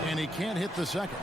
And he can't hit the second.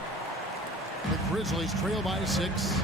The Grizzlies trail by 6.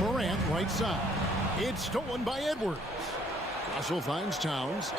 Morant right side. It's stolen by Edwards. Russell finds Towns.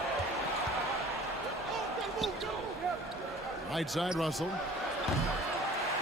Right side, Russell.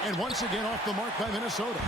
And once again off the mark by Minnesota.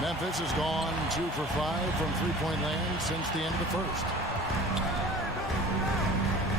Memphis has gone 2 for 5 from three-point land since the end of the first.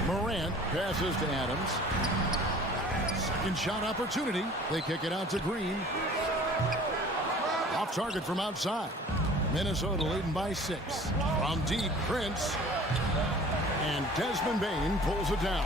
Morant passes to Adams. Second shot opportunity. They kick it out to Green. Off target from outside. Minnesota leading by 6. From deep, Prince. And Desmond Bain pulls it down.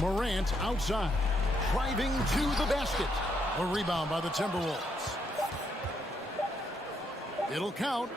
Morant outside, driving to the basket. A rebound by the Timberwolves. It'll count.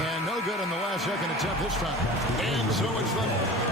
And no good on the last second attempt this time. And so it's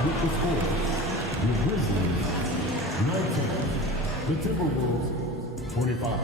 With the score, the Grizzlies 19, the Timberwolves 25.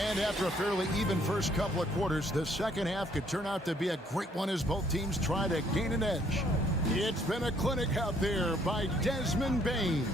And after a fairly even first couple of quarters, the second half could turn out to be a great one as both teams try to gain an edge. It's been a clinic out there by Desmond Bain.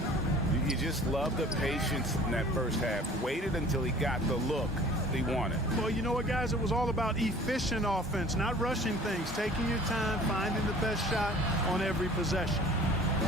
You just love the patience in that first half. Waited until he got the look he wanted. Well, you know what, guys? It was all about efficient offense, not rushing things, taking your time, finding the best shot on every possession.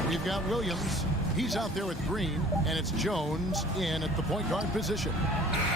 We've got Williams. He's out there with Green, and it's Jones in at the point guard position.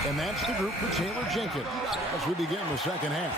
And that's the group for Taylor Jenkins as we begin the second half.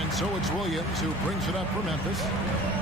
And so it's Williams who brings it up for Memphis.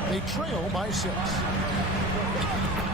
They trail by 6.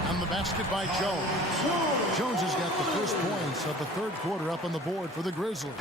On the basket by Jones. Jones has got the first points of the third quarter up on the board for the Grizzlies.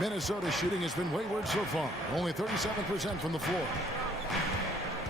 Minnesota's shooting has been wayward so far. Only 37% from the floor.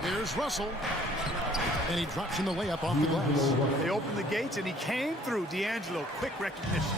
Here's Russell. And he drops in the layup off the glass. They opened the gates, and he came through. D'Angelo, quick recognition.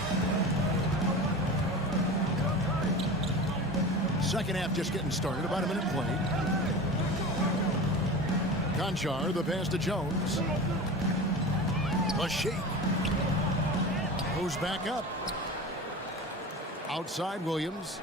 Second half just getting started. About a minute played. Conchar, the pass to Jones. A shake. Goes back up. Outside Williams.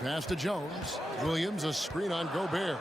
Pass to Jones. Williams, a screen on Gobert.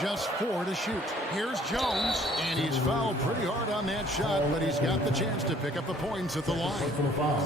Just 4 to shoot. Here's Jones, and he's fouled pretty hard on that shot, but he's got the chance to pick up the points at the line.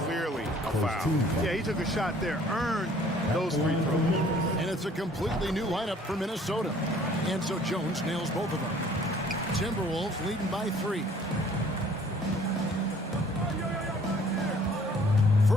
Clearly a foul. Yeah, he took a shot there, earned those free throws. And it's a completely new lineup for Minnesota. And so Jones nails both of them. Timberwolves leading by 3.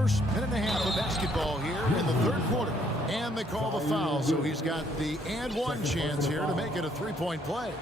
First minute and a half of basketball here in the third quarter. And they call the foul, so he's got the and one chance here to make it a three-point play.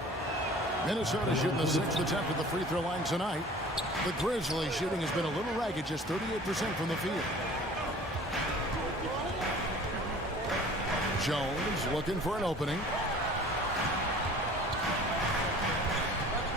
Minnesota shooting the 6th attempt at the free throw line tonight. The Grizzlies shooting has been a little ragged, just 38% from the field. Jones looking for an opening.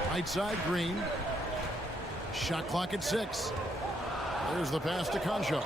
Right side, Green. Shot clock at 6. There's the pass to Concho.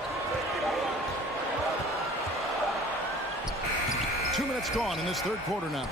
2 minutes gone in this third quarter now.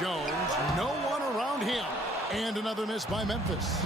Jones, no one around him. And another miss by Memphis.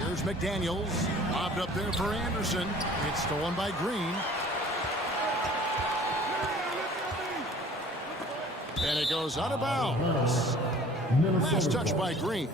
Here's McDaniels. Lobbed up there for Anderson. It's stolen by Green. And it goes out of bounds. Last touch by Green.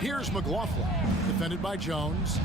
Here's McLaughlin, defended by Jones.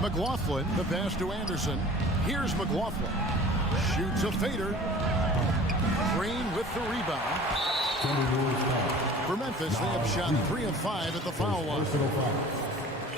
McLaughlin, the pass to Anderson. Here's McLaughlin. Shoots a fader. Green with the rebound. For Memphis, they have shot 3 of 5 at the foul line.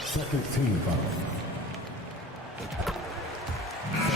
Second team foul.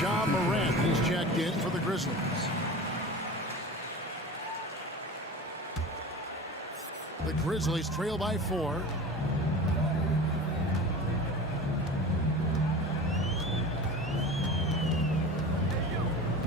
Ja Morant is checked in for the Grizzlies. The Grizzlies trail by 4.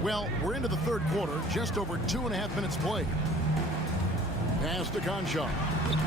Well, we're into the third quarter, just over 2.5 minutes played. Pass to Conchar.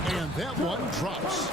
And that one drops.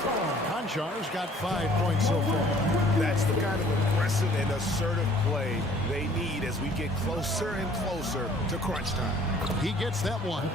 Conchar's got 5 points so far. That's the kind of aggressive and assertive play they need as we get closer and closer to crunch time. He gets that one.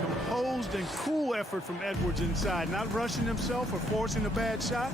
Composed and cool effort from Edwards inside. Not rushing himself or forcing a bad shot.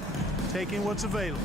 Taking what's available.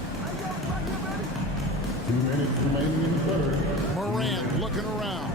2 minutes remaining in the third. Morant looking around.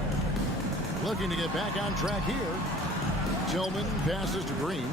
Looking to get back on track here. Tillman passes to Green.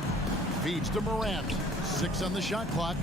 Feeds to Morant. 6 on the shot clock.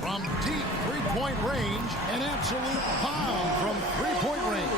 From deep three-point range. An absolute bomb from three-point range.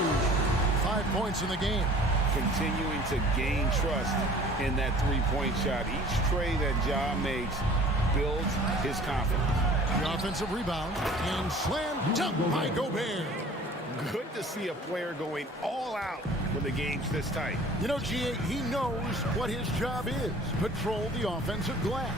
5 points in the game. Continuing to gain trust in that three-point shot. Each tray that Ja makes builds his confidence. The offensive rebound. And slam dunk by Gobert. Good to see a player going all out when the game's this tight. You know, G8, he knows what his job is. Patrol the offensive glass.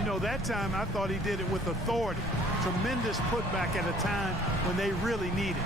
You know, that time I thought he did it with authority. Tremendous putback at a time when they really need it.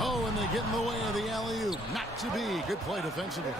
Oh, and they get in the way of the alley-oop. Not to be. Good play defensively.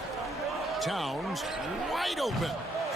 Towns wide open.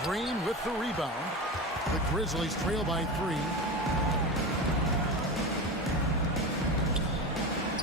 Green with the rebound. The Grizzlies trail by 3.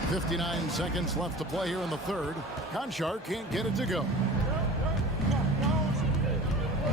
59 seconds left to play here in the third. Conchar can't get it to go.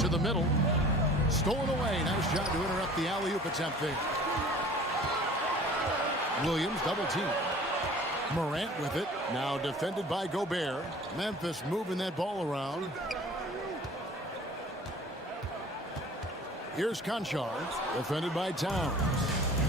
To the middle. Stolen away. Nice job to interrupt the alley-oop attempt there. Williams double team. Morant with it. Now defended by Gobert. Memphis moving that ball around. Here's Conchar. Defended by Towns.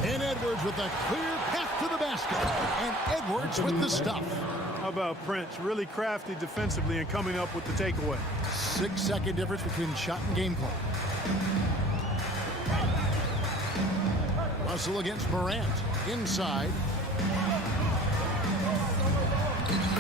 And Edwards with a clear path to the basket. And Edwards with the stuff. How about Prince? Really crafty defensively and coming up with the takeaway. 6-second difference between shot and game clock. Russell against Morant. Inside.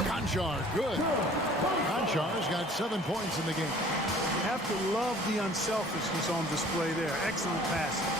Conchar, good. Conchar's got 7 points in the game. You have to love the unselfishness on display there. Excellent passing.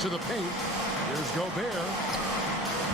To the paint. Here's Gobert.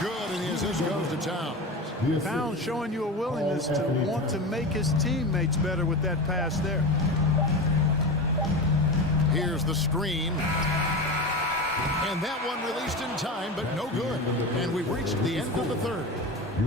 Good, and the assist goes to Towns. Towns showing you a willingness to want to make his teammates better with that pass there. Here's the screen. And that one released in time, but no good. And we've reached the end of the third.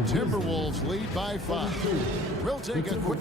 Timberwolves lead by 5. We'll take a quick...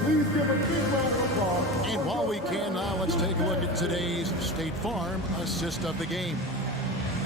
Please give a big round of applause. And while we can now, let's take a look at today's State Farm assist of the game.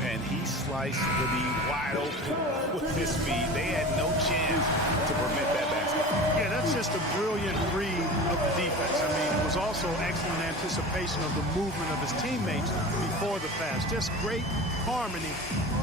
And he sliced to be wide open with his speed. They had no chance to prevent that basket. Yeah, that's just a brilliant read of the defense. I mean, it was also excellent anticipation of the movement of his teammates before the pass. Just great harmony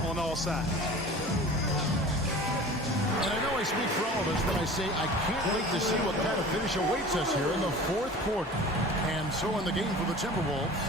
on all sides. And I know I speak for all of us when I say I can't wait to see what kind of finish awaits us here in the fourth quarter. And so in the game for the Timberwolves,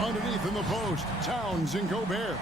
underneath in the post, Towns and Gobert.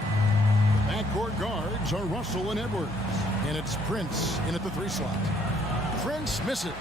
Backcourt guards are Russell and Edwards. And it's Prince in at the 3 slot. Prince misses.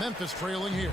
Memphis trailing here.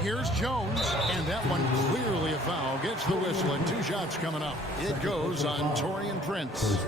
Here's Jones, and that one clearly a foul. Gets the whistle, and 2 shots coming up. It goes on Taurean Prince.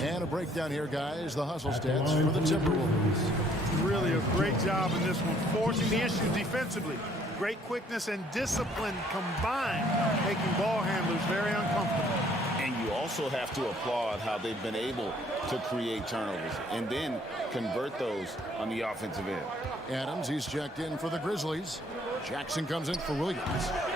And a breakdown here, guys. The hustle stats for the Timberwolves. Really a great job in this one, forcing the issue defensively. Great quickness and discipline combined, making ball handlers very uncomfortable. And you also have to applaud how they've been able to create turnovers and then convert those on the offensive end. Adams, he's checked in for the Grizzlies. Jackson comes in for Williams.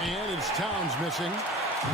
And it's Towns missing.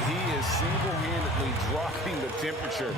He is single-handedly dropping the temperature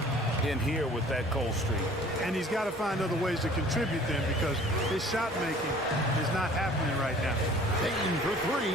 in here with that cold streak. And he's got to find other ways to contribute then, because his shot making is not happening right now. Payton for 3.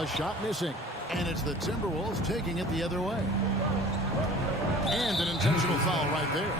A shot missing. And it's the Timberwolves taking it the other way. And an intentional foul right there.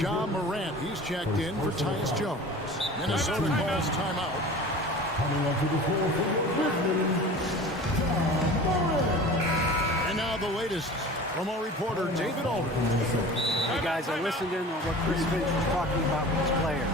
Ja Morant, he's checked in for Tyus Jones. Minnesota calls timeout. And now the latest from our reporter, David Aldridge. Hey, guys, I listened in on what Chris Finch was talking about with his players.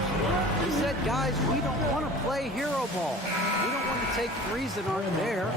He said, guys, we don't want to play hero ball. We don't want to take threes that aren't there.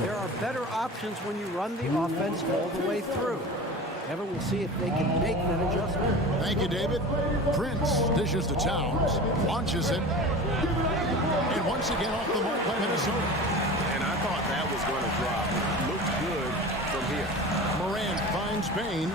There are better options when you run the offense all the way through. Kevin, we'll see if they can make that adjustment. Thank you, David. Prince dishes to Towns, launches it, and once again off the mark by Minnesota. And I thought that was going to drop. It looked good from here. Morant finds Bain.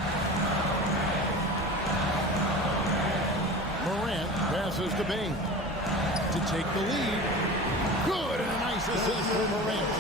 Morant passes to Bain to take the lead. Good, and a nice assist for Morant.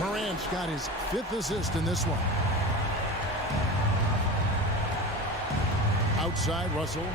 Morant's got his 5th assist in this one. Outside, Russell.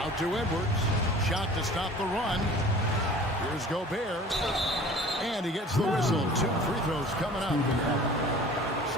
Out to Edwards. Shot to stop the run. Here's Gobert. And he gets the whistle. 2 free throws coming up.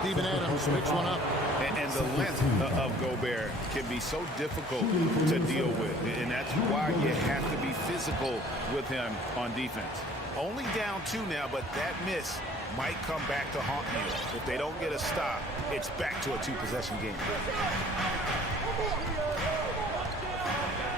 Steven Adams picks one up. And the length of Gobert can be so difficult to deal with. And that's why you have to be physical with him on defense. Only down 2 now, but that miss might come back to haunt you. If they don't get a stop, it's back to a 2-possession game.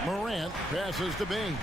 Morant passes to Bain.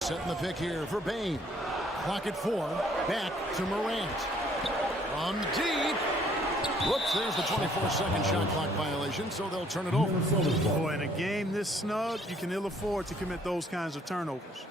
Setting the pick here for Bain. Clock at 4. Back to Morant. From deep. Whoops, there's the 24-second shot clock violation, so they'll turn it over. Boy, in a game this snug, you can ill afford to commit those kinds of turnovers.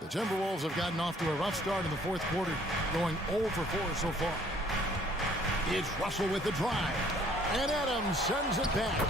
The Timberwolves have gotten off to a rough start in the fourth quarter, going 0 for 4 so far. It's Russell with the drive. And Adams sends it back.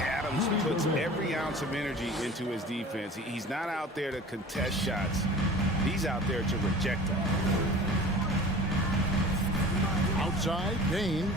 Adams puts every ounce of energy into his defense. He's not out there to contest shots. He's out there to reject them. Outside, Bain.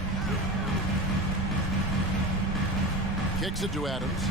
Kicks it to Adams.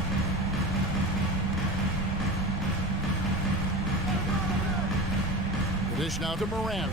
The dish now to Morant.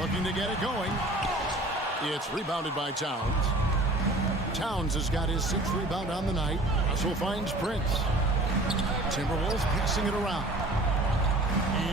Looking to get it going. It's rebounded by Towns. Towns has got his 6th rebound on the night. Russell finds Prince. Timberwolves passing it around.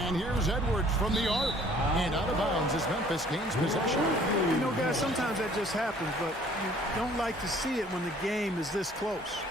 And here's Edwards from the arc. And out of bounds as Memphis gains possession. You know, guys, sometimes that just happens, but you don't like to see it when the game is this close.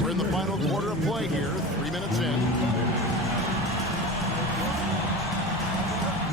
We're in the final quarter of play here. 3 minutes in.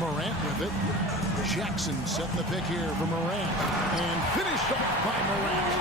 Morant with it. Jackson setting the pick here for Morant. And finished off by Morant.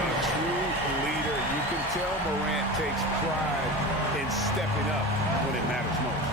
A true leader. You can tell Morant takes pride in stepping up when it matters most.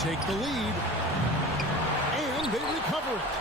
take the lead. And they recover it.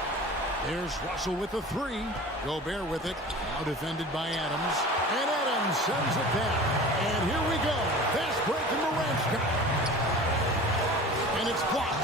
There's Russell with the three. Gobert with it. Now defended by Adams. And Adams sends it back. And here we go. Fast break in Morant's got. And it's blocked.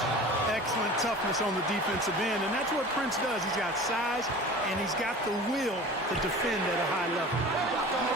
Excellent toughness on the defensive end, and that's what Prince does. He's got size, and he's got the will to defend at a high level.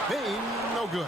Bane, no good.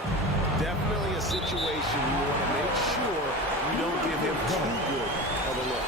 Definitely a situation you want to make sure you don't give him too good of a look.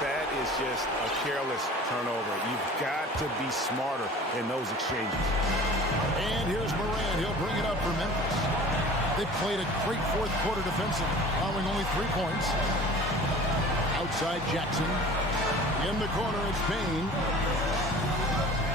That is just a careless turnover. You've got to be smarter in those exchanges. And here's Morant. He'll bring it up for Memphis. They played a great fourth quarter defensive, allowing only 3 points. Outside Jackson. In the corner, it's Bane.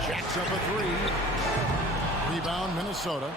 Jacks up a three. Rebound, Minnesota.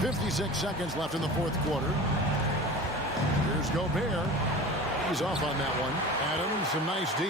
56 seconds left in the fourth quarter. Here's Gobert. He's off on that one. Adams, a nice D.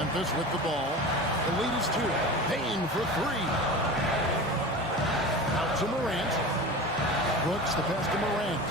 Memphis with the ball. The lead is 2. Bane for 3. Out to Morant. Brooks, the pass to Morant.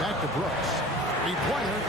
Back to Brooks. Three-pointer.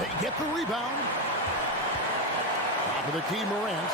They get the rebound. Top of the key, Morant.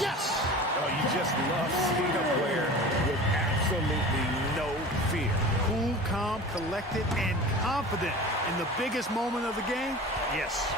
Yes! Oh, you just love seeing a player with absolutely no fear. Cool, calm, collected, and confident in the biggest moment of the game. Yes.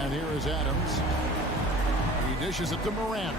And here is Adams. He dishes it to Morant.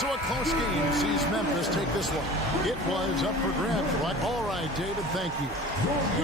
So a close game sees Memphis take this one. It was up for grabs, right? All right, David, thank you.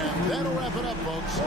And that'll wrap it up, folks.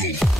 Go.